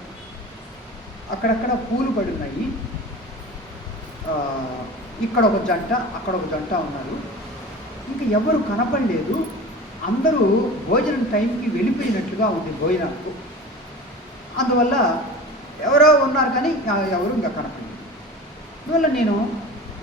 అక్కడక్కడ పూలు పడి ఉన్నాయి. ఇక్కడ ఒక జంట, అక్కడ ఒక జంట ఉన్నారు. ఇంకా ఎవరు కనపడలేదు. అందరూ భోజనం టైంకి వెళ్ళిపోయినట్లుగా ఉంది భోజనాలకు. అందువల్ల ఎవరో ఉన్నారు కానీ ఎవరు ఇంకా కనపడలేదు. అందువల్ల నేను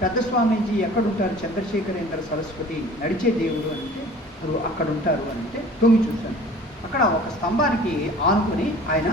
పెద్ద స్వామీజీ ఎక్కడుంటారు, చంద్రశేఖరేంద్ర సరస్వతి నడిచే దేవుడు అంటే అక్కడ ఉంటారు అంటే తొంగి చూశాను. అక్కడ ఒక స్తంభానికి ఆనుకొని ఆయన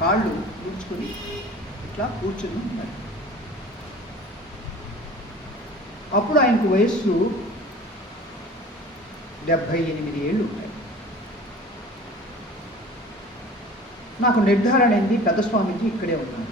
కాళ్ళు కూర్చుకొని ఇట్లా కూర్చుని ఉన్నారు. అప్పుడు ఆయనకు వయస్సు 78 ఏళ్ళు ఉంటాయి. నాకు నిర్ధారణ అయింది, పెద్ద స్వామీజీ ఇక్కడే ఉన్నారు.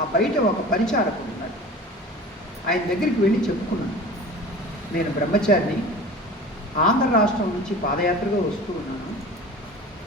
ఆ బయట ఒక పరిచారకుడు ఉన్నాడు. ఆయన దగ్గరికి వెళ్ళి చెప్పుకున్నాను, నేను బ్రహ్మచారిని, ఆంధ్ర రాష్ట్రం నుంచి పాదయాత్రగా వస్తూ ఉన్నాను.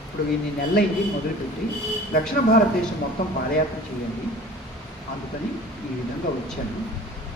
ఇప్పుడు ఇన్ని నెలలైంది మొదలుపెట్టి, దక్షిణ భారతదేశం మొత్తం పాదయాత్ర చేయండి, అందుకని ఈ విధంగా వచ్చాను.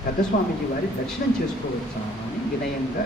పెద్ద స్వామీజీ వారి దర్శనం చేసుకోవచ్చా అని వినయంగా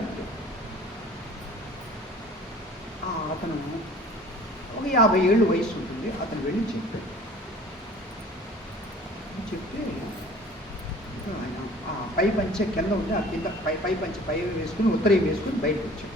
అతను ఒక 50 ఏళ్ళు వయసు ఉంటుంది. అతను వెళ్ళి చెప్పాడు. చెప్తే ఆయన ఆ పై పంచె కింద ఉంది, ఆ కింద పై పంచె పై వేసుకుని ఉత్తరీయం వేసుకుని బయటకు వచ్చాడు.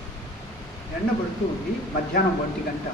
ఎండ పడుతూ ఉంది. మధ్యాహ్నం 1 గంట.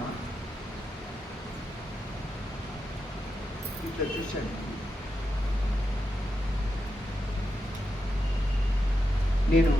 ఇట్లా చూశాడు. నేను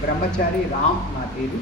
బ్రహ్మచారి రామ్ నా పేరు.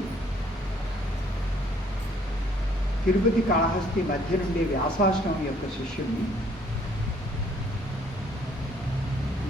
తిరుపతి కాళహస్తి మధ్య నుండి వ్యాసాశ్రమం యొక్క శిష్యుడిని.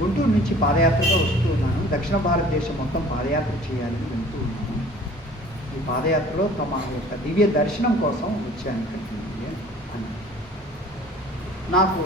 గుంటూరు నుంచి పాదయాత్రగా వస్తూ ఉన్నాను. దక్షిణ భారతదేశం మొత్తం పాదయాత్ర చేయాలని వెళ్తూ ఉన్నాను. ఈ పాదయాత్రలో తమ యొక్క దివ్య దర్శనం కోసం వచ్చాను ఇక్కడికి అని. నాకు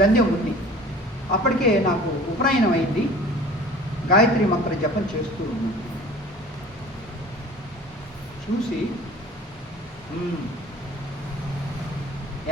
జన్యం ఉంది. అప్పటికే నాకు ఉపనయనం అయింది. గాయత్రి మంత్ర జపం చేస్తూ ఉన్నాను. చూసి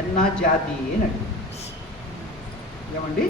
ఎన్నా జాతి అని అడిగి, ఏమండి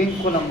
ఏం కులం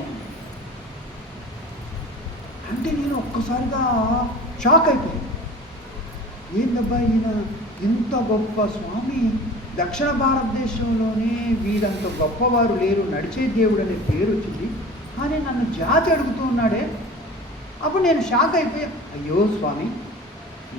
అంటే నేను ఒక్కసారిగా షాక్ అయిపోయాను. ఏందబ్బా ఈయన ఇంత గొప్ప స్వామి దక్షిణ భారతదేశంలోనే వీరంత గొప్పవారు లేరు, నడిచే దేవుడు అనే పేరు వచ్చింది, కానీ నన్ను జాతి అడుగుతూ ఉన్నాడే. అప్పుడు నేను షాక్ అయిపోయా, అయ్యో స్వామి,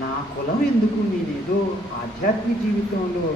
నా కులం ఎందుకు, నేనేదో ఆధ్యాత్మిక జీవితంలో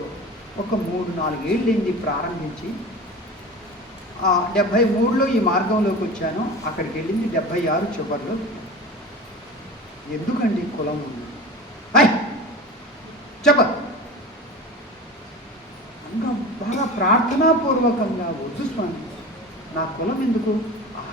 ఒక 3-4 ఏళ్ళైంది ప్రారంభించి, 73లో ఈ మార్గంలోకి వచ్చాను, అక్కడికి వెళ్ళింది 76 చివరిలో. ఎందుకండి కులం చెప్ప బాగా ప్రార్థనాపూర్వకంగా, వద్దు స్వామి, నా కులం ఎందుకు,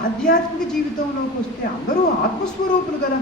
ఆధ్యాత్మిక జీవితంలోకి వస్తే అందరూ ఆత్మస్వరూపులు కదా.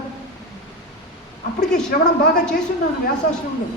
అప్పటికే శ్రవణం బాగా చేస్తున్నాను వ్యాసాశ్రమంలో,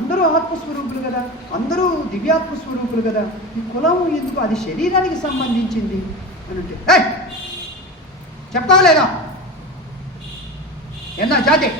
అందరూ ఆత్మస్వరూపులు కదా, అందరూ దివ్యాత్మస్వరూపులు కదా, ఈ కులం ఎందుకు, అది శరీరానికి సంబంధించింది అని అంటే, చెప్తా లేదా ఎన్నా జాతి.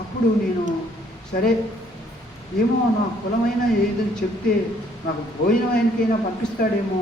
అప్పుడు నేను సరే ఏమో నా కులమైన ఏదని చెప్తే నాకు భోజనం ఆయనకైనా పంపిస్తాడేమో,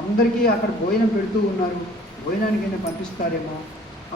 అందరికీ అక్కడ భోజనం పెడుతూ ఉన్నారు, భోజనానికైనా పంపిస్తారేమో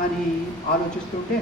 అని ఆలోచిస్తుంటే,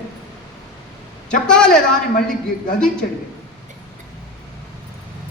చెప్తావా లేదా అని మళ్ళీ గదించండి.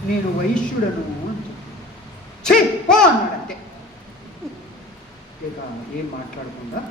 నేను వైశ్యుడను అని చెప్పో అన్నాడు అంతే. ఇక ఏం మాట్లాడకుండా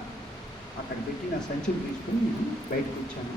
అక్కడ పెట్టి నా సంచులు తీసుకుని నేను బయటకు వచ్చాను.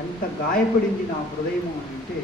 ఎంత గాయపడింది నా హృదయం అంటే,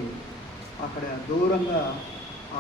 అక్కడ దూరంగా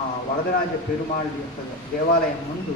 ఆ వరదరాజ పెరుమాళ్ యొక్క దేవాలయం ముందు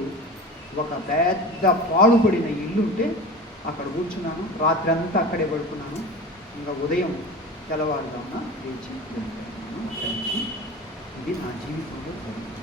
ఒక పెద్ద పాడుపడిన ఇల్లు ఉంటే అక్కడ కూర్చున్నాను. రాత్రి అంతా అక్కడే పడుకున్నాను. ఇంకా ఉదయం తెల్లవారుదామున లేచి కలిసి, ఇది నా జీవితంలో జరిగింది.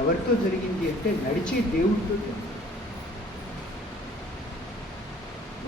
ఎవరితో జరిగింది అంటే నడిచే దేవుడితో జరిగింది.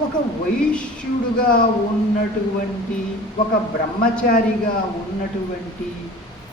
ఒక వైశ్యుడుగా ఉన్నటువంటి, ఒక బ్రహ్మచారిగా ఉన్నటువంటి,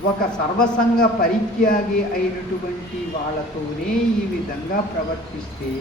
ఒక సర్వసంగ పరిత్యాగి అయినటువంటి వాళ్ళతోనే ఈ విధంగా ప్రవర్తిస్తే,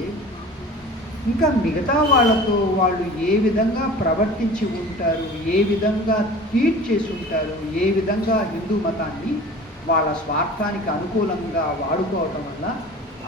ఇంకా మిగతా వాళ్ళతో వాళ్ళు ఏ విధంగా ప్రవర్తించి ఉంటారు, ఏ విధంగా ట్రీట్ చేసి ఉంటారు, ఏ విధంగా హిందూ మతాన్ని వాళ్ళ స్వార్థానికి అనుకూలంగా వాడుకోవటం వల్ల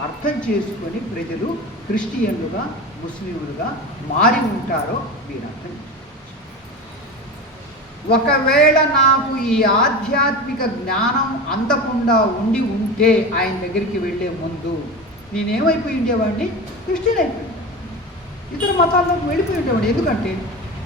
అర్థం చేసుకొని ప్రజలు క్రిస్టియన్లుగా, ముస్లింలుగా మారి ఉంటారో మీరు అర్థం. ఒకవేళ నాకు ఈ ఆధ్యాత్మిక జ్ఞానం అందకుండా ఉంటే ఆయన దగ్గరికి వెళ్ళే ముందు నేనేమైపోయి ఉండేవాడిని, క్రిస్టియన్ అయిపోయింది, ఇతర మతాల్లోకి వెళ్ళిపోయి ఉండేవాడిని. ఎందుకంటే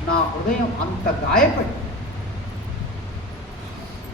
నా హృదయం అంత గాయపడి,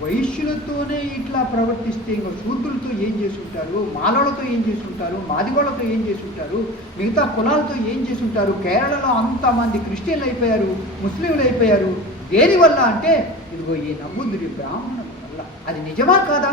వైశ్యులతోనే ఇట్లా ప్రవర్తిస్తే ఇంకా శూద్రులతో ఏం చేసి ఉంటారు, మాలలతో ఏం చేసి ఉంటారు, మాదిగోళ్ళతో ఏం చేసి ఉంటారు, మిగతా కులాలతో ఏం చేసి ఉంటారు. కేరళలో అంతమంది క్రిస్టియన్లు అయిపోయారు, ముస్లింలు అయిపోయారు. దేనివల్ల అంటే ఇదిగో ఈ నమ్ముదురి బ్రాహ్మణం వల్ల. అది నిజమా కాదా?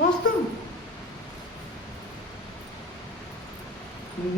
వాస్తవం.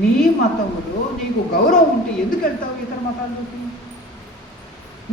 నీ మతంలో నీకు గౌరవం ఉంటే ఎందుకు వెళ్తావు ఇతర మతాల్లోకి?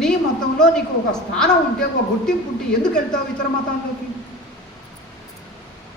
నీ మతంలో నీకు ఒక స్థానం ఉంటే, ఒక గుర్తింపు ఉంటే ఎందుకు వెళ్తావు ఇతర మతాల్లోకి?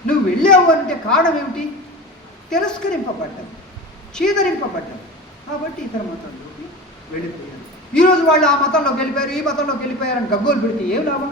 నువ్వు వెళ్ళావు అంటే కారణం ఏమిటి? తిరస్కరింపబడ్డావు, చీదరింపబడ్డావు. కాబట్టి ఇతర మతాల్లోకి వెళ్ళిపోయారు. ఈరోజు వాళ్ళు ఆ మతంలోకి వెళ్ళిపోయారు, ఈ మతంలోకి వెళ్ళిపోయారని గగ్గోలు పెడితే ఏం లాభం?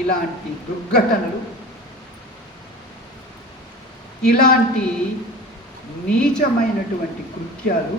ఇలాంటి దుర్ఘటనలు, ఇలాంటి నీచమైనటువంటి కృత్యాలు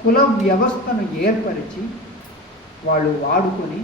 కుల వ్యవస్థను ఏర్పరిచి వాళ్ళు వాడుకొని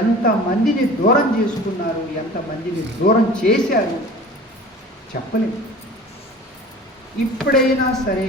ఎంతమందిని దూరం చేసుకున్నారు, ఎంతమందిని దూరం చేశారు చెప్పలేము. ఇప్పుడైనా సరే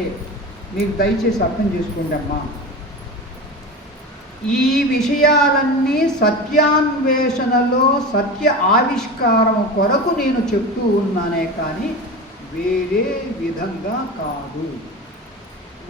మీరు దయచేసి అర్థం చేసుకోండి అమ్మా. ఈ విషయాలన్నీ సత్యాన్వేషణలో, సత్య ఆవిష్కారం కొరకు నేను చెప్తూ ఉన్నానే కానీ వేరే విధంగా కాదు.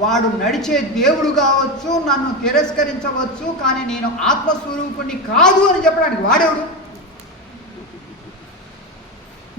వాడు నడిచే దేవుడు కావచ్చు, నన్ను తిరస్కరించవచ్చు, కానీ నేను ఆత్మస్వరూపుణ్ణి కాదు అని చెప్పడానికి వాడేవుడు?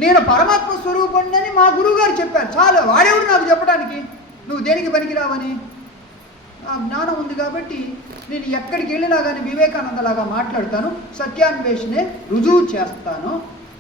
నేను పరమాత్మ స్వరూపుణ్ణి అని మా గురువు గారు చెప్పారు, చాలు. వాడేవుడు నాకు చెప్పడానికి నువ్వు దేనికి పనికిరావని? ఆ జ్ఞానం ఉంది కాబట్టి నేను ఎక్కడికి వెళ్ళినా కానీ వివేకానందలాగా మాట్లాడతాను, సత్యాన్వేషణే రుజువు చేస్తాను,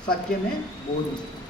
సత్యమే బోధిస్తాను.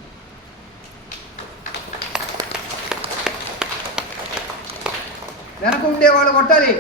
వెనక ఉండేవాళ్ళు కొట్టాలి.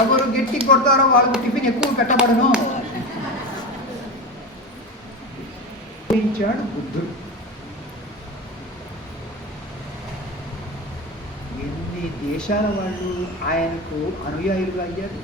ఎవరు గట్టి కొడతారో వాళ్ళకు టిఫిన్ ఎక్కువ పెట్టబడను. బుద్ధుడు దేశాల వాళ్ళు ఆయనకు అనుయాయులుగా అయ్యారు?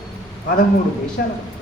13 దేశాల వాళ్ళు.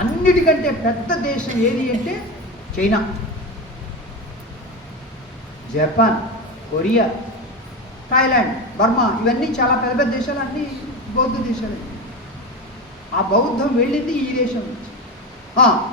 అన్నిటికంటే పెద్ద దేశం ఏది అంటే China, Japan, Korea, Thailand, Burma, ఇవన్నీ చాలా పెద్ద పెద్ద దేశాలు, అన్నీ బౌద్ధ దేశాలు. ఆ బౌద్ధం వెళ్ళింది ఈ దేశం నుంచి.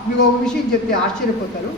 మీకు ఒక విషయం చెప్తే ఆశ్చర్యపోతారు.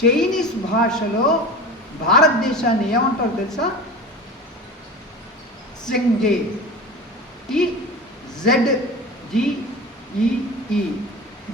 చైనీస్ భాషలో భారతదేశాన్ని ఏమంటారు తెలుసా? జెంగే, TZGEE,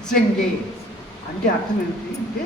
జెంగే అంటే అర్థం ఏమిటి అంటే,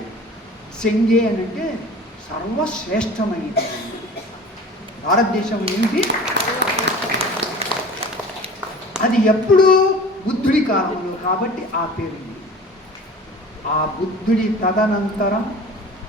జెంగే అని అంటే సర్వశ్రేష్టమైనది. భారతదేశం ఏమిటి? అది ఎప్పుడు? బుద్ధుడి కాలంలో, కాబట్టి ఆ పేరు. ఆ బుద్ధుడి తదనంతరం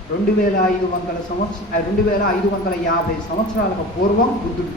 2550 సంవత్సరాలకు పూర్వం బుద్ధుడు.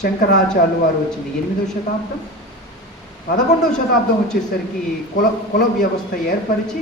శంకరాచార్యులు వారు వచ్చింది 8వ శతాబ్దం. 11వ శతాబ్దం వచ్చేసరికి కుల వ్యవస్థ ఏర్పరిచి,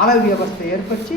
ఆలయ వ్యవస్థ ఏర్పరిచి,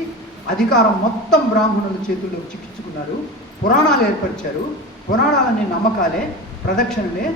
అధికారం మొత్తం బ్రాహ్మణుల చేతుల్లో చిక్కించుకున్నారు. పురాణాలు ఏర్పరిచారు. పురాణాలన్నీ నమ్మకాలే, ప్రదక్షిణలే.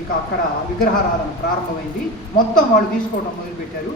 ఇక అక్కడ విగ్రహారాధన ప్రారంభమైంది. మొత్తం వాళ్ళు తీసుకోవడం మొదలుపెట్టారు.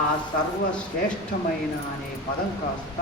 ఆ సర్వశ్రేష్టమైన అనే పదం కాస్త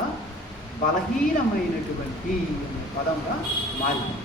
బలహీనమైనటువంటి అనే పదంగా మారింది.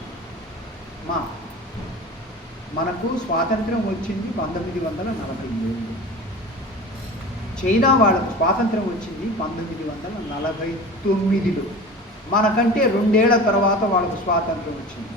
మనకు స్వాతంత్రం వచ్చింది 1947. చైనా వాళ్ళకు స్వాతంత్రం వచ్చింది 1949లో. మనకంటే 2 ఏళ్ల తర్వాత వాళ్ళకు స్వాతంత్రం వచ్చింది.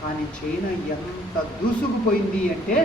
కానీ చైనా ఎంత దూసుకుపోయింది అంటే,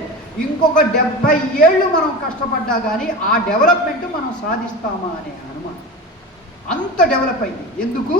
ఇంకొక 70 ఏళ్ళు మనం కష్టపడ్డా కానీ ఆ డెవలప్మెంట్ మనం సాధిస్తామా అనే అనుమానం. అంత డెవలప్ అయింది. ఎందుకు?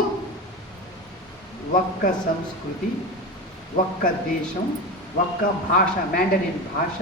ఒక్క సంస్కృతి, ఒక్క దేశం, ఒక్క భాష, మ్యాండరిన్ భాష,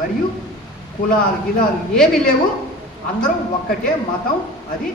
మరియు కులాలు గిలాలు ఏమీ లేవు. అందరం ఒక్కటే మతం, అది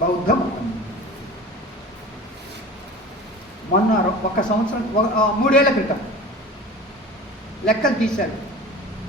బౌద్ధ మతం. మొన్న 1 సంవత్సరం 3 ఏళ్ల క్రితం లెక్కలు తీశారు.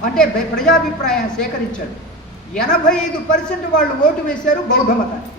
అంటే ప్రజాభిప్రాయాన్ని సేకరించారు. 85% వాళ్ళు ఓటు వేశారు బౌద్ధ మతాన్ని.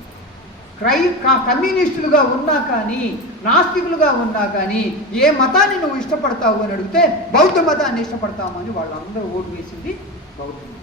కమ్యూనిస్టులుగా ఉన్నా కానీ, నాస్తికులుగా ఉన్నా కానీ, ఏ మతాన్ని నువ్వు ఇష్టపడతావు అని అడిగితే బౌద్ధ మతాన్ని ఇష్టపడతామని వాళ్ళందరూ ఓటు వేసింది బౌద్ధ మతం.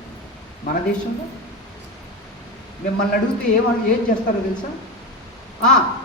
మన దేశంలో మిమ్మల్ని అడిగితే ఏం చేస్తారో తెలుసా?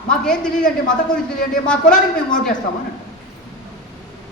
మాకేం తెలియదండి, మత గురించి తెలియదండి, మా కులానికి మేము ఓటు వేస్తామని అంటారు.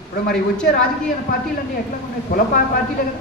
ఇప్పుడు మరి వచ్చే రాజకీయ పార్టీలన్నీ ఎట్లా ఉన్నాయి? కుల పార్టీలే కదా,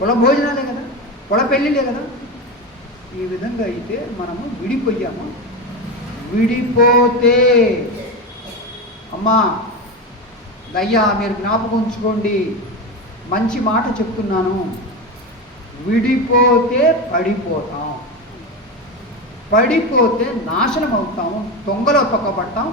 కుల భోజనాలే కదా, కుల పెళ్ళిళ్ళే కదా. ఈ విధంగా అయితే మనము విడిపోయాము. విడిపోతే అమ్మా దయ్యా మీరు జ్ఞాపకం ఉంచుకోండి, మంచి మాట చెప్తున్నాను. విడిపోతే పడిపోతాం, పడిపోతే నాశనం అవుతాము, తొంగలో తొక్కబడతాం,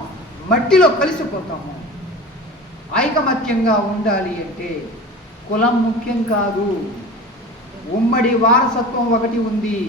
మట్టిలో కలిసిపోతాము. ఐకమత్యంగా ఉండాలి అంటే కులం ముఖ్యం కాదు, ఉమ్మడి వారసత్వం ఒకటి ఉంది.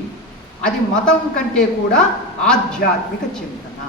అది మతం కంటే కూడా ఆధ్యాత్మిక చింతన.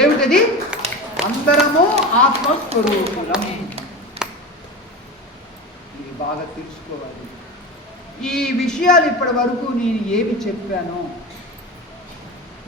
ఏమిటది? అందరము ఆత్మస్వరూపులం. ఇది బాగా తెలుసుకోవాలి. ఈ విషయాలు ఇప్పటి వరకు నేను ఏమి చెప్పానో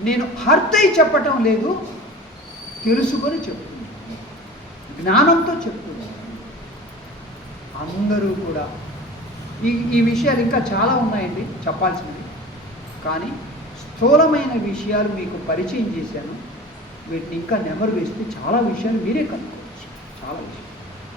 నేను హర్తై చెప్పటం లేదు, తెలుసుకొని చెప్తున్నాను, జ్ఞానంతో చెప్తున్నాను. అందరూ కూడా ఈ విషయాలు ఇంకా చాలా ఉన్నాయండి చెప్పాల్సినవి. కానీ స్థూలమైన విషయాలు మీకు పరిచయం చేశాను. వీటిని ఇంకా నెమరు వేస్తే చాలా విషయాలు మీరే కనుక్కోవచ్చు. చాలా విషయాలు.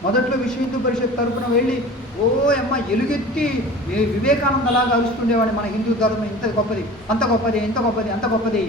మొదట్లో విశ్వ హిందూ పరిషత్ తరఫున వెళ్ళి ఎలుగెత్తి వివేకానందలాగా అరుస్తుండేవాడిని, మన హిందూ ధర్మం ఇంత గొప్పది, అంత గొప్పది, ఇంత గొప్పది, అంత గొప్పది,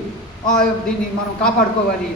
దీన్ని మనం కాపాడుకోవాలి.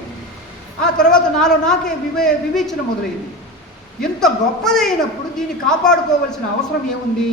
ఆ తర్వాత నాలో నాకే వివేచన మొదలైంది. ఇంత గొప్పదైనప్పుడు దీన్ని కాపాడుకోవాల్సిన అవసరం ఏముంది?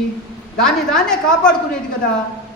దాన్నే కాపాడుకునేది కదా.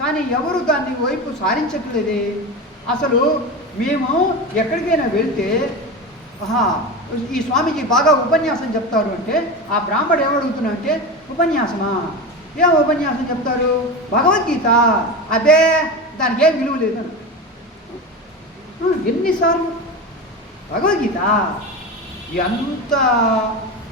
కానీ ఎవరు దాన్ని వైపు సారించట్లేదే. అసలు మేము ఎక్కడికైనా వెళ్తే ఈ స్వామీజీ బాగా ఉపన్యాసం చెప్తారు అంటే ఆ బ్రాహ్మడు ఏమడుగుతున్నా అంటే, ఉపన్యాసమా? ఏం ఉపన్యాసం చెప్తారు? భగవద్గీత. అదే దానికి ఏం విలువ లేదని. ఎన్నిసార్లు భగవద్గీత?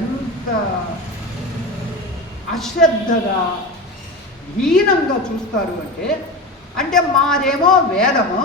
ఎంత అశ్రద్ధగా హీనంగా చూస్తారు అంటే మాదేమో వేదము,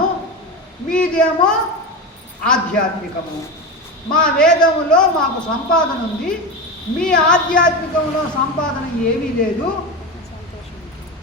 మీదేమో ఆధ్యాత్మికము. మా వేదంలో మాకు సంపాదన ఉంది, మీ ఆధ్యాత్మికంలో సంపాదన ఏమీ లేదు.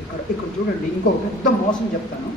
ఇక్కడ చూడండి, ఇంకో పెద్ద మోసం చెప్తాను.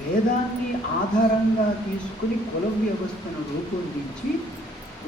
వేదాన్ని ఆధారంగా తీసుకుని కుల వ్యవస్థను రూపొందించి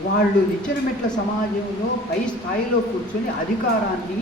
వాళ్ళు నిచ్చెనమెట్ల సమాజంలో పై స్థాయిలో కూర్చొని అధికారాన్ని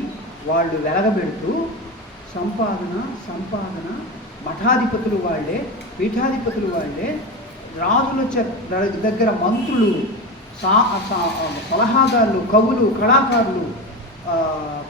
వాళ్ళు వెలగబెడుతూ సంపాదన మఠాధిపతులు వాళ్ళే, పీఠాధిపతులు వాళ్ళే, రాజుల దగ్గర మంత్రులు, సలహాదారులు, కవులు, కళాకారులు,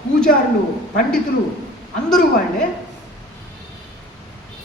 పూజారులు, పండితులు అందరూ వాళ్ళే.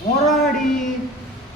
పోరాడి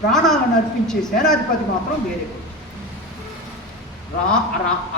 ప్రాణాలను అర్పించే సేనాధిపతి మాత్రం వేరే.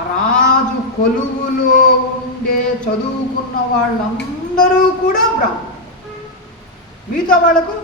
రాజు కొలువులో ఉండే చదువుకున్న వాళ్ళందరూ కూడా బ్రాహ్మణులు. మిగతా వాళ్లకు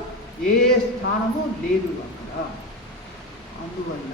ఏ స్థానము లేదు అక్కడ. అందువల్ల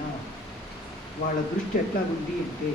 వాళ్ళ దృష్టి ఎట్లాగుంది అంటే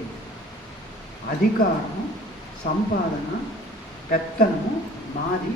అధికారం, సంపాదన, పెత్తనము మాది.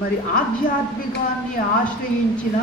మరి ఆధ్యాత్మికాన్ని ఆశ్రయించిన,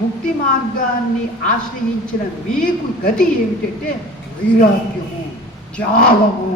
ముక్తి మార్గాన్ని ఆశ్రయించిన మీకు గతి ఏమిటంటే వైరాగ్యము, త్యాగము,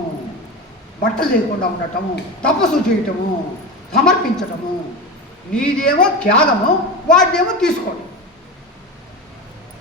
బట్ట లేకుండా ఉండటము, తపస్సు చేయటము, సమర్పించటము. నీదేమో త్యాగము, వాడిదేమో తీసుకోవడం.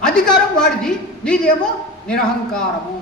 అధికారం వాడిది, నీదేమో నిరహంకారము,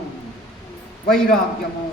వైరాగ్యము,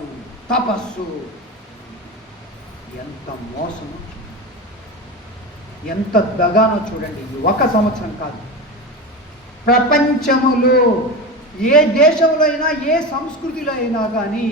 తపస్సు. ఎంత మోసము, ఎంత దగానో చూడండి. 1 సంవత్సరం కాదు, ప్రపంచములో ఏ దేశంలో అయినా, ఏ సంస్కృతిలో అయినా కానీ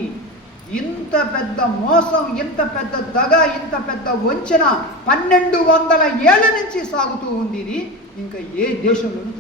ఇంత పెద్ద మోసం, ఇంత పెద్ద దగ, ఇంత పెద్ద వంచన 1200 ఏళ్ల నుంచి సాగుతూ ఉంది. ఇది ఇంకా ఏ దేశంలోనూ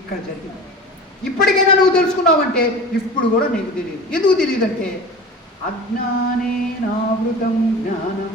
ఇక్కడ జరిగింది. ఇప్పటికైనా నువ్వు తెలుసుకున్నావంటే ఇప్పుడు కూడా నీకు తెలియదు. ఎందుకు తెలియదంటే అజ్ఞానేనావృతం జ్ఞానం.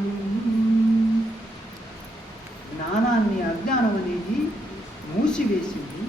జ్ఞానాన్ని అజ్ఞానం అనేది మూసివేసింది.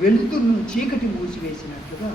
వెలుతురును చీకటి మూసివేసినట్లుగా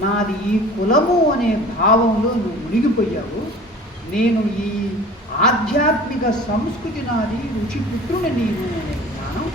నాది ఈ కులము అనే భావంలో నువ్వు మునిగిపోయావు. నేను ఈ ఆధ్యాత్మిక సంస్కృతి నాది, ఋషిపుత్రుని నేను అనే జ్ఞానం.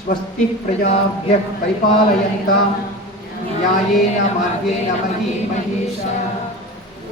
స్వస్తి ప్రజాభ్యః పరిపాలయంతాం న్యాయేన మార్గేణ మహీమహీషాః.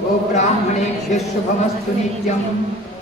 ఓ బ్రాహ్మణేభ్యః శుభమస్తు నిత్యం.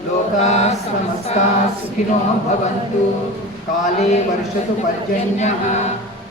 లోకాః సమస్తాః సుఖినో భవంతు. కాలే వర్షతు పర్జన్యః.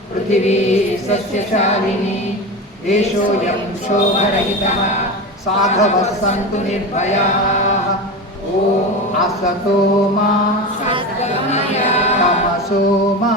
పృథివీ సస్యశాలినీ. దేశోऽयं శోభరహితः. సాధవः సంతు నిర్భయాः. ఓం అసతో మా తమసో మా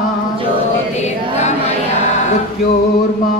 మృత్యోర్మా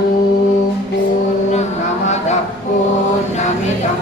ఓం పూర్ణమదః పూర్ణమిదం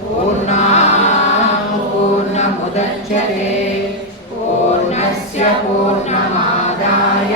పూర్ణాత్ పూర్ణముదచ్యతే పూర్ణస్య పూర్ణమాదాయ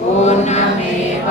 పూర్ణమేవావశిష్యతే.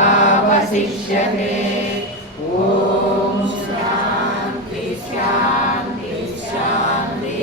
ఓం శాంతి శాంతి శాంతి.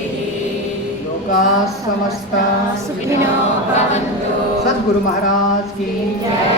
లోకాః సమస్తాః సుఖినో భవంతు. సద్గురు మహారాజ్ की जय.